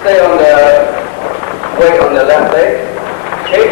Stay on the weight on the left leg. Okay.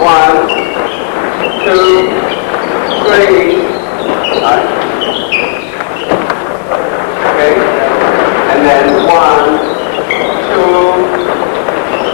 1, 2, 3. Right. Okay. And then 1, 2,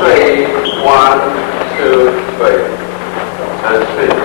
3. 1, 2, 3. And finish.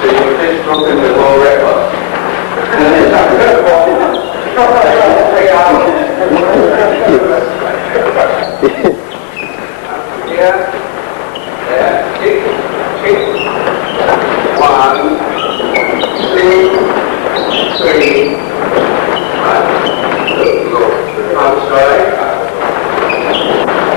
So you finish broken the lower record. And then take out.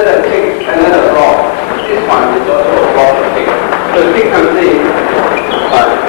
another kick, another block. This one is also a block kick. So the kick comes in,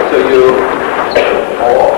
so you fall.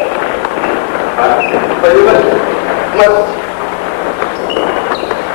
But you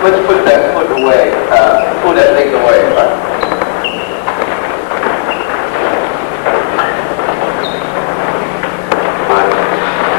must put that foot away, pull that leg away.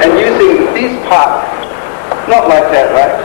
And using this part, not like that, right?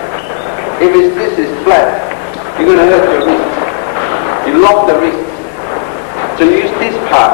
If this is flat, you're going to hurt your wrist. You lock the wrist. So use this part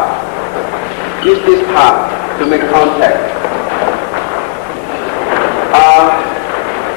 to make contact.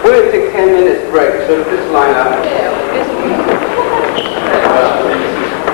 We'll take 10 minutes break, so just line up.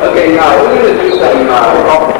Okay, now we're going to do some rock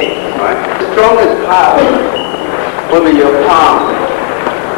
kick, right? The strongest part will be your palm.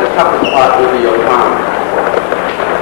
The toughest part will be your palm.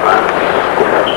Right?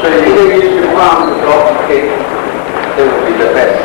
So if you can use your palm to block the kick, that will be the best.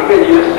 You can use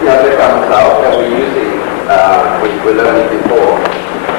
the thumbs out that we're using, we learned before.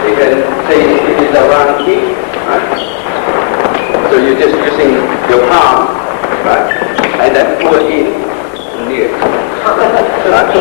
You can say it is a round kick, right? So you're just using your palm, right? And then pull it in near. Right?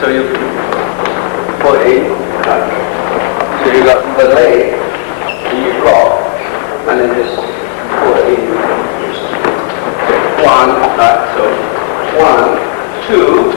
So you pull it in, right? So you got the leg, and you block, and then just pull it in. One, right? So 1, 2,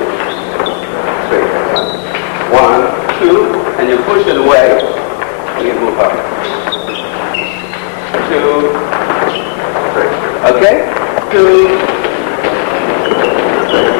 3. 1, 2, and you push it away, and you move up. 2, 3. Okay? 2, 3.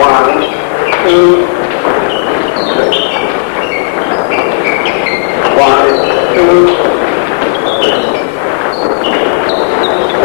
1, 2, 3. 1, 2,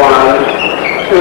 1, 2,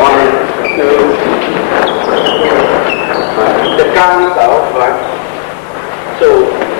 1, 2. The gun out, right? So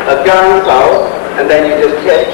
a gun out, and then you just catch.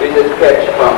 You just catch from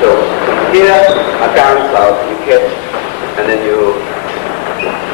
so from here, a gun out, you catch, and then you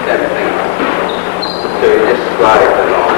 everything. So you just slide along.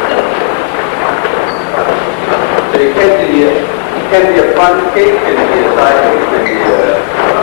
So you can be a front kick, can be a side kick, can be a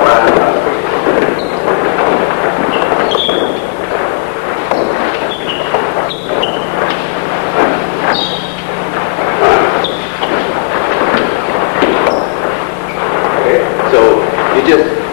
round.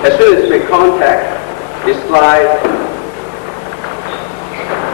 As soon as you make contact, you slide,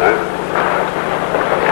right?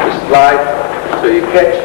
You slide, so you catch,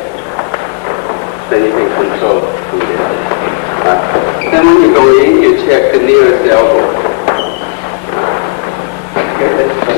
then you can control through there. Right? Then when you go in, you check the nearest elbow. Okay?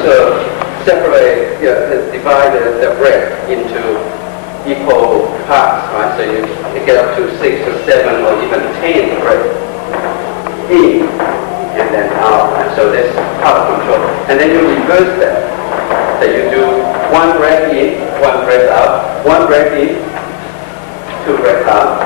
So separate, divide the breath into equal parts, right? So you get up to 6 or 7 or even 10 breaths. In and then out, and so that's out of control. And then you reverse that. So you do 1 breath in, 1 breath out, 1 breath in, 2 breaths out,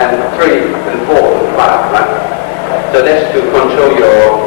and 3 and 4 and 5, right? So that's to control your,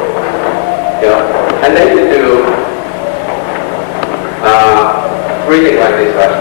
and then you do breathing like this, right?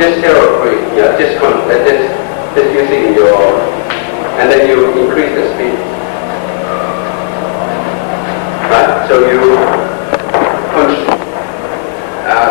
Just zero breathe, just using your. And then you increase the speed. Right? So you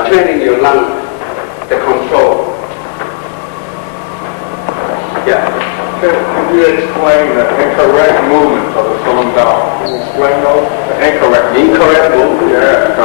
training your lung, the control. Yeah. Can you explain the incorrect movements of the sitting down? Can you explain those? The incorrect movement? Yeah.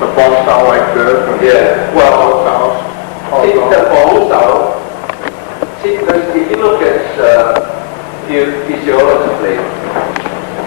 The ball sound like this. Yeah. Well, see the ball sound. See, if you look at physiologically,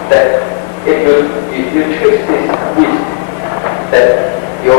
that if you twist this wrist, that your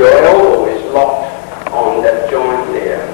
elbow is locked on that joint there.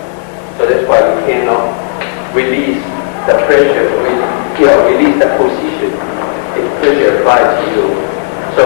So that's why you cannot release the pressure, release the position if pressure applies to you. So,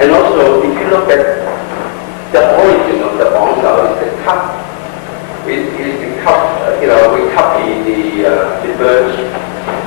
and also if you look at the origin of the bone cell, it's the cup. It is the cup, we copy the bird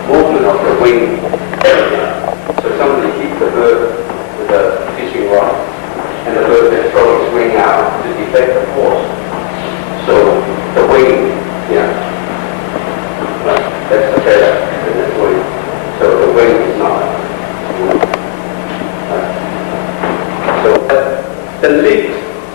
movement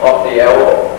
of the elbow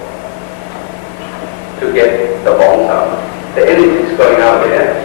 to get the bone out. The energy is going out there,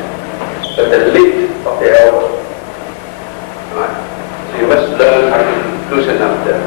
but the lift of the elbow. Right? So you must learn how to loosen up there.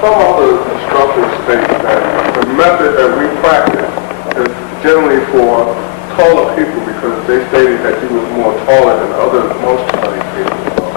Some of the instructors state that the method that we practice is generally for taller people because they stated that you was more taller than most of these people. So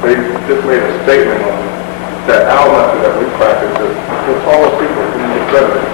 they just made a statement on that our method that we practice is for taller people who need better.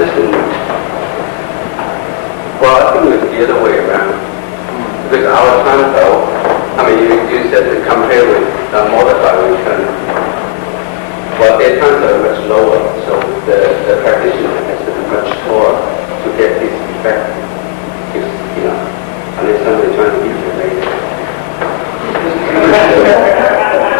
Listen, well, I think it's the other way around. Because our time though, I mean, you said to compare with modified return. Well, their times are much lower, so the practitioner has to be much taller to get this effect. Because, you know, unless somebody trying to beat you later.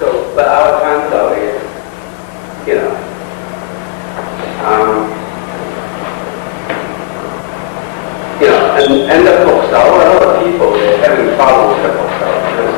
So, but our time though is, you know, and the folks a lot of people they're having trouble with the folks because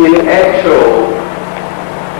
in actual,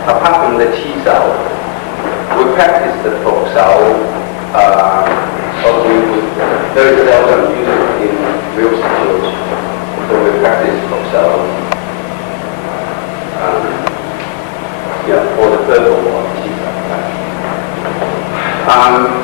apart from the chi sao, we practice the folk sao, but we would very seldom use it in real situations. So we practice folk sao, for the purpose of chi sao.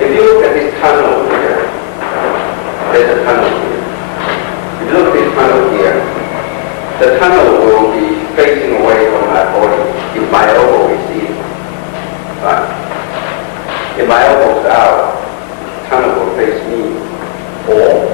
If you look at this tunnel here, there's a tunnel here. If you look at this tunnel here, the tunnel will be facing away from my body if my elbow is in. Right? If my elbow is out, the tunnel will face me. Or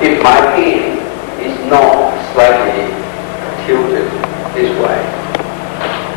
if my hand is not slightly tilted this way,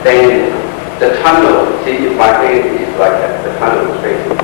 then the tunnel, see, if my hand is like that, the tunnel is facing me.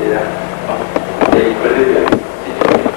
See that? The equilibrium situation.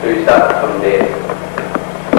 So you start from there.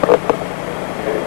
Okay.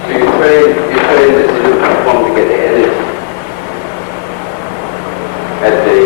So you train the zero form to get the energy at the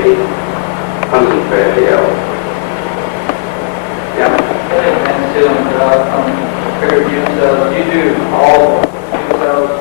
concentrate the elbow. Yeah. And still, you do all cells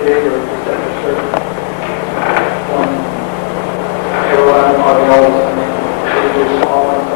big or just a certain one airline or the old, I mean, they do small ones.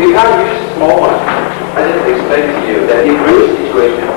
You can't use small ones. I just explained to you that in real situation,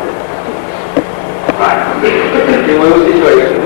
right? In real situation,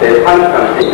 the punch comes in,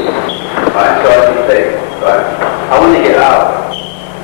right? So I can say, right? I want to get out.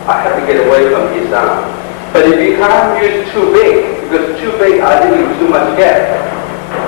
I have to get away from his arm. But if you can't use too big, because too big, I leave too much gap,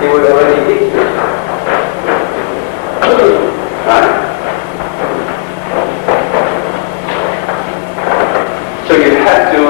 it would already hit you. Right? So you have to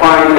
find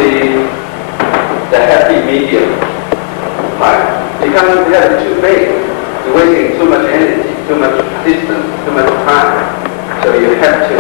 the happy medium. Right? You can't have it too big. You're wasting too much energy, too much distance, too much time. So you have to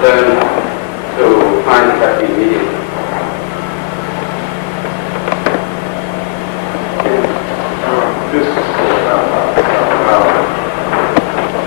learn to find the happy medium.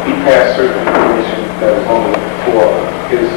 He passed certain information that was only for his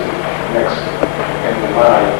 next in line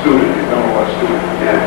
student, his number one student. And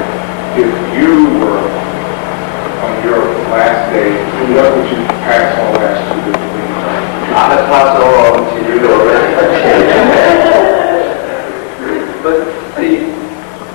if you were on your last day, what would you pass on last to the I have passed all on to you already. But see,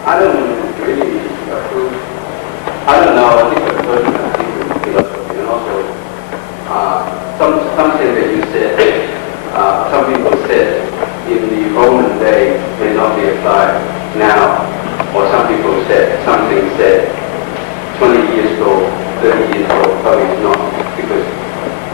I don't really approve. I don't know, I think the person, I think the philosophy, and also something that you said, some people said in the Roman day may not be applied now, or some people said, something said 20 years ago, 30 years ago, probably not, because,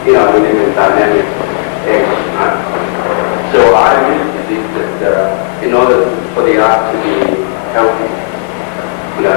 you know, we live in dynamic age, right? So I really believe that in order for the art to be healthy, you know,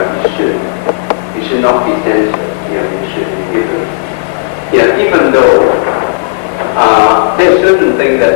you should not be censored, you know, you should be given. Yeah, even though there are certain things that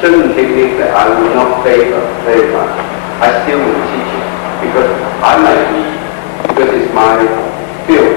certain techniques that I will not favor very much, I still will teach it because I might be, because field,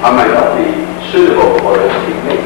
I might not be suitable for this technique.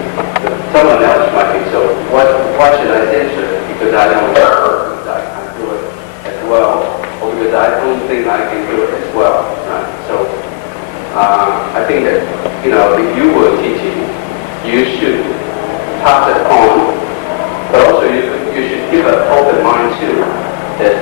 Someone else might be. So why should I censor it? Because I don't know because I can't do it as well, or because I don't think I can do it as well. Right? So I think that if you were teaching, you should pass it on, but also you should give an open mind too that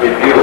review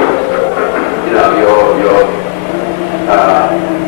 your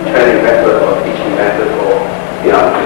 training method or teaching method or to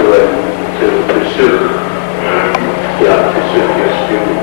suit your student.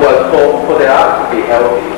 Well, for the art to be healthy,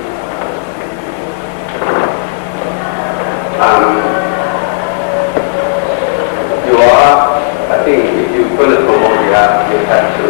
I think if you're going to promote the art, you have to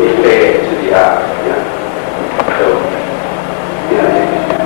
be fair to the art. So, if you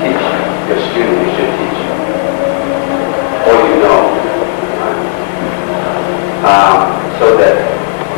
teach your student, you should teach all you know. So that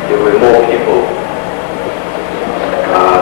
there will be more people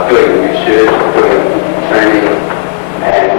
doing research, doing training, and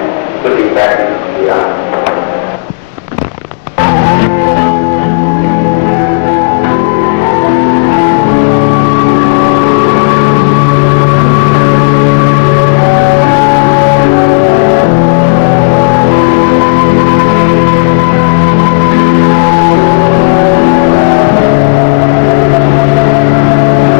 putting back into the art.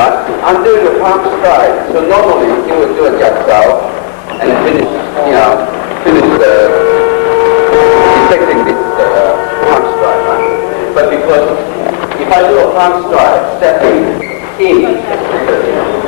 I'm doing a palm stride, so normally you would do a jab style and finish, effecting this palm stride. Right? But because if I do a palm stride, stepping in,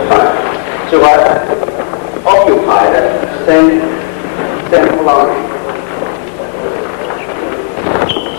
right? So I occupy that same line.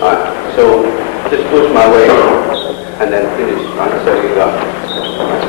Right? So just push my way and then finish. Right? So you got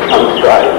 palm stride.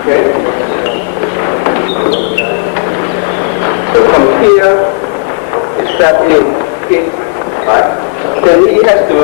Okay? So from here, you step in, hit, right? Then he has to,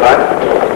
right?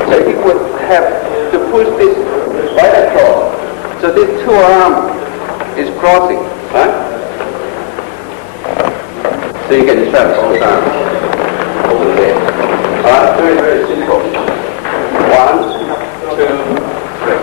So he would have to push this right across. So this two arm is crossing, right? So you can trap both arms over there. Alright, very, very simple. 1, 2, 3.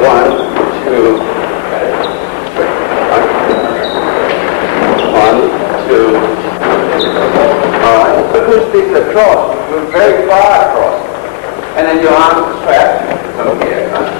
1, 2, 3. 1, 2. Alright, so push this across, move very far across. And then your arms trap from here. Right?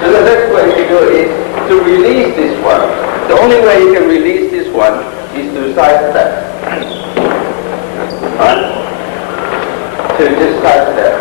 So the next way to do it is to release this one. The only way you can release this one is to side step. Right? So just side step.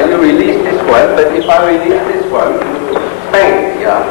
You release this one, but if I release this one, bang, yeah.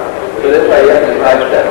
So that's why you have to side step.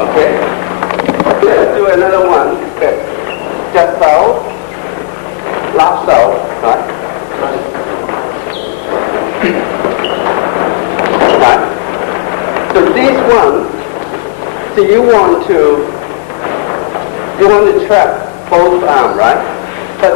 Okay? Let's do another one. Just out, last out, right? Right? So this one, so you want to trap both arms, right? But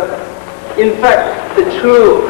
in fact, the truth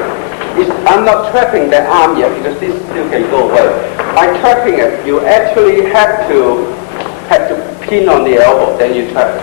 is I'm not trapping the arm yet because this still can go away. By trapping it, you actually have to pin on the elbow, then you trap it.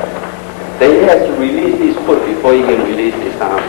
Then he has to release his foot before he can release his arm.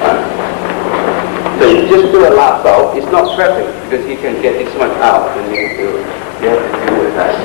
Right? So you just do a lasso. It's not trapping because he can get this one out, and you have to deal with that.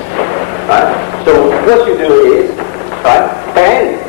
Right? So what you do is, right? Then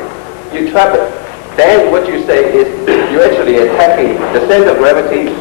you trap it. Then what you say is you're actually attacking the center of gravity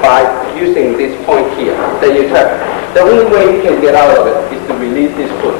by using this point here. Then you trap it. The only way he can get out of it is to release his foot.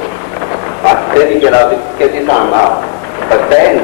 Right? Then you get his arm out. But then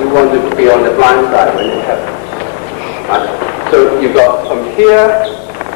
you want to be on the blind side when it happens. Right? So you got from here,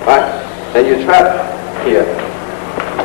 right? Then you trap here.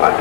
Right?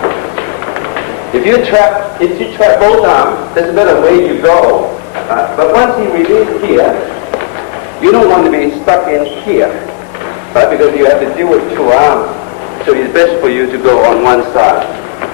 If you trap both arms, there's a better way to go. Right? But once you release here, you don't want to be stuck in here, right? Because you have to deal with two arms. So it's best for you to go on one side.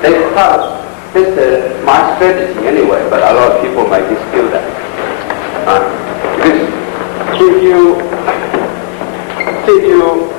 This is my strategy anyway, but a lot of people might dispute that. Because if you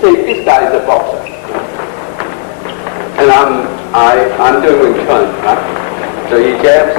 say this guy is a boxer, and I'm doing Wing Chun, right? So he jabs,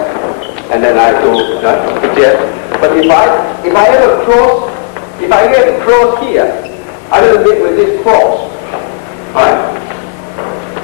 and then I do jab. But if I have a cross, if I get a cross here, I will meet with this cross, right?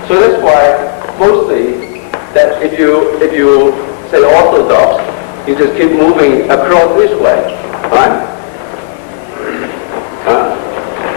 So that's why mostly that if you say orthodox, you just keep moving across this way, right?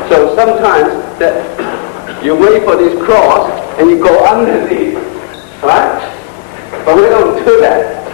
So sometimes that you wait for this cross and you go underneath, right? But we don't do that.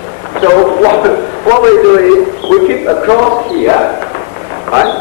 So what we do is we keep a cross here, right?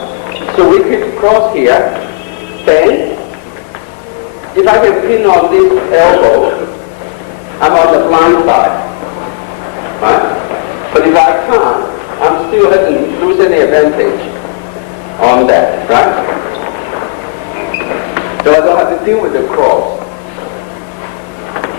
So we keep a cross here. Then, if I can pin on this elbow, I'm on the blind side, right? But if I can't, I'm still doesn't lose any advantage on that, right? So I don't have to deal with the cross,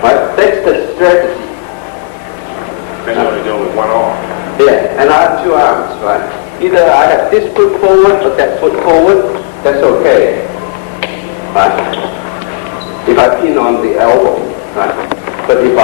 right? That's the strategy. Then you only do with one arm. Yeah, and I have two arms, right? Either I have this foot forward or that foot forward, that's okay, right? If I pin on the elbow, right? But if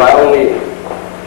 I only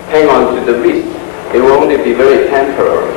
hang on to the wrist, it will only be very temporary.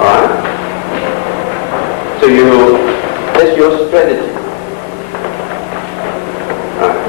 Alright? So that's your strategy. Alright.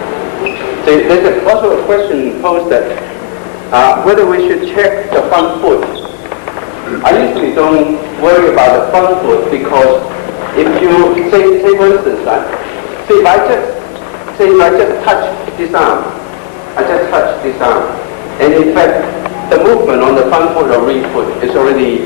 So there's also a question posed that whether we should check the front foot. I usually don't worry about the front foot because if you say for instance, say if I just touch this arm, and in fact the movement on the front foot or rear foot is already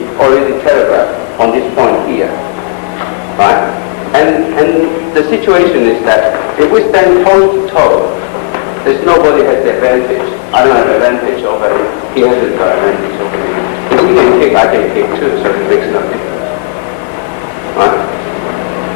telegraphed on this point here, right? And the situation is that if we stand toe to toe, there's nobody has the advantage. I don't have advantage over it. He hasn't got advantage over me. If he can kick, I can kick too, so it makes no difference. Right?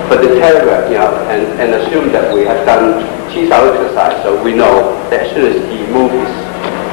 But the telegraph, and assume that we have done Qi-Sao exercise, so we know that as soon as he moves his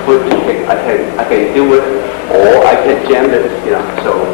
foot to kick, I can do it, or I can jam it, so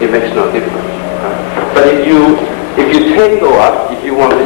it makes no difference. Right? But if you tango up, if you want to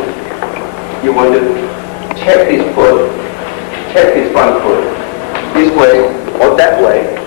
check this foot, check this front foot, this way or that way,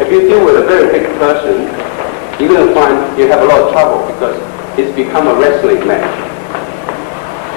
if you deal with a very big person, you're going to find you have a lot of trouble because it's become a wrestling match.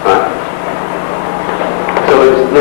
Right? So it's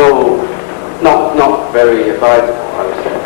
not very advisable, I would say.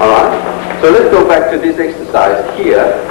Alright? So let's go back to this exercise here,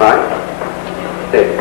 right? There.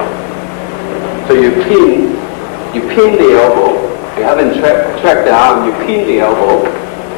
So you pin the elbow. You haven't tracked the arm, you pin the elbow,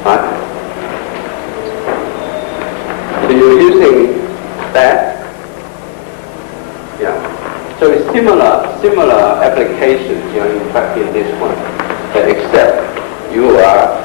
right? So you're using that. Yeah. So it's similar application, in fact in this one. But except you are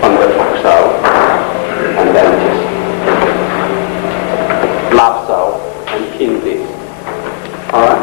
from the Sao and then just lap Sao and pin this. Alright?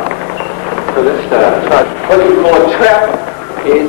So let's try. What you call trap is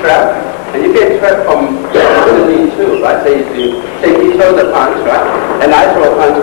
trap. And you get trap from underneath too, right? Say he throws the punch, right? And I throw a punch,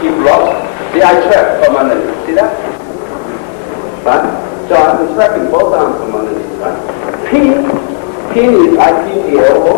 he blocks. See, I trap from underneath. See that? Right? So I'm trapping both arms from underneath, right? Pin is I pin the elbow.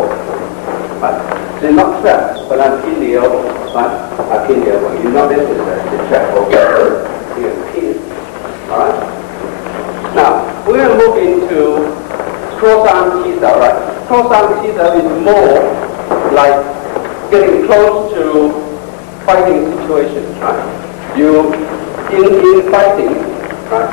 Right? They're not trapped, but I pin the elbow. Right? I pin the elbow. You're not necessary to trap both arms. You pin. Alright? Now, we're going to move into cross-arm Qi-Sao, right? Cross-arm Qi-Sao is more like getting close to fighting situations, right? You, in fighting, right?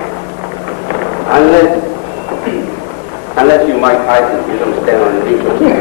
Unless you Mike Tyson, you don't stand on the neutral stand.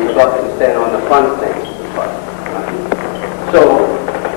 You've got to stand on the front stand. Right? So,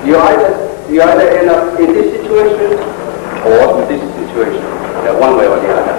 you either end up in this situation or this situation, one way or the other.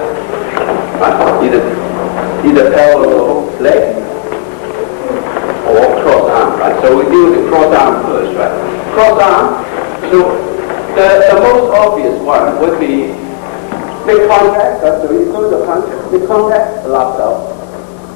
Right? Either parallel leg or cross arm, right? So we do the cross arm first, right? Cross arm, so the most obvious one would be make contact, right? So you throw the punch, make contact, lap out,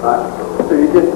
right? So you just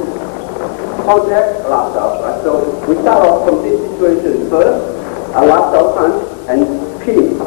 contact, lap out, right? So we start off from this situation first, a lap out punch and pin.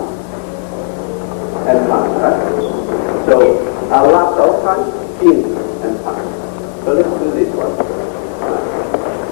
And punch, right? So a lap out punch, pin, and punch. So let's do this one.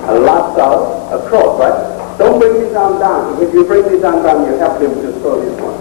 A lap out, across, right? Don't bring this arm down. If you bring this arm down, you help him to throw this one.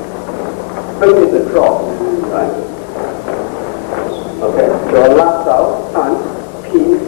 Bring this across, right? Okay. So a lap out, punch, pin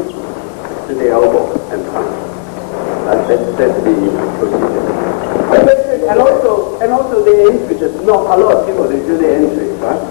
to the elbow, and punch. That's the procedure. And also the entry, just not a lot of people, they do the entry, right?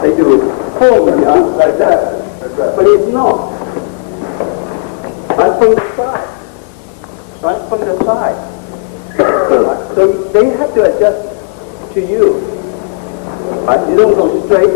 They do home, like that. But it's not. Right from the side. Right from the side. Right? So they have to adjust to you. Right? You don't go straight,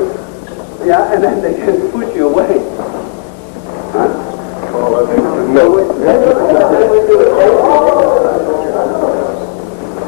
and then they can push you away. Right?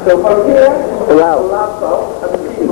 So from here, the lap out and the feet,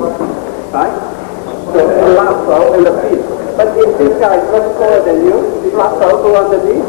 right? So the lap out and the feet. But if this guy is much taller than you, the lap out go underneath,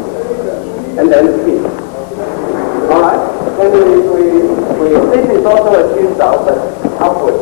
and then the feet. All right? Then this is also a Qi-Sao, but upward.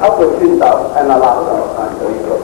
Upward Qi-Sao and a lap out. Right? So you go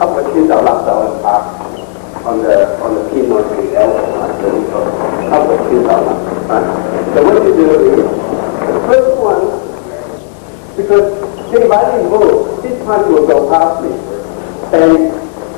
upward Qi-Sao, lap out, and park on the pin or the elbow. Right? So you go upward Qi-Sao, right? So what you do is, the first one, because if I didn't move, this punch will go past me. And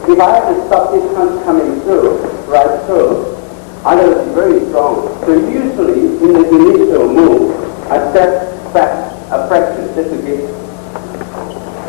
if I have to stop this punch coming through, right through, I got to be very strong. So usually in the initial move, I step back a fraction just to give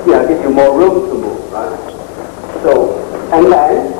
you more room to move, right? So, and then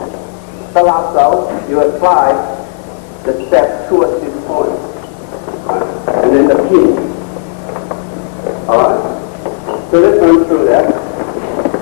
the last out, you apply the step towards this point, right? And then the pinch. All right. So let's run through that.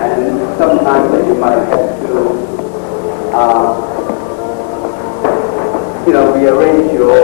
And sometimes you might have to, rearrange your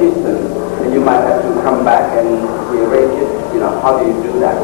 distance, and you might have to come back and rearrange it. How do you do that?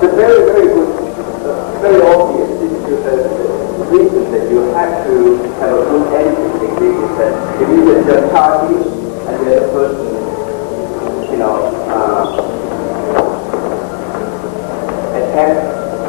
The very, very good, very obvious reason that you have to have a good entry technique is that if you just target and the other person,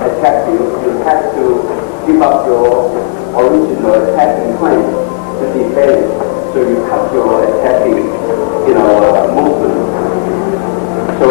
attack you, you have to give up your original attacking plan to defend, so you cut your attacking, movement. So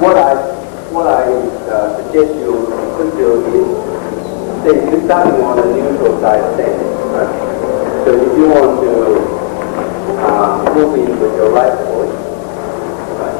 what I suggest you could do is, say you're starting on a neutral side stance, right? So if you want to move in with your right foot, right?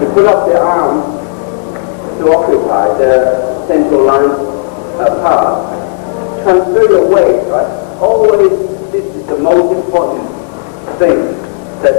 You put up the arm to occupy the central line part. Transfer your weight, right? Always, this is the most important thing, that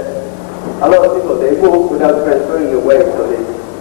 a lot of people, they move without transferring your weight, so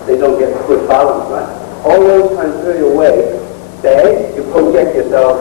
they don't get good balance, right? Always transfer your weight. Then you project yourself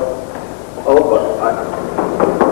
over, right?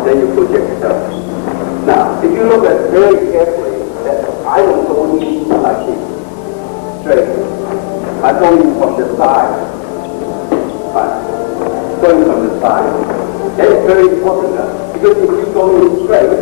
Then you project yourself. Now, if you look at it very carefully, that I don't go in like this, straight. I go in from the side. Right. Going from the side. That's very important, because if you go in straight,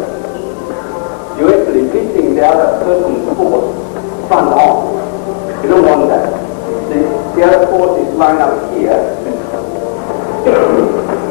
you're actually hitting the other person's force front on. You don't want that. The other force is lined up here.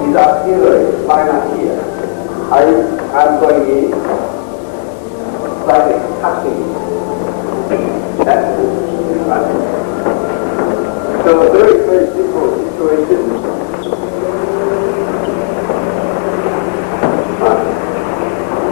His artillery is lined up here. I'm going in, slightly touching. That's it. Right? So a very, very simple situation.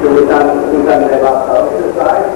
So we've done the last exercise.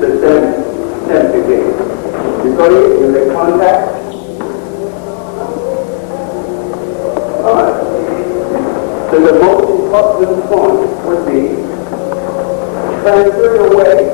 The same degree. You got it, you make contact. Alright. So the most important point would be transfer your weight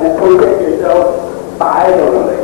and project yourself diagonally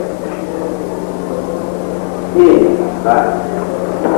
in, right?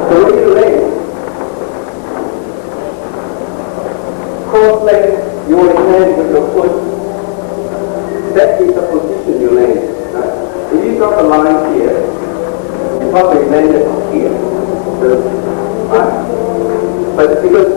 So when you land, cross leg, you will land with your foot. That is the position you land, right? If you drop a line here, you probably land it here, right? But because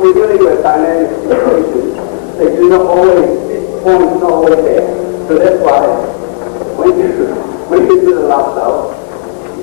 we're dealing with dynamic situations, they do not always, this point is not always there. So that's why when you do the last out,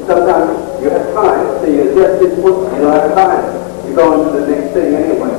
sometimes you have time, so you adjust this foot, you don't have time. You go into the next thing anyway.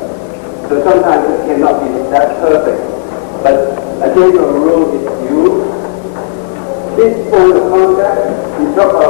So sometimes it cannot be that perfect. But a general rule is this point of contact, you drop a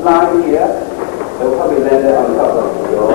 line here, they'll probably land it on top of your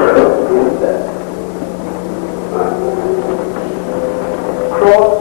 instep. Cross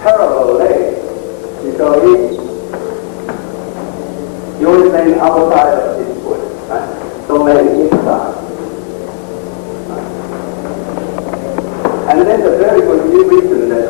parallel leg. You go in, you always land outside of this foot, right? Don't land inside. Right? And then the very good reason that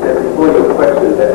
before your question that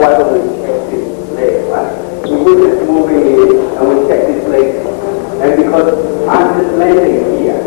why don't we check this leg, right? We were just moving in and we check this leg, and because I'm just landing here,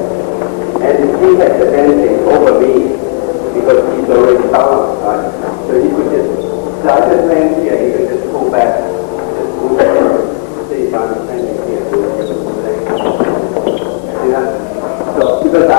and he has advantage over me because he's already balanced, right? So he could so I just land here, he could just pull back, See if I'm standing here, So because I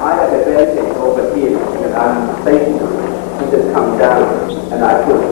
have advantage over here, because I'm facing him, he just come down, and I could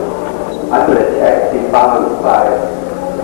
attack the balanced side.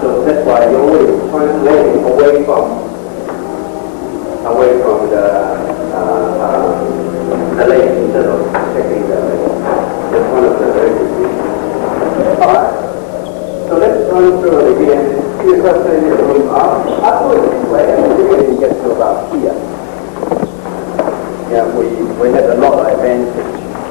So that's why you always translate away from the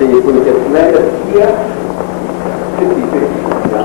So if we just land it here, 50-50. Yeah?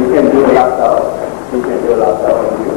You can do left out, you can do left out on you.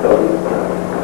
So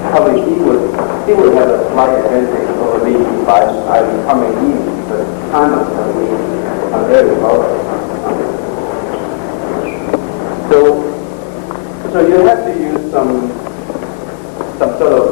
probably he would have a slight advantage over me by coming in because time of me are very low. So you have to use some sort of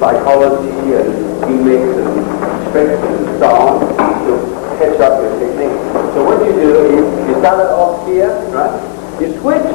psychology and gimmicks and tricks and so on to catch up your technique. So what you do is you start it off here, right? You switch,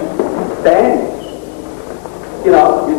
then you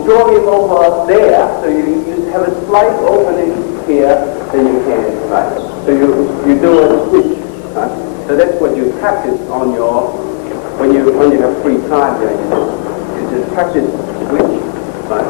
draw him over there, so you have a slight opening here, then you can, right? So you do a switch, right? So that's what you practice on your, when you have free time, you just practice switch, right?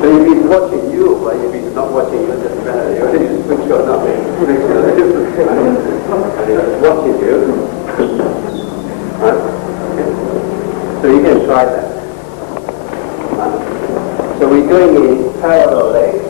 So if he's watching you, but if he's not watching you, it doesn't matter. You switch or not. Watching you. Right? So you can try that. Right? So we're doing it parallel legs.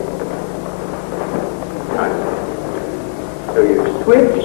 Right? So you switch.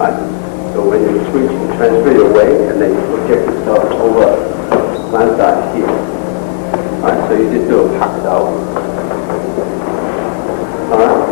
Right? So when you switch, you transfer your weight and then you project yourself over one side here. Right? So you just do a packed out. Alright?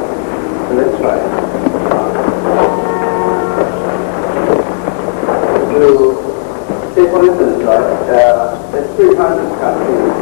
So let's try it. Say for instance, right, there's 300 countries,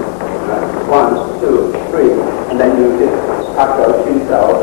right? 1, 2, 3, and then you just pack out 2 cells,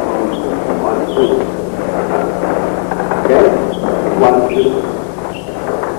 1, 2. Okay? 1, 2.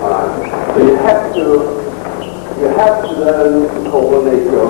Alright. So you have to learn to coordinate your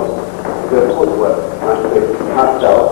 footwork. Right? So pack out,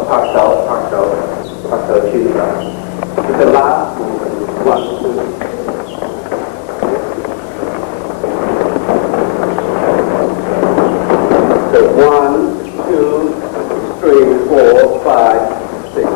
2 cells. So the last movement is 1, 2. So 1, 2, 3, 4, 5, 6.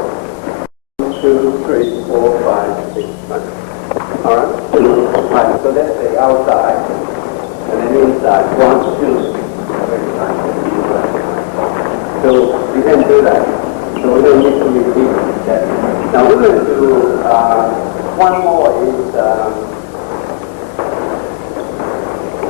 2, 3, 4, 5, 6. Right? Alright? Right. So that's the outside. And then inside. 1, 2. So you can do that. So we don't need to repeat that. Now we're going to do one more is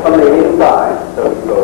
from the inside. So we go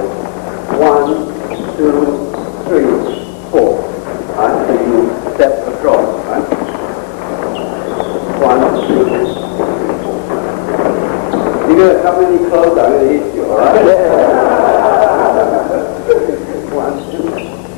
1, 2, 3, 4. Right? So you step across. Right? 1, 2, 3, 4. You're going to come any closer, I'm going to hit you, alright? 1, 2,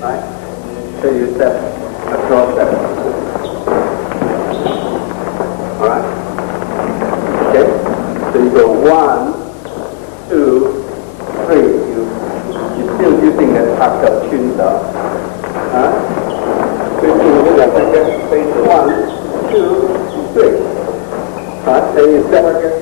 right? So you step across that. Alright? Okay? So you go 1, 2, 3. You're still using that tactile chin down. Alright? So you do that again. 1, 2, 3. Alright? Then you step again.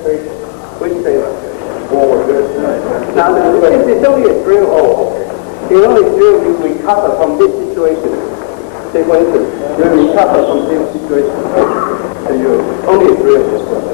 Which way? Forward. Now, it's only a drill. Oh, okay. The only drill you recover from this situation. Say, for instance, you recover from this situation. So you only a drill this one.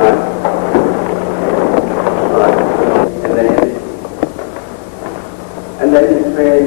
Right? Alright. And then you train,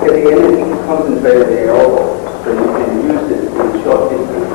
getting energy concentrated in the elbow. So you can use it in short distance.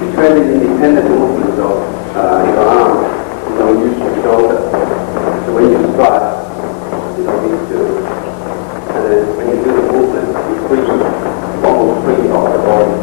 You train the independent movement of your arm. You don't use your shoulder. So when you squat, you don't need to. And then when you do the movement, you free, almost free off the body.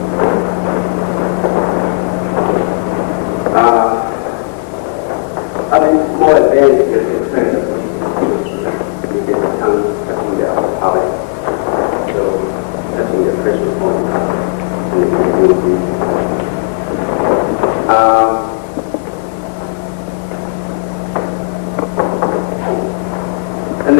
I mean, it's more advanced because you train the you get the tongue touching the upper palate. So touching the pressure point. And you can do it.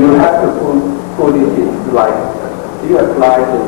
you have to put it in like, do you apply to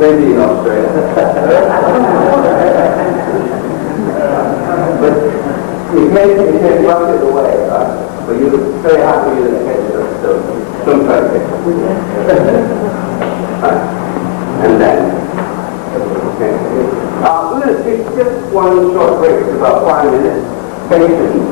maybe in Australia? But it can run it away, right? But it's very hard for you to catch it, so don't try to catch it. Right? And then, okay. We're going to take just one short break, about 5 minutes. Patience.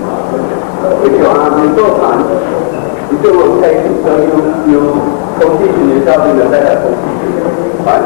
With your arms in both hands, you do rotation, so you position yourself in a better position, right?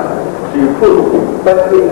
So you push, but if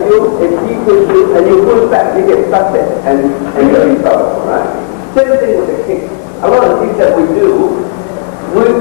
he pushes you and you push back, you get stuck there and you're in trouble, right? Same thing with the kick. A lot of things that we do,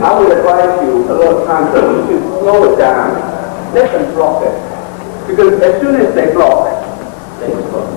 I would advise you a lot of times that you should slow it down, let them block it, because as soon as they block, they will block.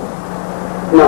No.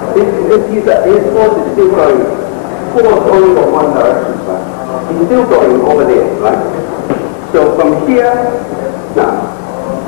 His force is still going forward only from one direction, right? It's still going over there, right? So from here, now,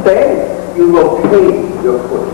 then you rotate your foot.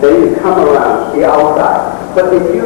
Then you come around the outside. But if you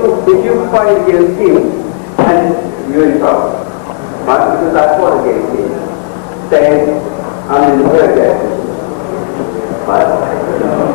fight against him, and you're in trouble, right? Because I fought against him, then I'm in the very bad position, right?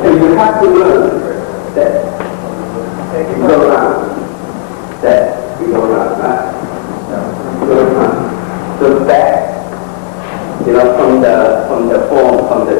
So you have to learn that. You go around. That. You go around. Right? Go around. So that, from the form, from the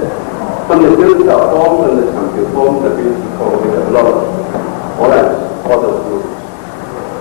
beautiful form, from the form, the beautiful with a lot of all those groups.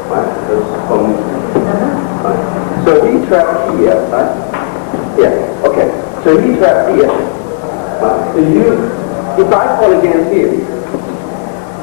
Right? Those forms. Right? So he trapped here, right? Yeah. Okay. So he trapped here. Right? So if I fall against him,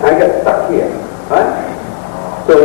I get stuck here. Right? So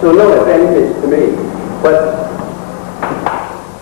no advantage to me, but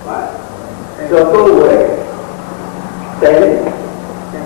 right? So go away, then,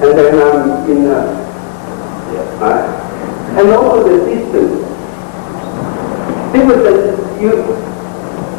and then I'm in, right? And also the distance.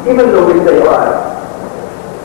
Even though we say, right,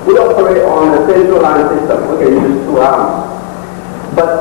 we operate on a central line system, we can use 2 arms, but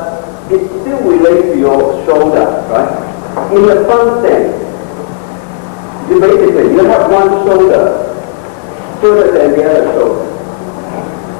it still relates to your shoulder, right? In the front stand, you have one shoulder further than the other shoulder,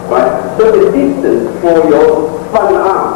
right? So the distance for your front arm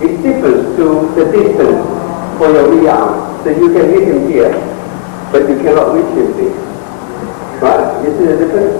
is different to the distance for your rear arm. So you can hit him here, but you cannot reach him there, right? You see the difference?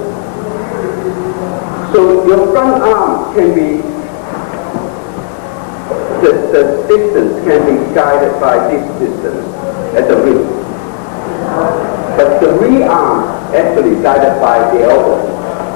So your front arm can be the distance can be guided by this distance at the wrist. But the rear arm actually guided by the elbow.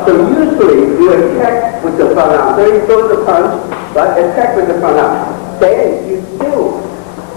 So usually you attack with the front arm. So you throw the punch, right? Attack with the front arm. Then you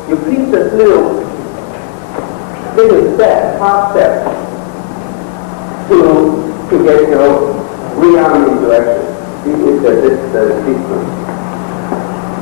keep the little step, half step to get your rear arm into action. This is the distance.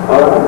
All right.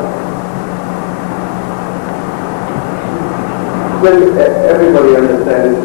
Well, everybody understands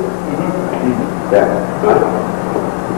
that, right?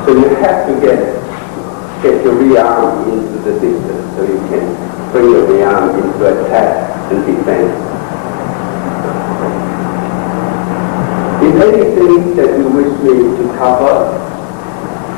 So you have to get your rear arm into the distance so you can bring your rear arm into attack and defense. Is anything that you wish me to cover,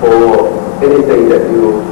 or anything that you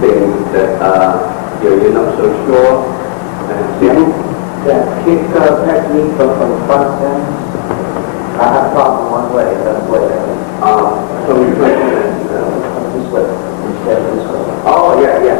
think that you're not so sure? That kick technique from front stand, I have a problem one way, that's way. So you this way, instead of this way. Oh, yeah.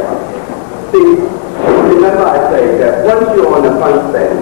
See, remember I say that once you're on the front stand,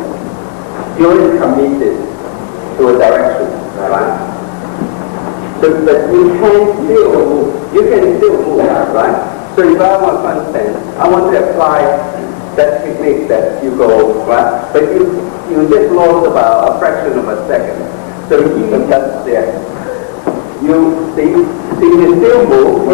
you're already committed to a direction, right? So that you can still move, right? So if I'm on front stand, I want to apply that technique that you go, right? But you just lost about a fraction of a second. So you can just there. You still move.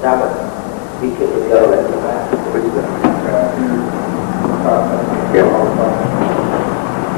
That was, we could go like that.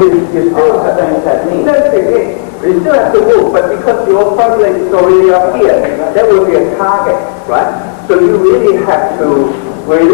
You still have technique. That's technique. You still have to move, but because your front leg is already up here, that will be a target, right? So you really have to bring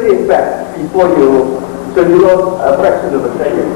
this back before so you lost a fraction of a second.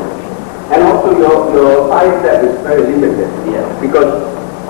And also your side step is very limited. Yeah. Because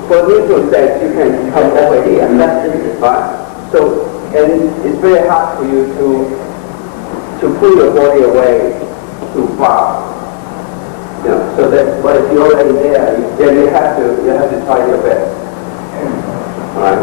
for neutral steps, you can come over here. Right? So, and it's very hard for you to pull your body away too far. You know, so that, but if you're already there, then you have to try your best. All right.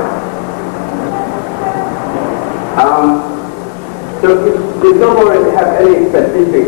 So if you don't already have any specific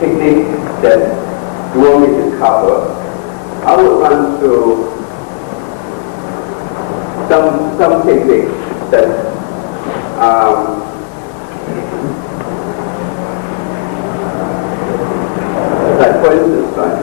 technique that you want me to cover, I will run through some techniques that like for instance, right,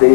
the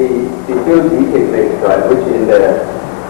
beauty technique, right, which in the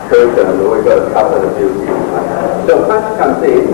curtain we're going to cover the beauty. Right? So punch comes in,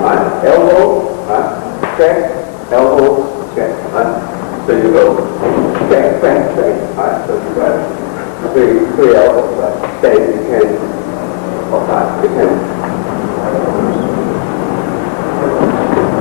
right, elbow, right, check, elbow, check, right. So you go check, check, check, right. So you got three elbows, right. Then you can, right, you can,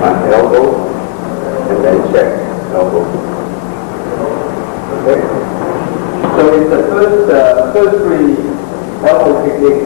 right, elbow, and then check, elbow. Okay. So it's the first three elbow techniques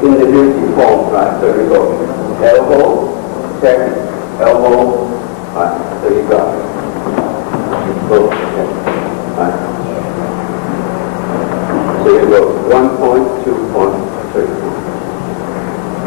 in the beauty form, right? So you go elbow, check, elbow, right? So you got go, check, right? So you go 1 point, 2 point, 3 point.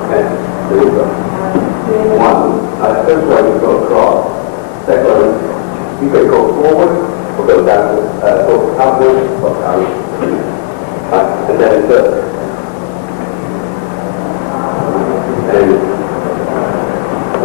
Okay, so you go 1. First one you go across. Second one you can go forward or go down, go upward or down. And then third. And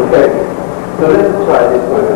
okay, so let's try this one.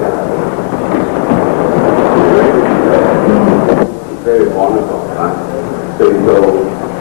It's very wonderful, right? So you go,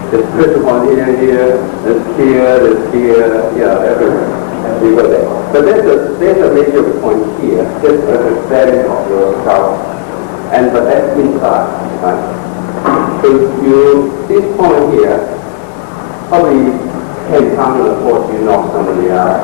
there's first one here, there's here, yeah, everywhere. You go there. But there's a major point here, just at the center of your scalp. But that's inside, right? So this point here, probably 10 times of force you knock somebody out.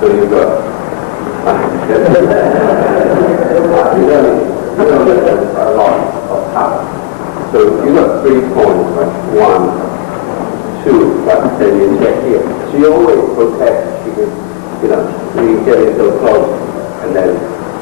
So you go, you don't get a lot of power. So you got 3 points, right? 1, 2, but then you check here. So you always protect, because, you get it so close, and then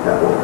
that one.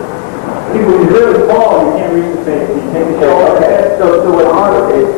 See, when you really fall, you can't reach the face. You take the shot. Okay, so what harder is,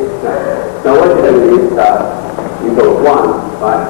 now what you do is, you go 1, right?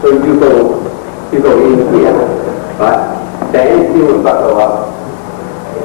So you go in here, right? Then you will buckle up.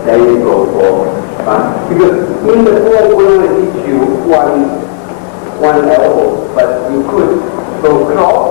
Then you go forward, right? Because in the form we only hit you one elbow, but you could go cross,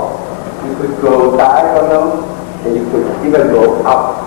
you could go diagonal, and you could even go up,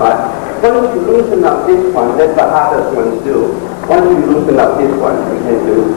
right? Once you loosen up this one, that's the hardest one to do. Once you loosen up this one, you can do,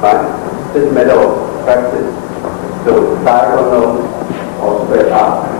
right? Just a matter of practice. So diagonal or straight up.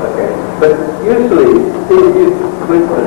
Okay. But usually, if you twist the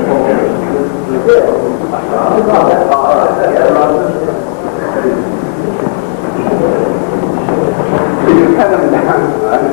so you cut them down, right?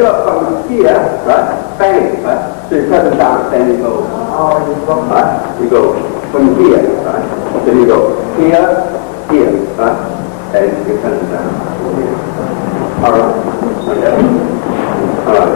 From here, right? Bang, right? So you cut them down, then you go, right? You go from here, right? So you go here, right? And you cut them down. Alright. Okay. Alright.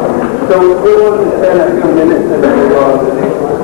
So we want to spend a few minutes and then we go on to the next one.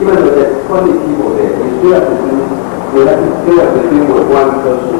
Even though there's 20 people there, you still have to deal with one person.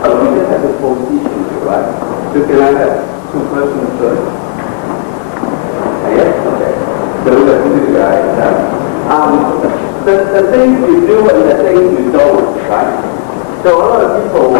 So we just have to position, right? So can I have 2 persons first? Yes? Okay. So we got 2 guys. The things you do and the things you don't, right? So a lot of people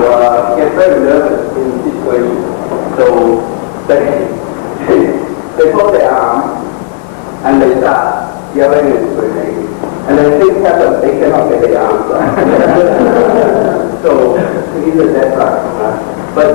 get very nervous in situations. So they hold their arm and they start yelling and screaming. And then things happen, they cannot get their arms right. So either that's right. But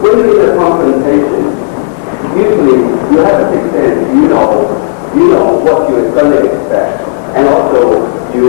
when you get a confrontation, usually you have a sixth sense, you know what you're going to expect. And also you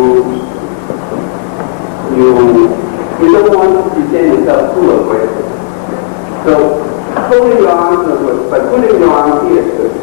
don't want to present yourself too aggressive. So assuming your arm here is good.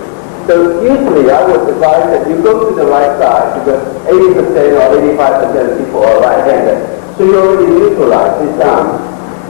So usually I would advise that you go to the right side because 80% or 85% of people are right-handed. So you already neutralize this arm.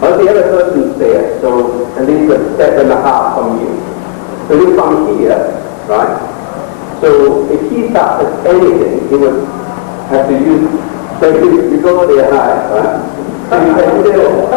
But the other person's there, so at least a step and a half from you. So you come here, right? So if he starts at anything, he would have to use, so you go there high, right? So you can still,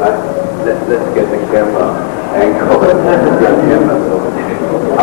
right? Let's get the camera angle.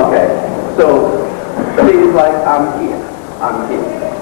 Okay. So he's like, I'm here.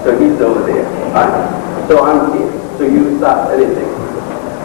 So he's over there, right? So I'm here. So you start anything.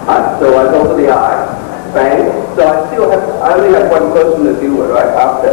Right? So I go to the eye, bang. So I only have one person to do it, right? After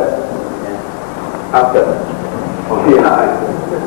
on the eye,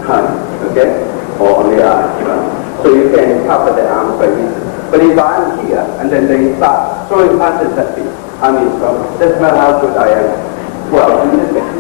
right? Okay? Or on the eye, right? So you can cover the arm very easily. But if I'm here, and then they start throwing punches at me, I'm in trouble. That's not how good I am. Well, you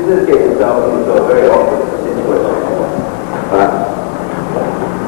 just get yourself into a very awkward situation. Right?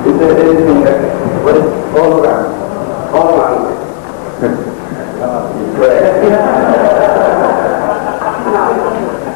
Is there anything that, what is all around? All around me.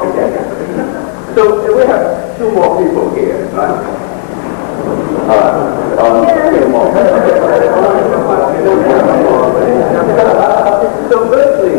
Okay. So we have two more people here, right? Two more. So firstly,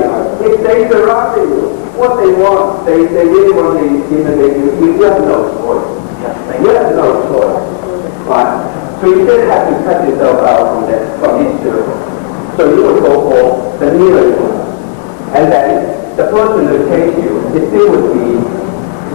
if they surround you, what they want, they really want to intimidate you. You have no choice. You have no choice. Right? So you just have to cut yourself out from these two. So you will go for the nearest one. And then the person who takes you, it still would be,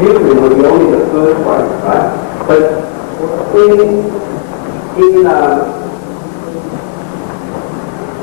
usually would be only the first one, right? But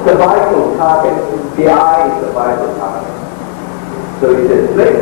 the vital target, the eye is the vital target. So you just flick,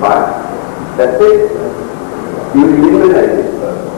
right? That's it. You eliminate this person.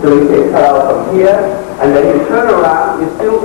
So you can cut out from here, and then you turn around, you still,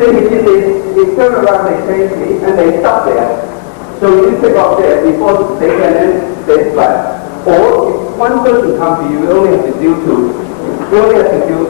you turn around, they take me, and they stop there. So you take off there before they can end this flat. Or if one person comes to you, you only have to deal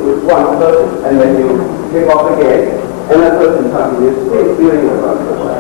with one person, and then you take off again, and that person comes to you, still dealing with one person.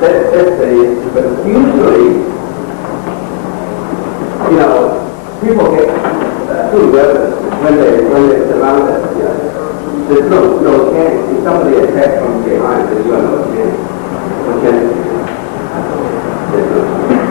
That's the, but usually, you know, people get too nervous when they're surrounded. You know. There's no chance. If somebody attacks from behind, then you have no chance. Okay? There's no chance.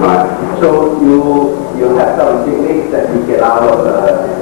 Right. So you have some techniques that you get out of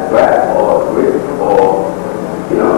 grab or grip or, you know,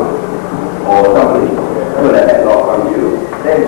or something put a headlock on you. Then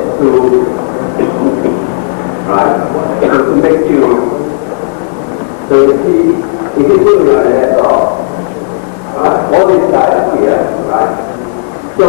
right? So to make you, so if you put your head off, right? All these guys here, right? So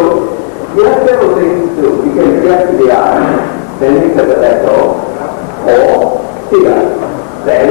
you have several things to do. You can get to the eye, then you can let go, or here, then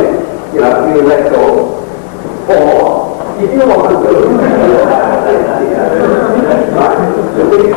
you let go, or if you want to do, right? So when you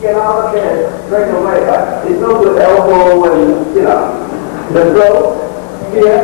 get out of there straight away, right? It's not with elbow and the throat here.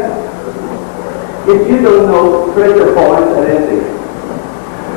If you don't know pressure points and anything,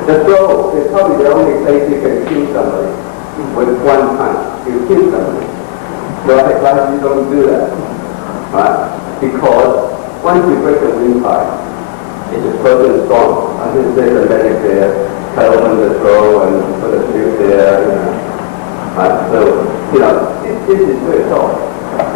the throat is probably the only place you can kill somebody with one punch. You kill somebody. So I advise you don't do that, right? Because once you break the windpipe, it's a person is gone. I think there's a medic there, cut open the throat and put a tube there. Right? So this is very soft.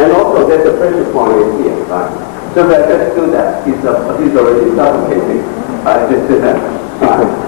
And also there's a pressure point in here, right? So let's do that. He's already suffocating.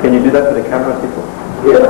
Can you do that for the camera, people? Yeah.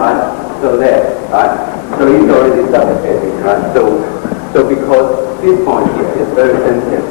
Right. So there, right? So he's already suffocating, right? So because this point here is very sensitive.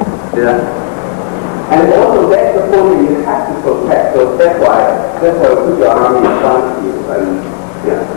And also that's the point you have to protect. So that's why you put your arm in front of you.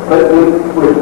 But with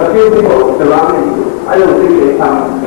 a few people surrounding you, I don't think they come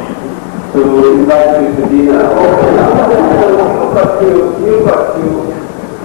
to invite you to dinner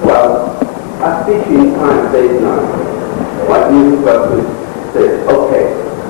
but I speak in time, days now. What you've got to say, okay,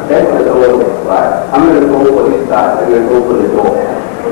that's the door, right? I'm going to go over this side, I'm going to go for the door.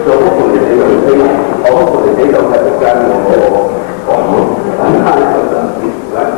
So hopefully they don't take it, or hopefully they don't have a gun or some kind of something, right?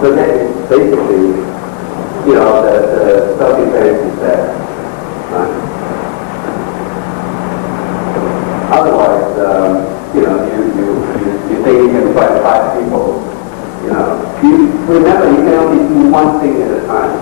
So that is basically, the self-defense is there, right?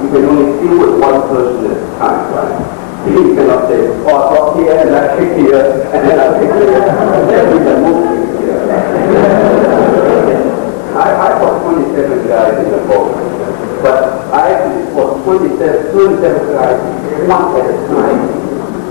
you can only deal with one person at a time, right? You cannot say, oh, I'll talk here and I'll kick here and then I'll kick here. Then we can move here. I fought 27 guys in the boat, but I actually fought 27 guys not at a time.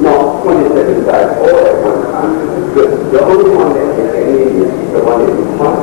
No, 27 guys all at one time. The only one that can get in is the one in front.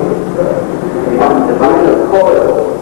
I'm in a corridor,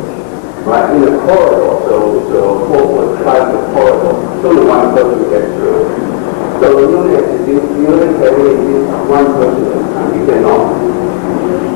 right? In a corridor, so 4 foot 5 foot corridor, so the one person gets through. So you only have to do, you only can only do one person at a time. You cannot.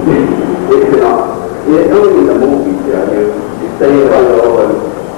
You cannot. It's only in the movies, you stay in a row and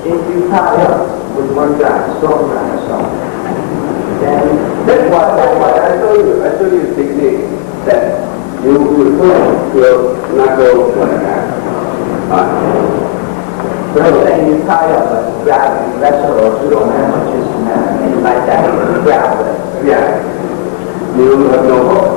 If you tie up with one guy, strong guy, then that's why I show you a technique that you will not go like that. so saying you tie up a grab, you wrestle or throw matches and like that, grab it. Yeah. You have no hope.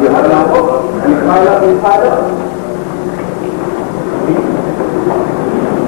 You have no hope. You tie up.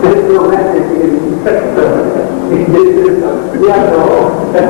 There's no message in you have no hope. That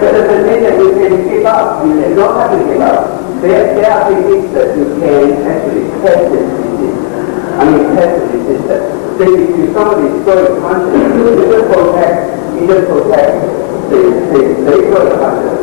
doesn't mean that you can give up. You don't have to give up. There are techniques that you can actually test this resistance. Test the resistance. Say if somebody is throwing punches, you just protect the throwing punches.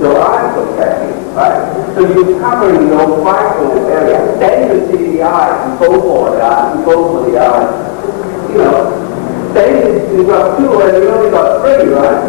So I'm protecting, right? So you're covering your vital area. Then you see the eye, you go for the eye. Then you got 2 and you only got 3, right?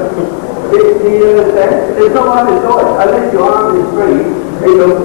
Do you understand? There's no other choice. Unless your arm is free, you don't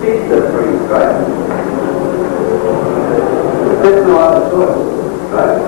seize the free, right? There's no other choice, right?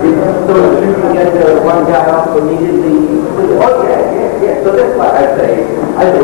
So you can get the one guy off immediately. Oh yeah. So that's why I say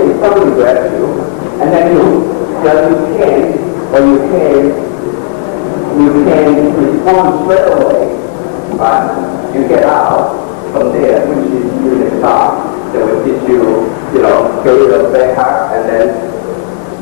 if somebody grabs you, and then you can respond straight away, right? You get out from there, which is in the car, that will teach you, go to the back and then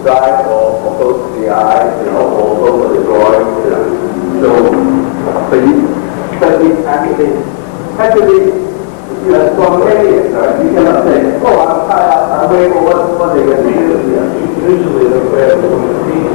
drive or go to the eye, or go to the drawing, But it has to be spontaneous, right? You cannot say, oh, I'm tired, I'm waiting for what they're going to do here. Usually the way from the feet,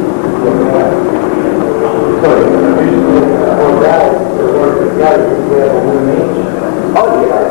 Sorry. or guys, the work together, you have a range. Oh, yeah.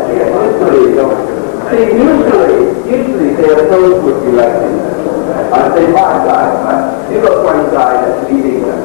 Usually their approach would be like this. Say 5 guys, right? You got one guy that's leading them.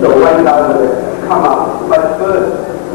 So one guy will come up, but first,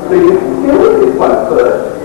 so you deal with this one first.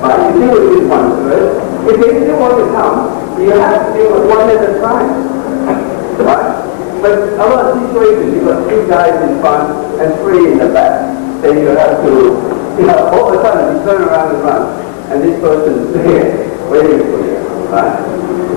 Right? You deal with this one first. If they still want to come, you have to deal with one at a time. Right? But other situations, you've got 2 guys in front and 3 in the back. Then you have to, all of a sudden you turn around and run, and this person is there waiting for you. Right?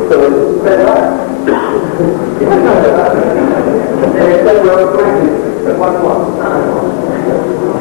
So is that right?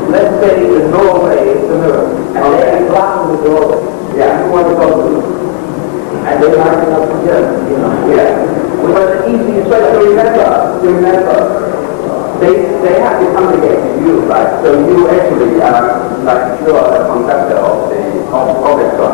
Let's say the doorway is the mirror, and they're blocking the doorway. Yeah, who want to go through? And they're lining up together, Yeah. But the easiest way to remember, they have to come together to you, right? So you actually are, like you are the conductor of the orchestra.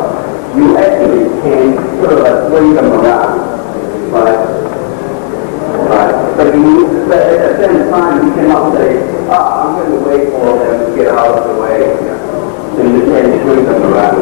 You actually can sort of swing them around, right? But at the same time, you cannot say, I'm going to wait for them to get out of the way. So you can swing them around,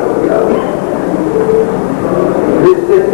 There's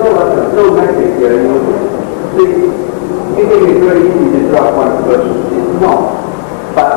no magic here. See, you think it's very easy to drop one person. It's not. But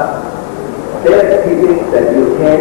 there are techniques that you can.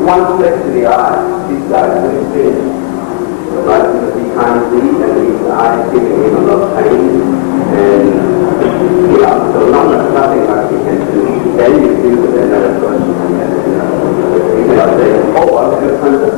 One step to the eye, this guy will finish. Right? Because he can't see, and his eye is giving him a lot of pain. And, so nothing much you can do. Then you deal with another person. You cannot say, oh, I'm going to punch him.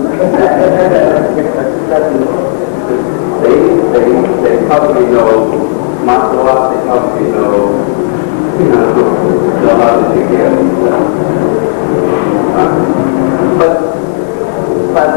They probably know martial arts, they probably know how to take care of themselves. But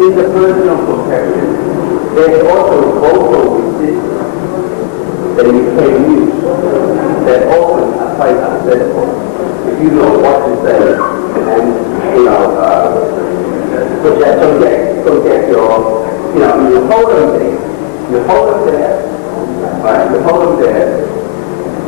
in the personal protection, there's also vocal resistance that you can use.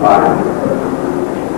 right?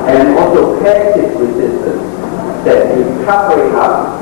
And also passive resistance, that is covering up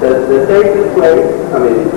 the safest place. I mean,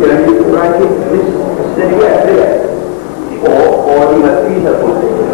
you know, you can write it this sitting there, or in a fetal position,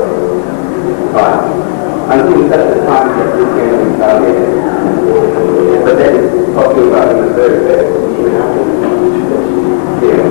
right? Until such a time that you can retaliate. But then talking about in a very bad position. Yeah.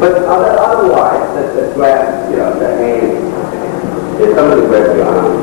But otherwise, the grab, you know, the hand, if somebody grabs your arm,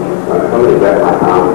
somebody grabs my arm,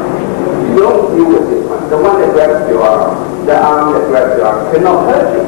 you don't deal with this one. The one that grabs your arm, the arm that grabs your arm cannot hurt you.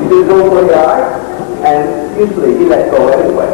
You just go for the eye, and usually you let go anyway.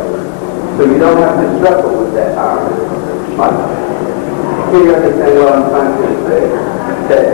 So you don't have to struggle with that arm. Right? Can you understand what I'm trying to say? That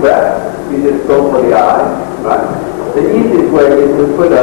grab, you just go for the eye, right? The easiest way is to put a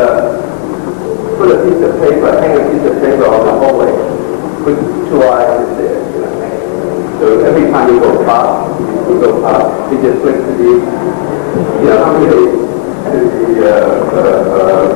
piece of paper, hang a piece of paper on the hallway, put two eyes in there, you know. So every time you go past, you just click to the, you know,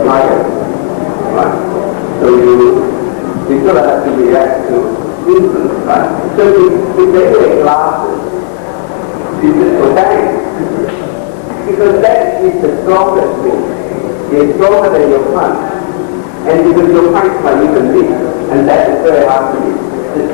target, right? So you sort of have to react to movement, right? So if they wear glasses, you just go bang. Because that is the strongest thing. It's stronger than your punch. And because your punch might even miss, and that is very hard to miss. Just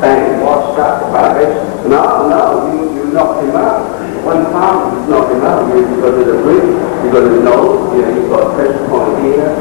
bang, watch that vibration. No, you knock him out. One palm, you knock him out. You go to the bridge, you go to the nose, you know, you've got pressure point here,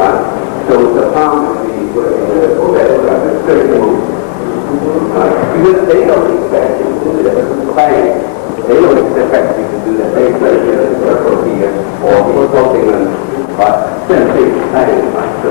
right? So the palm will be very smooth. Because they don't expect you to do that. Bang. They don't expect you to do that. They expect you to circle here or something and same thing. So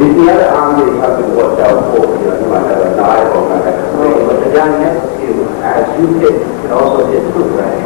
it's the other arm that you have to watch out for. You know, you might have a knife or might have a swing. But the guy next to you, as you hit, can also hit too, right?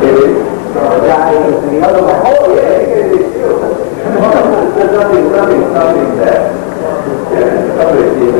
It is. The guy is the other one. Oh yeah, he can hit too. There's nothing there. Yeah, somebody is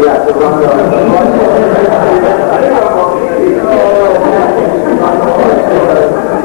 yeah, the one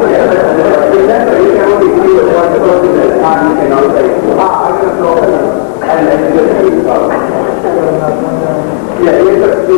remember, you can only see with one person at a time. You can only say, I'm going to throw it, and then you just keep going. Yeah, you can see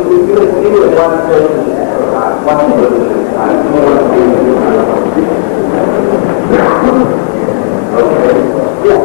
with one person at a time. One person at a time. Okay. Yeah.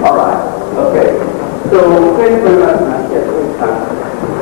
All right. Okay. So, thanks very much.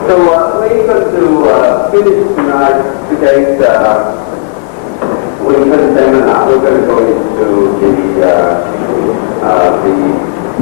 So, we're going to finish today's winter seminar. We're going to go into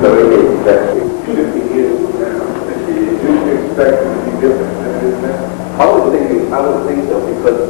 the reading section. 50 years from now, do you expect it to be different than it is now? I would think so because,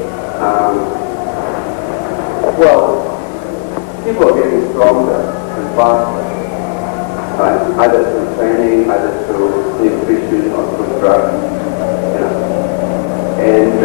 well, people are getting stronger and faster. Right? Either through training, either through nutrition or through drugs, you know. And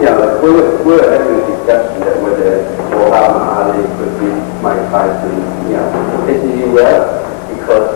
like we were having a discussion that whether Muhammad Ali could be Mike Tyson, you know. It's well because,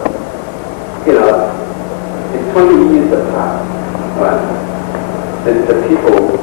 you know, it's 20 years apart, right? The people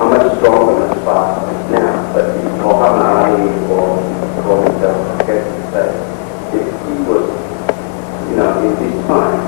are much stronger, much faster now, but Muhammad Ali or himself, I guess to say, if he was, you know, in his time,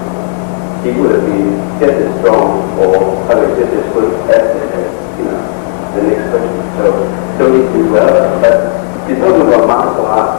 he would have been just as strong or just as good as, you know, the next person. So it is well, but you're talking about martial arts.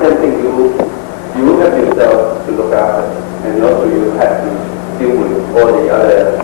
Same thing, you have yourself to look after, and also you have to deal with all the other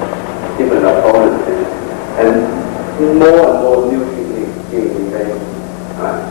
different opponents, and more and more new techniques being invented. Right?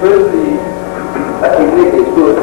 Firstly, a technique is good.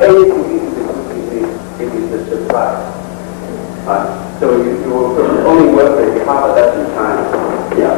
Any technique is a good technique if it's a surprise. Right? So you will only work maybe half a dozen times. Yeah.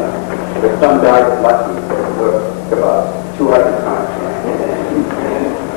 But some guys are lucky to work about 200 times.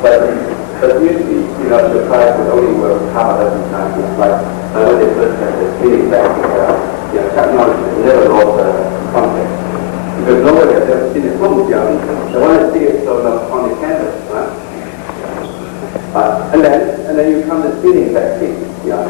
But usually, you know, surprise would only work half a dozen times. It's like when they first had the spinning back, you know, technology never lost the context. Because nobody has ever seen it from young. They want to see it on the canvas, right? And then you come to spinning back kick, yeah.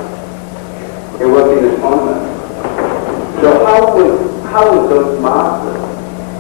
They work in the tournament. So how would those masters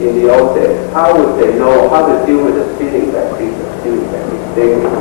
in the old days, how would they know how to deal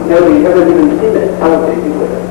Nobody haven't even seen it. How would they do with it?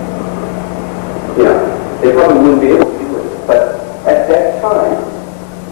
They probably wouldn't be able to do it. But at that time,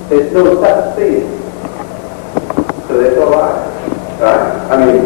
there's no such thing. So that's all right. Right? I mean,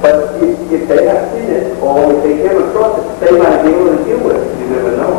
but if they have seen it, or if they came across it, they might be able to deal with it. You never know.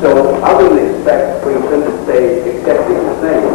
So I wouldn't expect for you to say exactly the same.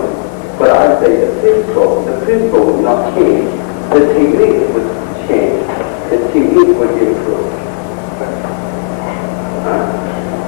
But I say the principle would not change. The technique would change. The technique would improve.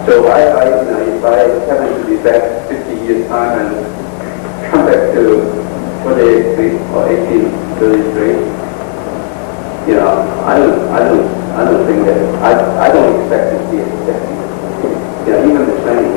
So if I happen to be back 50 years time and come back to 48 or 1833, I don't think that I don't expect to see it exactly. Even the same.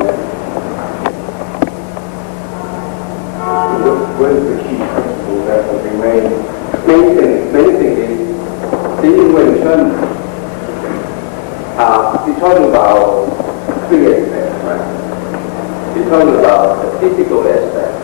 What is the key principle that will remain? Main thing is the invention. You're talking about three aspects, right? You're talking about the physical aspect.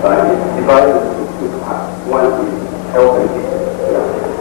It's divided into two parts. One is health and fitness,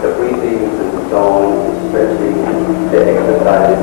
the breathing and so on, stretching, the exercise,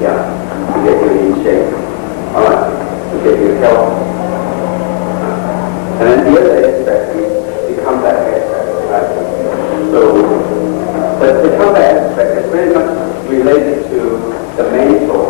to get you in shape. All right, to get you healthy. And then the other aspect is the combat aspect, right? So, but the combat aspect is very much related to the mental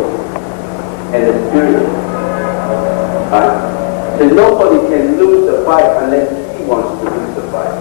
and the spiritual. Right? So nobody can lose the fight unless he wants to lose the fight.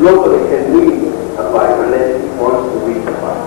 Nobody can win a fight unless he wants to win the fight.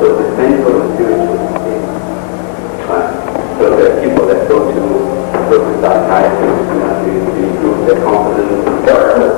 So the mental and spiritual thing. Right? So there are people that go to psychiatrists to improve their confidence and character.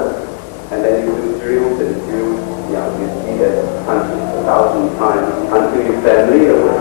And then you do drills and drills, you see that 1,000 times until you're familiar with it.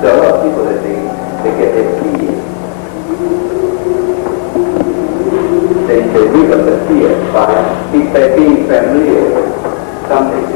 There are a lot of people that they get their fear. They rid of the fear by being familiar with something,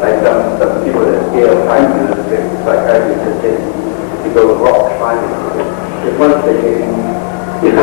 like some people that scare of heights, psychiatrists that they go rock climbing. If once they get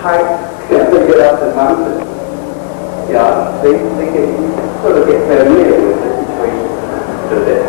height, they get up the mountain. They can sort of get familiar with the situation. So that's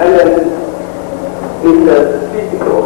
and then in the physical,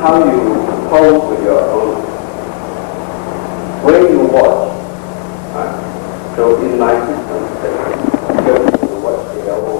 how you pose with your own, where you watch. So in my system, you have to watch the elbow.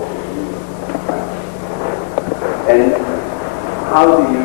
And how do you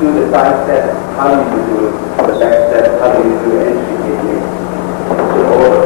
do the side step? How do you do the back step? How do you do entry kicking? So order.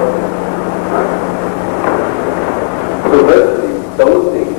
So virtually, those things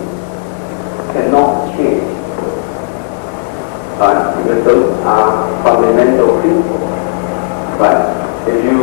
cannot change. Because those are fundamental principles. Right? If you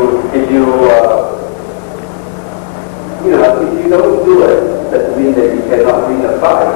don't do it, that means that you cannot win a fight.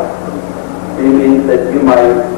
It means that you might